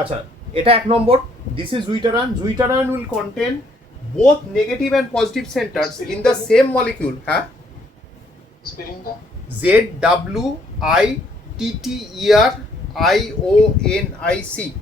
আচ্ছা, এটা 1 নম্বর। This is zwitterion. Zwitterion will contain both negative and positive centers in the same molecule. হ্যাঁ, স্পেলিংটা ZWITTERIONIC।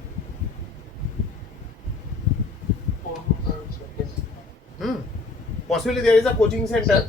Possibly there is a coaching center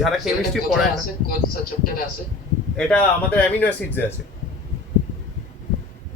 যারা কেমিস্ট্রি পড়ায় না। কোন চ্যাপ্টারে আছে? এটা আমাদের অ্যামিনো অ্যাসিডসে আছে,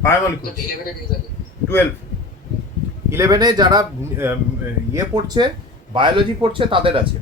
বায়োমলিকুলস। 11 এ দিয়ে থাকে। 12 11 এ যারা ইয়ে পড়ছে, বায়োলজি পড়ছে, তাদের আছে।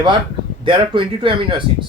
এবার দেয়ার আর 22 অ্যামিনো অ্যাসিডস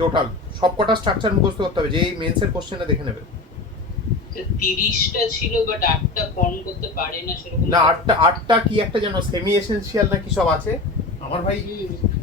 টোটাল। সবকটা স্ট্রাকচার মুখস্থ করতে হবে, যেই মেন্সের কোশ্চেনে দেখে নেবে। 30টা ছিল বাট 8টা ফর্ম করতে পারে না সেরকম। না, আটটা কি একটা যেন সেমি এসেনশিয়াল না কি সব আছে, আমার ভাই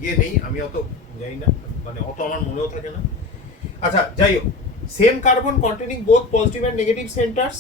ইয়ে নেই, আমি অত জানি না, মানে অত আমার মনেও থাকে না। আচ্ছা যাই হোক, same carbon containing both positive and negative centres,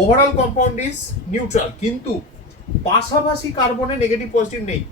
overall compound is neutral, কিন্তু পাশাপাশি কার্বনে নেগেটিভ পজিটিভ নেই।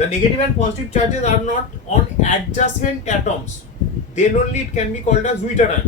The negative and positive charges are not on adjacent atoms. Then only it can be called as Zwitterion.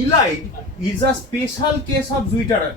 Ylide is a special case of Zwitterion.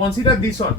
Consider this one.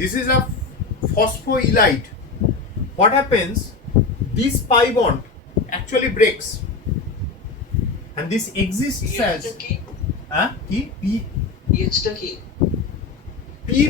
This is a phosphoylide. What happens? This pi bond actually breaks, and this exists as কি P পিএইচটা কি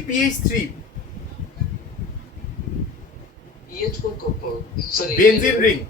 PH3. PH code sorry Benzene ring.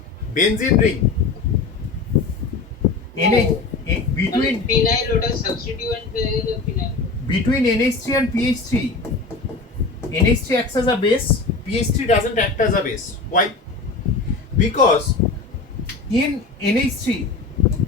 Between phenyl ওটা substituent হয়ে গেল phenyl. between NH3 and PH3, NH3 acts as a base, PH3 doesn't act as a base. Why? Because in NH3,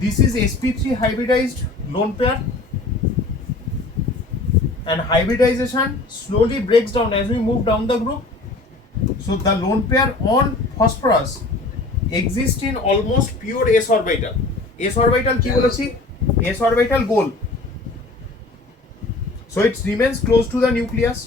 this is sp3 hybridized lone pair, and hybridization slowly breaks down as we move down the group. So the lone pair on phosphorus exists in almost pure s orbital. S orbital ki bolechi? S orbital goal. So it remains close to the nucleus.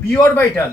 P orbital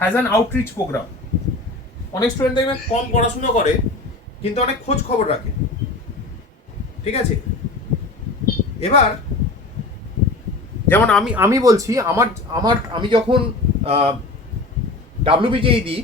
has an outreach program. অনেক student দেখবেন কম পড়াশোনা করে কিন্তু অনেক খোঁজ খবর রাখে, ঠিক আছে? এবার যেমন আমি বলছি আমি যখন WBJE দিই,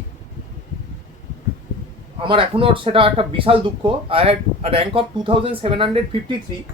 আমার এখনো সেটা একটা বিশাল দুঃখ। I had rank of 2753।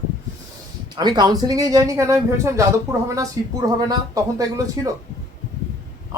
আমি কাউন্সেলিংয়েই যাইনি, কেন আমি ভেবেছিলাম যাদবপুর হবে না, শিবপুর হবে না, তখন তো এগুলো ছিল।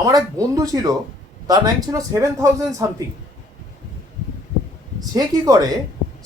আমার এক বন্ধু ছিল, তার র্যাঙ্ক ছিল 7000 সামথিং। সে কি করে,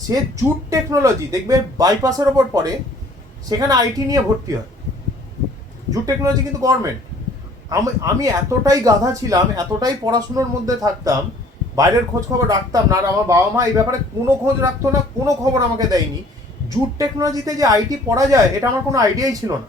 সে জুট টেকনোলজি, দেখবে বাইপাসের ওপর পড়ে, সেখানে আইটি নিয়ে ভর্তি হয়। জুট টেকনোলজি কিন্তু গভর্নমেন্ট। আমি এতটাই গাধা ছিলাম, এতটাই পড়াশুনোর মধ্যে থাকতাম, বাইরের খোঁজ খবর রাখতাম না, আর আমার বাবা মা এই ব্যাপারে কোনো খোঁজ রাখতো না, কোনো খবর আমাকে দেয়নি। জুট টেকনোলজিতে যে আইটি পড়া যায় এটা আমার কোনো আইডিয়াই ছিল না।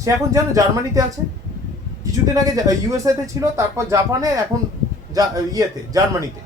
সে এখন জানো জার্মানিতে আছে, কিছুদিন আগে ইউএসএতে ছিল, তারপর জাপানে, এখন জার্মানিতে।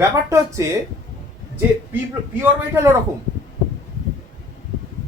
ব্যাপারটা হচ্ছে যে পি অরবিটাল ওরকম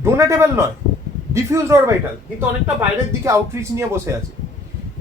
ডোনেটেবল নয়, ডিফিউজড অরবিটাল, কিন্তু অনেকটা বাইরের দিকে আউটরিচ নিয়ে বসে আছে।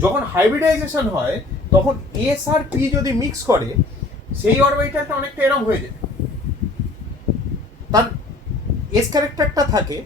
যখন হাইব্রিডাইজেশন হয় তখন এস আর পি যদি মিক্স করে, সেই অরবিটালটা অনেকটা এরম হয়ে যায়। তার এস ক্যারেক্টারটা থাকে,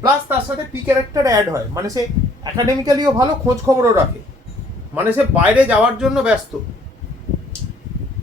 প্লাস তার সাথে পি ক্যারেক্টার অ্যাড হয়, মানে সে একাডেমিক্যালিও ভালো, খোঁজ খবরও রাখে, মানে সে বাইরে যাওয়ার জন্য ব্যস্ত।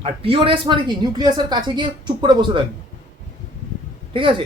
আর পিওর এস মানে কি, নিউক্লিয়াসের কাছে গিয়ে চুপ করে বসে থাকবে, ঠিক আছে?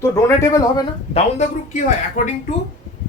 তো ডোনেটেবল হবে না। ডাউন দ্য গ্রুপ কি হয়, according to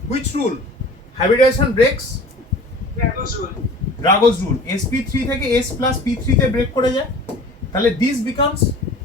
which rule hybridization breaks? Drago's rule. sp3 থেকে s প্লাস p3 তে ব্রেক করে যায়, তাহলে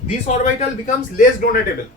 this orbital becomes less donatable,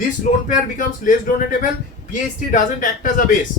this lone pair becomes less donatable, pH3 doesn't act as a base,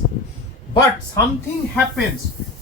but something happens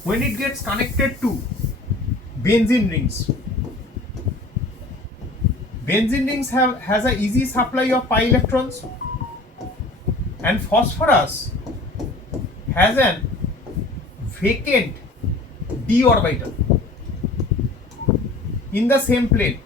when it gets connected to benzene rings. Benzene rings has a easy supply of pi electrons, and phosphorus has an vacant d orbital in the same plane.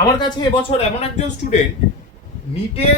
আমার কাছে এবছর এমন একজন student নিটে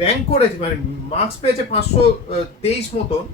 rank করেছে, মানে marks পেয়েছে 523 মতন,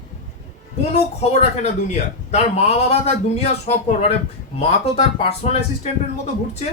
কোনো খবর রাখে না দুনিয়ার। তার মা বাবা তার দুনিয়ার সব খবর, মানে মা তো তার পার্সোনাল অ্যাসিস্ট্যান্টের মতো ঘুরছে।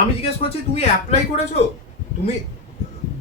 আমি জিজ্ঞেস করছি তুমি অ্যাপ্লাই করেছো, তুমি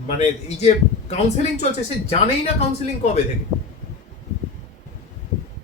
মানে এই যে কাউন্সেলিং চলছে, সে জানেই না কাউন্সেলিং কবে থেকে।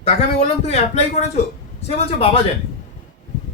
তাকে আমি বললাম তুই অ্যাপ্লাই করেছো, সে বলছে বাবা জানে।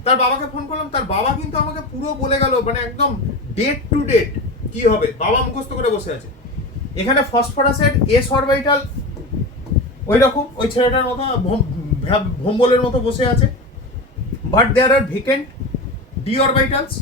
তার বাবাকে ফোন করলাম, তার বাবা কিন্তু আমাকে পুরো বলে গেল, মানে একদম ডেট টু ডেট কি হবে, বাবা মুখস্থ করে বসে আছে। এখানে ফসফরাসের এস অরবিটাল ওই রকম, ওই ছেলেটার মতো ভোম্বলের মতো বসে আছে, but there are vacant d orbitals.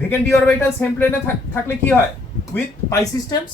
Vacant d orbital same প্লেনে থাকলে কি হয়, with pi systems.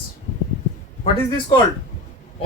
What is this called?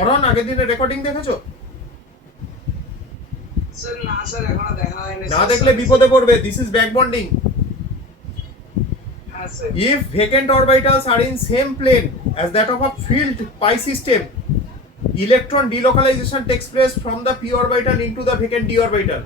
অরন আগের দিনের রেকর্ডিং দেখেছো? স্যার না স্যার এখনো দেখা হয়নি না দেখলে বিপদে পড়বে। This is back bonding. হ্যাঁ sir If vacant orbitals are in same plane as that of a filled pi system, electron delocalization takes place from the p orbital into the vacant d orbital,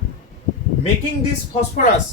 making this phosphorus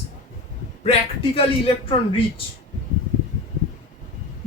practically electron rich.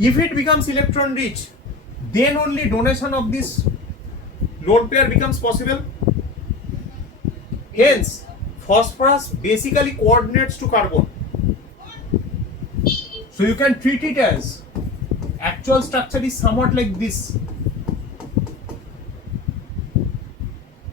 If it becomes electron rich, then only donation of this lone pair becomes possible. Hence, phosphorus basically coordinates to carbon. So you can treat it as actual structure is somewhat like this.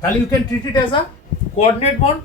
Then you can treat it as a coordinate bond.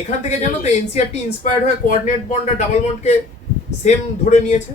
এখান থেকে জানো তো NCERT inspired হয়ে coordinate bond আর double বন্ডকে same ধরে নিয়েছে।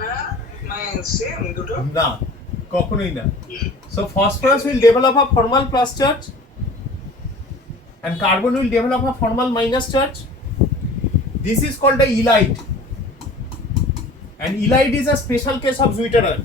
না মানে সেম দুটো না, কখনোই না। So phosphorus will develop a formal plus charge and carbon will develop a formal minus charge. This is called a ylide, and ylide is a special case of Zwitterion,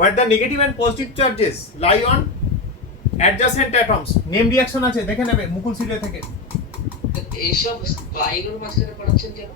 but the negative and positive charges lie on adjacent atoms. Name reaction আছে, দেখে নেবে মুকুল Syria থেকে। এইসব বাইরের মাঝখানে পড়াচ্ছেন কেন?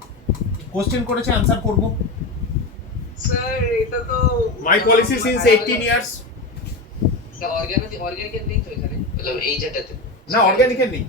Question করেছে, আনসার করব। স্যার এটা তো My policy since 18 years. Organic নেই তো এখানে, मतलब এই যেটাতে না, অর্গানিকের নেই,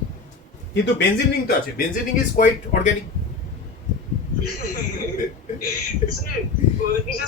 কিন্তু বেনজিন রিং তো আছে। Benzene ring is quite organic.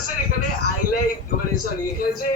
Sir এখানে আইলাইট মানে সরি এখানে যে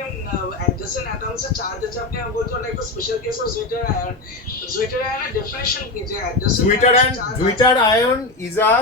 অ্যাডজেসেন্ট অ্যাটমস এর চার্জ আছে আপনি বলতে একটা স্পেশাল কেস অফ জুইটার আয়ন। জুইটার আয়নের ডেফিনিশন কি যে adjacent Zwitter ion is a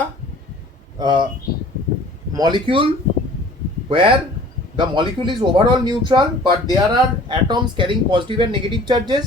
molecule where the molecule is overall neutral, but there are atoms carrying positive and negative charges.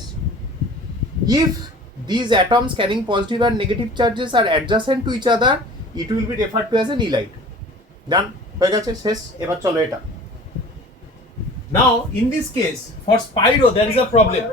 If these atoms carrying positive and negative charges are adjacent to each other, it will be referred to as an ylide. Done? হয়ে গেছে, শেষ। এবার চলো এটা। Now in this case for Spiro there is a problem.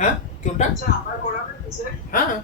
হ্যাঁ কোনটা? আচ্ছা আমার পড়াবেন স্যার? হ্যাঁ,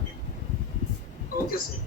ওকে স্যার।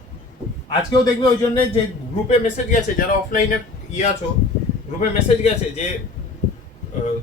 আজকেও দেখবে ওই জন্য যে গ্রুপে মেসেজ গেছে, যারা অফলাইনে আছো গ্রুপে মেসেজ গেছে যে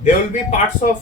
they will be parts of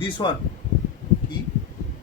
this one. কি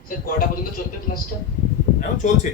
স্যার কটা পর্যন্ত চলবে ক্লাসটা? এখন চলছে,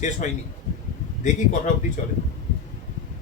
শেষ হয়নি, দেখি কটা অবধি চলে।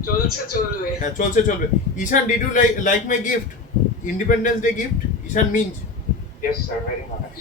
চলবে হ্যাঁ চলবে। Ishan, did you like my gift, independence day gift? Ishan Minz, Yes, sir, very much.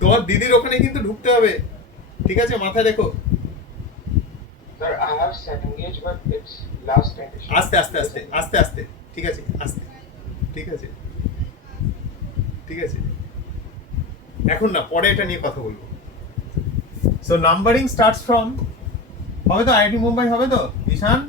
তোমার দিদির ওখানে কিন্তু ঢুকতে হবে, ঠিক আছে? মাথায় রেখো। Sir, I have set engage, but it's last edition. আস্তে, ঠিক আছে, আস্তে, ঠিক আছে, ঠিক আছে। এখন না, পরে এটা নিয়ে কথা বলবো। সো নাম্বারিং স্টার্টস ফ্রম, হবে তো? আইআইটি মুম্বাই হবে তো ঈশান?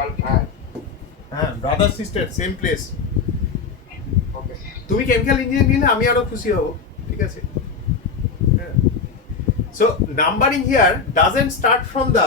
I'll try. হ্যাঁ, brother sister same place. Okay, sir. তুমি কেমিক্যাল ইঞ্জিনিয়ারিং নিলে আমি আরো খুশি হব, ঠিক আছে? So numbering here doesn't start from the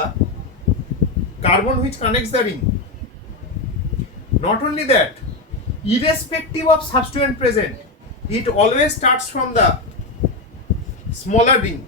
carbon which connects the ring. Not only that, irrespective of substituent present, it always starts from the smaller ring.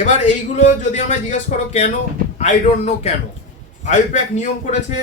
এবার এইগুলো যদি আমায় জিজ্ঞেস করো কেন, আই ডোন্ট নো কেন। IUPAC নিয়ম করেছে,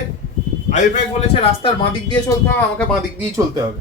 IUPAC বলেছে রাস্তার বাঁ দিক দিয়ে চলতে হবে, আমাকে বাঁ দিক দিয়েই চলতে হবে।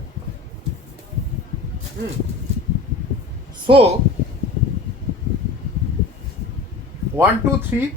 So 1 2 3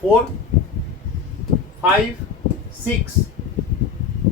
4 5 6,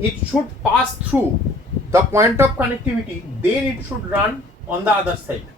it should pass through the point of connectivity, then it should run on the other side.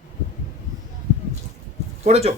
করেছো?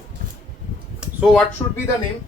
So what should be the name?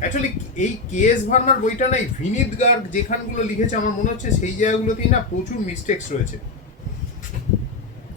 Actually এই কেএস ভার্মার বইটা নাই, ভিনিত গার্গ যেখানগুলো লিখেছে আমার মনে হচ্ছে সেই জায়গাগুলোতেই না প্রচুর মিস্টেক্স রয়েছে।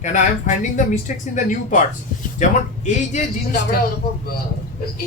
কেন I am finding the mistakes in the new parts. যেমন এই যে জিনিসটা আমরা ওরকম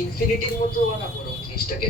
ইনফিনিটির মধ্যে বানাবো জিনিসটাকে।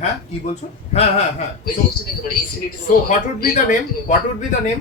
হ্যাঁ কি বলছো? হ্যাঁ ওই জিনিসটাকে বলে infinity. So what would be the name? What would be the name?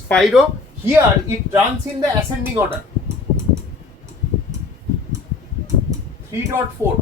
Spiro. Here it runs in the ascending order. 3.4.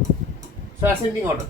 So ascending order.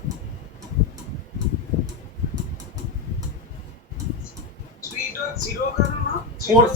3.0 কারণ না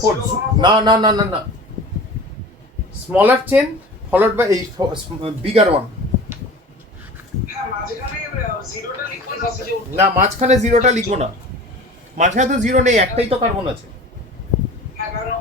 4. No. Smaller chain followed by a bigger one. হ্যাঁ মাঝখানে জিরোটা লিখবো না সবকিছু না মাঝখানে জিরোটা লিখবো না, মাঝখানে তো জিরো নেই, একটাই তো কার্বন আছে। হ্যাঁ কারণ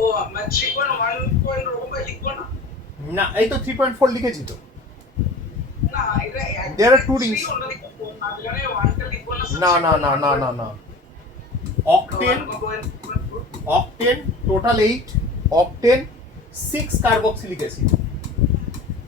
ও মানে 3.1 পয়েন্ট ওরকম লিখবো না। না এই তো 3.4 লিখেছি তো। না এটা There are two rings. অন্যদিকে মাঝখানে 1টা লিখবো না না না না না না না, octane, octane total 8, octane 6 carboxylic acid.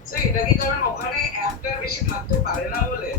Sir এটা কি কারণ ওখানে একটার বেশি থাকতে পারে না বলে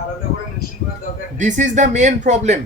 আলাদা করে মেনশন করার দরকার নেই। This is the main problem.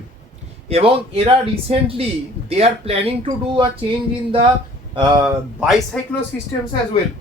এবং এরা recently they are planning to do a change in the bicyclo systems as well.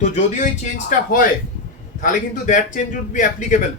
তো যদি ওই চেঞ্জটা হয় তাহলে কিন্তু that change would be applicable.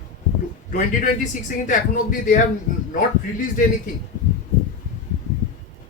2026 এ কিন্তু এখনো অবধি they have not released anything.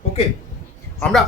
Okay আমরা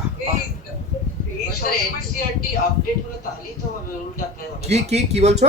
এই স্যার এনসিআরটি আপডেট হলে তাহলেই তো হবে, উল্টা অ্যাপ্লাই হবে কি কি কি বলছো?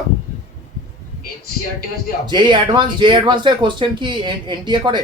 এনসিআরটি যদি যেই অ্যাডভান্সের কোশ্চেন কি এনটিএ করে?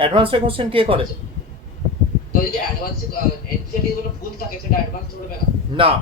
অ্যাডভান্সের কোশ্চেন কে করে? তো যদি অ্যাডভান্স এনসিআরটি কোনো ভুল থাকে সেটা অ্যাডভান্স ধরবে না। না,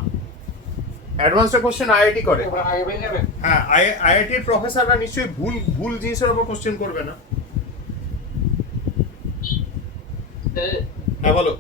অ্যাডভান্সের কোশ্চেন আইআইটি করে। এবার আইবে যাবেন। হ্যাঁ, আইআইটির প্রফেসররা নিশ্চয়ই ভুল ভুল জিনিসের উপর কোশ্চেন করবে না। হ্যাঁ বলো।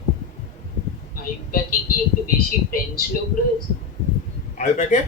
আইপ্যাকে কি একটু বেশি ফ্রেঞ্চ লোক রয়েছে? আইপ্যাকে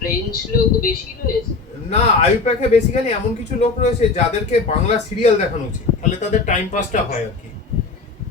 ফ্রেঞ্চ লোক বেশি রয়েছে? না, আইপ্যাকে বেসিক্যালি এমন কিছু লোক রয়েছে যাদেরকে বাংলা সিরিয়াল দেখানো উচিত, তাহলে তাদের টাইম পাসটা হয় আর কি।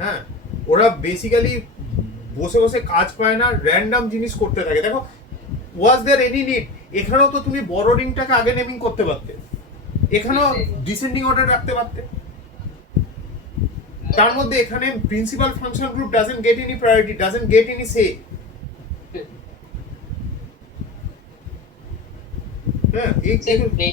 হ্যাঁ, ওরা বেসিক্যালি বসে বসে কাজ পায় না, র্যান্ডম জিনিস করতে থাকে। দেখো, ওয়াজ দেয়ার এনি নিড? এখানেও তো তুমি বড় রিংটাকে আগে নেমিং করতে পারতে, এখানেও ডিসেন্ডিং অর্ডার রাখতে পারতে। তার মধ্যে এখানে principal function group doesn't get any priority, doesn't get any say. হ্যাঁ,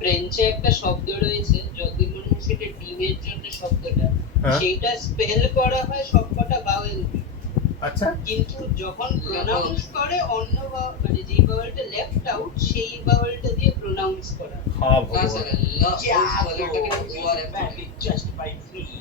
ফ্রেঞ্চে একটা শব্দ রয়েছে, যদি মনে হয় সেটা ডিমের জন্য শব্দটা, হ্যাঁ। সেইটা স্পেল করা হয় সবকটা ভাওয়েল, আচ্ছা, কিন্তু যখন প্রোনাউন্স করে অন্য মানে যেই ভাওয়েলটা লেফট আউট সেই ভাওয়েলটা দিয়ে প্রোনাউন্স করা হয়। হ্যাঁ না স্যার ওয়ালেটটাকে you are Just by free,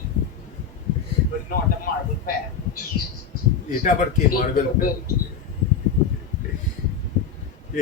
but not a marble pad. এটা আবার কি মার্বেল?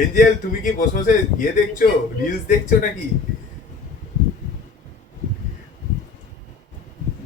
এঞ্জেল, তুমি কি বসে বসে ইয়ে দেখছো, রিলস দেখছো নাকি?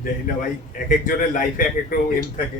জানি না ভাই, এক একজনের লাইফে এক এক রকম এম থাকে।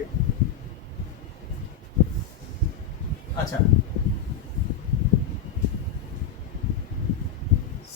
আচ্ছা,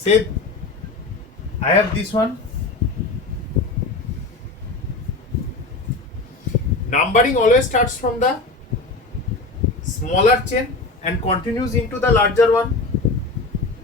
say I have this one. Numbering always starts from the smaller chain and continues into the larger one.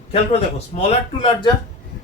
খেয়াল করে দেখো, smaller to larger,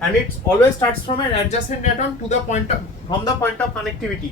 and it always starts from an adjacent atom to the point of, from the point of connectivity.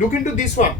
Look into this one.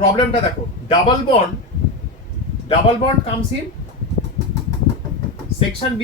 Problemটা দেখো, double bond comes in section B.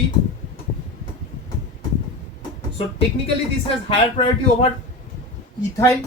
So technically this has higher priority over ethyl,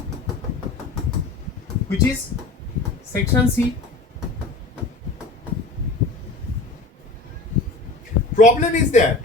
which is section C. Problem is that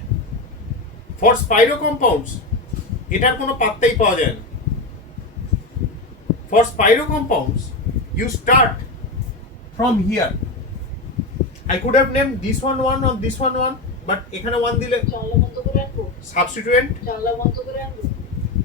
for spiro compounds এটার কোনো পাত্তাই পাওয়া যায় না। For spiro compounds you start from here. I could have named this one 1 or this one 1, but এখানে 1 দিলে জানলা বন্ধ করে আনবো, substituent জানলা বন্ধ করে আনবো,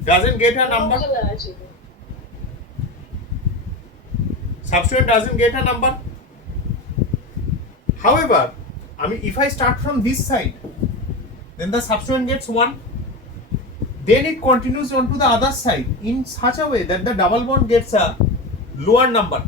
doesn't get a number. আছে তো। Substituent doesn't get a number. However, if I start from this side, then the substituent gets 1. Then it continues on to the other side in such a way that the double bond gets a lower number.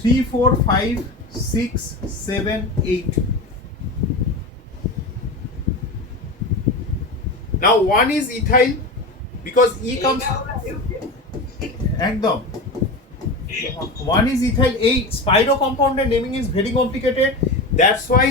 3, 4, 5, 6, 7, 8. Now 1 is ethyl because E comes. Ekdom. 1 is ethyl. A spiro compound and naming is very complicated. That's why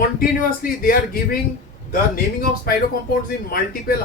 continuously they are giving the naming of spiro compounds in multiple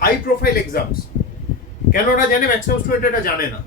high profile exams. কেন ওরা জানে? Maximum student এটা জানে না,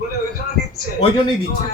বলে ওইজন্য দিচ্ছে। ওই জন্যই দিচ্ছে।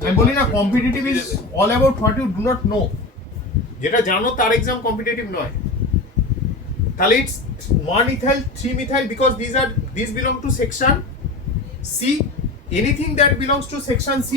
আমি বলি না, competitive is all about what you do not know. যেটা জানো তার এক্সাম কম্পিটিটিভ নয়। তাহলে it's 1 ethyl 3 methyl because these belong to section C. Anything that belongs to section C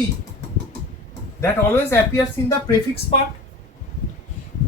that always appears in the prefix part.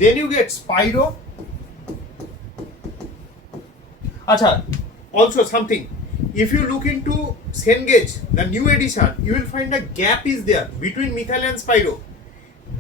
Then you get spiro. Acha, also something. If you look into Cengage, the new edition, you will find a gap is there between methyl and spiro.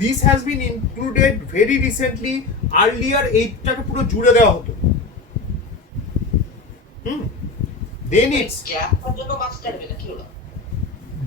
This has been included very recently. Earlier এইটাকে পুরো জুড়ে দেওয়া হতো। Then it's গ্যাপটার জন্য marks কাটবে না কি হলো?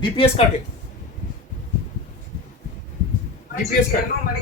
DPS কাটে। DPS কেন কাটে। মানে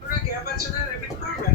পুরো গ্যাপ আছে না রিপিট করবেন?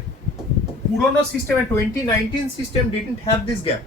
পুরনো সিস্টেমে 2019 system didn't have this gap.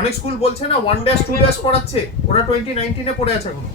অনেক স্কুল বলছে না 1-2 পড়াচ্ছে, ওরা 2019 এ পড়ে আছে এখন।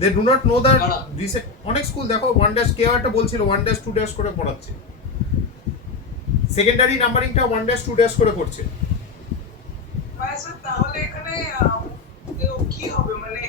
They do not know that this, অনেক স্কুল দেখো 1- কেউ একটা বলছিল 1-2 করে পড়াচ্ছে, সেকেন্ডারি নাম্বারিংটা 1-2 করে করছে। মানে স্যার তাহলে এখানে কি হবে মানে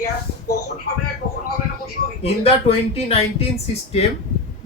গ্যাপ কখন হবে আর কখন হবে না বলতে হবে? In the 2019 system,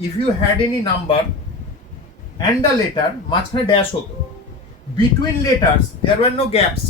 if you had any number and a letter, মাঝখানে ড্যাশ হতো। Between letters, there were no gaps.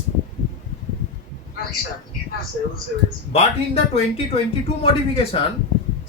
আচ্ছা হ্যাঁ স্যার বুঝতে পেরেছি। But in the 2022 modification,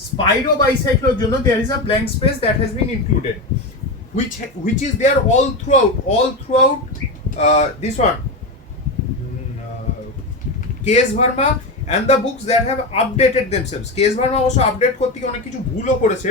spiro bicycle জন্য there is a blank space that has been included, which is there all throughout this one, K.S. Verma and the books that have updated themselves. K.S. Verma also update করতে গিয়ে অনেক কিছু ভুলও করেছে,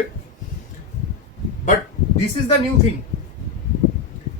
but this is the new thing.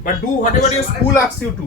But do whatever your school asks you to.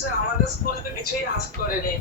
Sir আমাদের স্কুলে তো কিছুই আস্ক করেনি।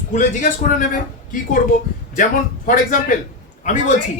স্কুলে জিজ্ঞেস করে নেবে কি করব। যেমন ফর এক্সাম্পল আমি বলছি,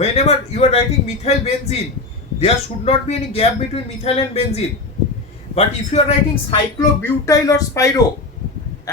whenever you are writing methyl benzene, there should not be any gap between methyl and benzene. But if you are writing cyclobutyl or spiro,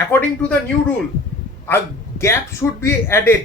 according to the new rule, a gap should be added.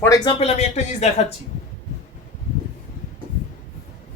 For example, আমি একটা জিনিস দেখাচ্ছি।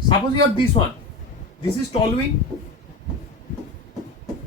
Suppose you have this one. This is toluene.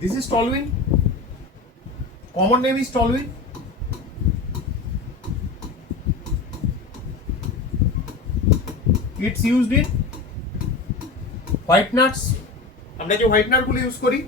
This is toluene. Common name is toluene. It's used in whiteners. আমরা যে whitener গুলো use করি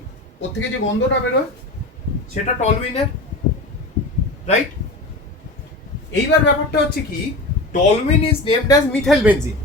ওর থেকে যে গন্ধটা বেরোয় সেটা টলুইনের, রাইট? এইবার ব্যাপারটা হচ্ছে কি, toluene is named as methyl benzene.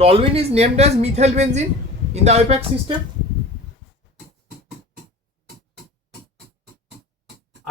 Toluene is named as methyl benzene in the IUPAC system.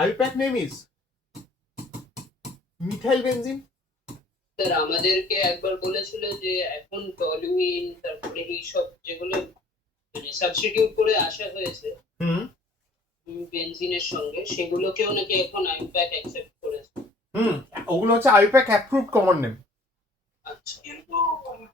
IUPAC name is methyl benzene. Sir আমাদেরকে একবার বলেছিল যে এখন টলুইন তারপরে এই সব যেগুলো মানে সাবস্টিটিউট করে আসা হয়েছে বেনজিনের সঙ্গে, সেগুলোকেও নাকি এখন আইউপ্যাক অ্যাকসেপ্ট করেছে। ওগুলো হচ্ছে IUPAC approved common name. আচ্ছা, কিন্তু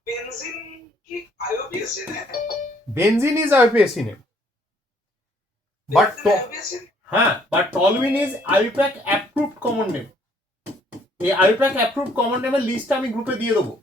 বেনজিন কি আইওপিএসসি না? Benzene is IUPAC name. But toluene is IUPAC approved common name. এই IUPAC approved common name এর লিস্টটা আমি গ্রুপে দিয়ে দেবো।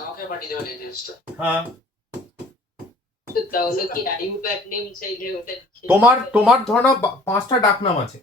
আমাকে পাঠিয়ে দেবেন এই লিস্টটা। হ্যাঁ, তাহলে কি আইউপ্যাক নেম চাইলে ওটা তোমার ধরো না 5টা ডাক নাম আছে।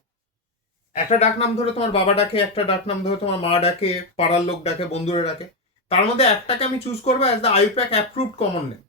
একটা ডাক নাম ধরে তোমার বাবা ডাকে, একটা ডাক নাম ধরে তোমার মা ডাকে, পাড়ার লোক ডাকে, বন্ধুরা ডাকে। তার মধ্যে একটাকে আমি চুজ করবো as the IUPAC approved common name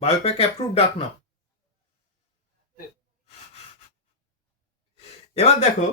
বা IUPAC approved ডাক নাম। এবার দেখো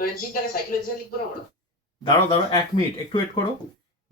বেনজিনটাকে সাইক্লোহেক্সেন লিখবো না আমরা? দাঁড়াও 1 মিনিট একটু ওয়েট করো।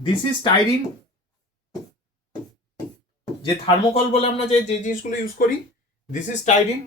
দিস ইজ স্টাইরিন, যে থার্মোকল বলে আমরা যে জিনিসগুলো ইউজ করি, দিস ইজ স্টাইরিন।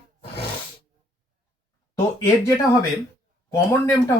তো এর যেটা হবে কমন নেমটা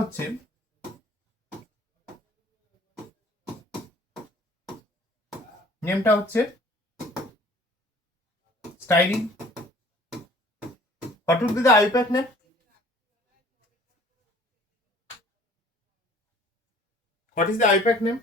হচ্ছে styrene. What would be the IUPAC name? What is the IUPAC name?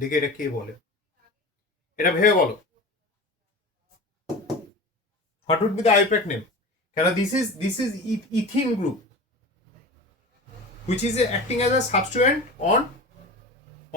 দেখে এটা কে বলে, এটা ভেবে বলো। What would be the IUPAC name? কেন this is ethene group, which is acting as a substituent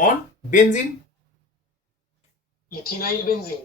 on benzene. Ethinyl benzene.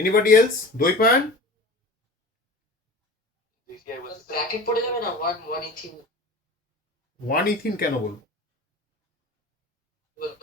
Anybody else? Doipan? Bracket পড়ে যাবে না 1 ইথিন? ওয়ান ইথিন কেন বলবো?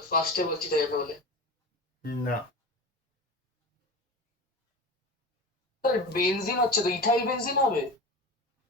ফার্স্টে বলছি তাই বলে না, স্যার বেনজিন হচ্ছে তো, ইথাইল বেনজিন হবে?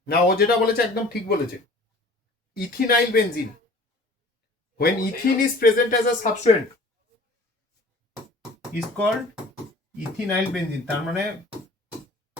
না, ও যেটা বলেছে একদম ঠিক বলেছে। Ethinyl benzene, when ethene is present as a substrate is called ethynyl benzene। তার মানে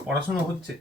পড়াশোনা হচ্ছে,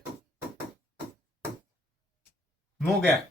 no gap,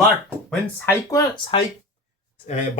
but when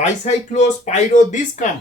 bicyclospyro this come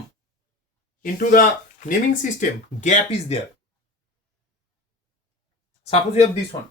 into the naming system, gap is there। suppose you have this one,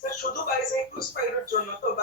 sir শুধু বাইসাইক্লোস্পাইরোর জন্য তো বা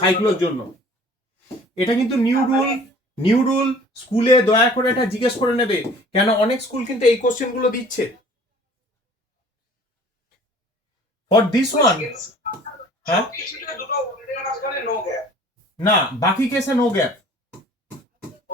সাইক্লোর জন্য। এটা কিন্তু নিউ রুল স্কুলে দয়া করে এটা জিজ্ঞেস করে নেবে, কেন অনেক স্কুল কিন্তু এই কোশ্চেন গুলো দিচ্ছে। ফর দিস ওয়ান, হ্যাঁ, কিছুটা দুটো ওয়ার্ডের মাঝখানে নো গ্যাপ। না, বাকি কেসে no gap.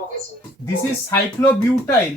Okay sir, this is cyclobutyl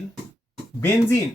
benzene,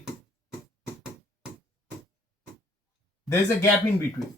there is a gap in between।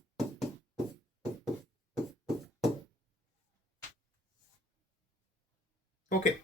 Okay,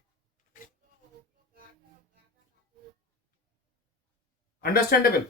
understandable।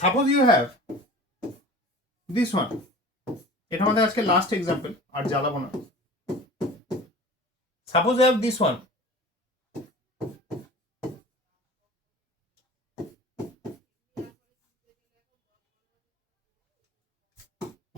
suppose you have this one, এটা আমাদের আজকে লাস্ট এক্সাম্পল, আর জ্বালাবো না। suppose you have this one,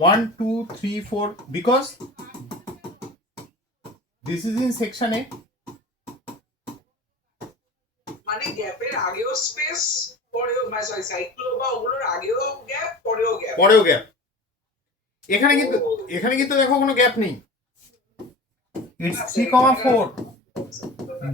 one, two, three, four, because this is in section A, মানে গ্যাপের আগেও space, পরেও মানে সরি সাইক্লো বা ওগুলোর আগেও গ্যাপ, পরেও গ্যাপ। এখানে কিন্তু দেখো কোনো গ্যাপ নেই। It's 3,4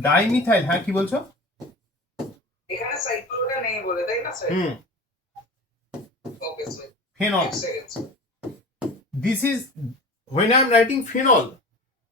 dimethyl. হ্যাঁ, কি বলছো? এখানে সাইক্লোটা নেই বলে, তাই না স্যার? Okay sir, phenol. এক second sir. This is when I am writing phenol,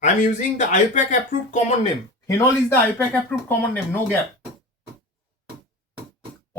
I am using the IUPAC approved common name. Phenol is the IUPAC approved common name, no gap।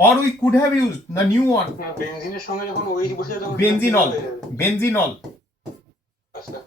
Or we could have used the new one, বেনজিনের সঙ্গে যখন OH বসে তখন benzenol। আচ্ছা,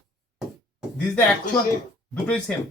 This is the actual, same? দুটোই same.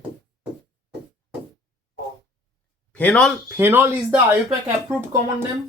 Phenol is the IUPAC approved common name।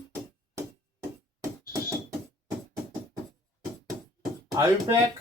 IUPAC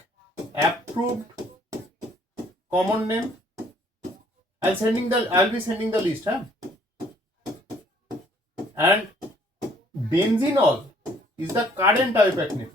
approved common name। I'll be sending the list, huh? And benzenol is the current IUPAC name।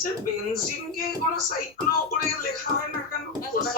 Sir বেনজিনকে কোনো cyclo করে লেখা হয় না কেন?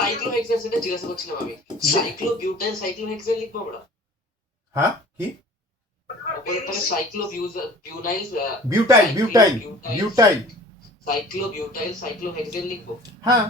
Cyclohexane, সেটা জিজ্ঞাসা করছিলাম আমি। সাইক্লোবিউটাইল সাইক্লোহেক্সেন লিখবো আমরা? হ্যাঁ, কি? তাহলে সাইক্লোবিউনাইল বিউটাইল সাইক্লোবিউটাইল সাইক্লোহেক্সেন লিখবো? হ্যাঁ।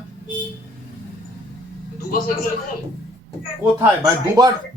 দুবার সাইক্লো লেখা যাবে? কোথায় ভাই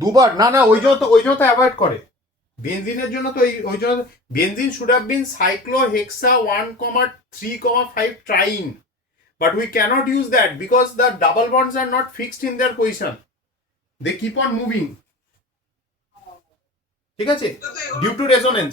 দুবার? না, ওই জন্য তো অ্যাভয়েড করে। বেনজিনের জন্য তো ওই জন্য benzene should have been cyclohexa 1,3,5 triene, but we can't use that because the double bonds are not fixed in their position, they keep on moving. ঠিক আছে, ডিউ টু রেজোনেন্স।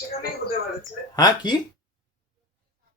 সেখানেই হতে পারে স্যার। হ্যাঁ, কি?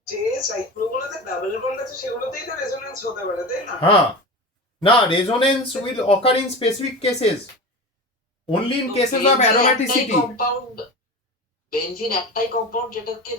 যে সাইক্লোগুলোতে ডাবল বন্ড আছে সেগুলোতেই তো রেজোনেন্স হতে পারে, তাই না? হ্যাঁ, না, resonance will occur in specific cases, only in cases of aromaticity। Benzene একটাই কম্পাউন্ড যেটাকে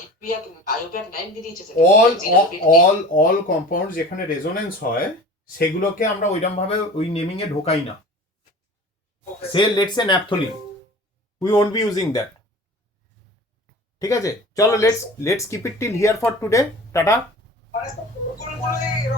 IUPAC নাম দিয়ে দিয়েছে। all compounds যেখানে রেজোনেন্স হয় সেগুলোকে আমরা ওইরকম ভাবে ওই নেমিং এ ঢোকাই না। সে let's A naphthalene, we won't be using that. ঠিক আছে, চলো let's keep it till here for today. Tata. মানে কোন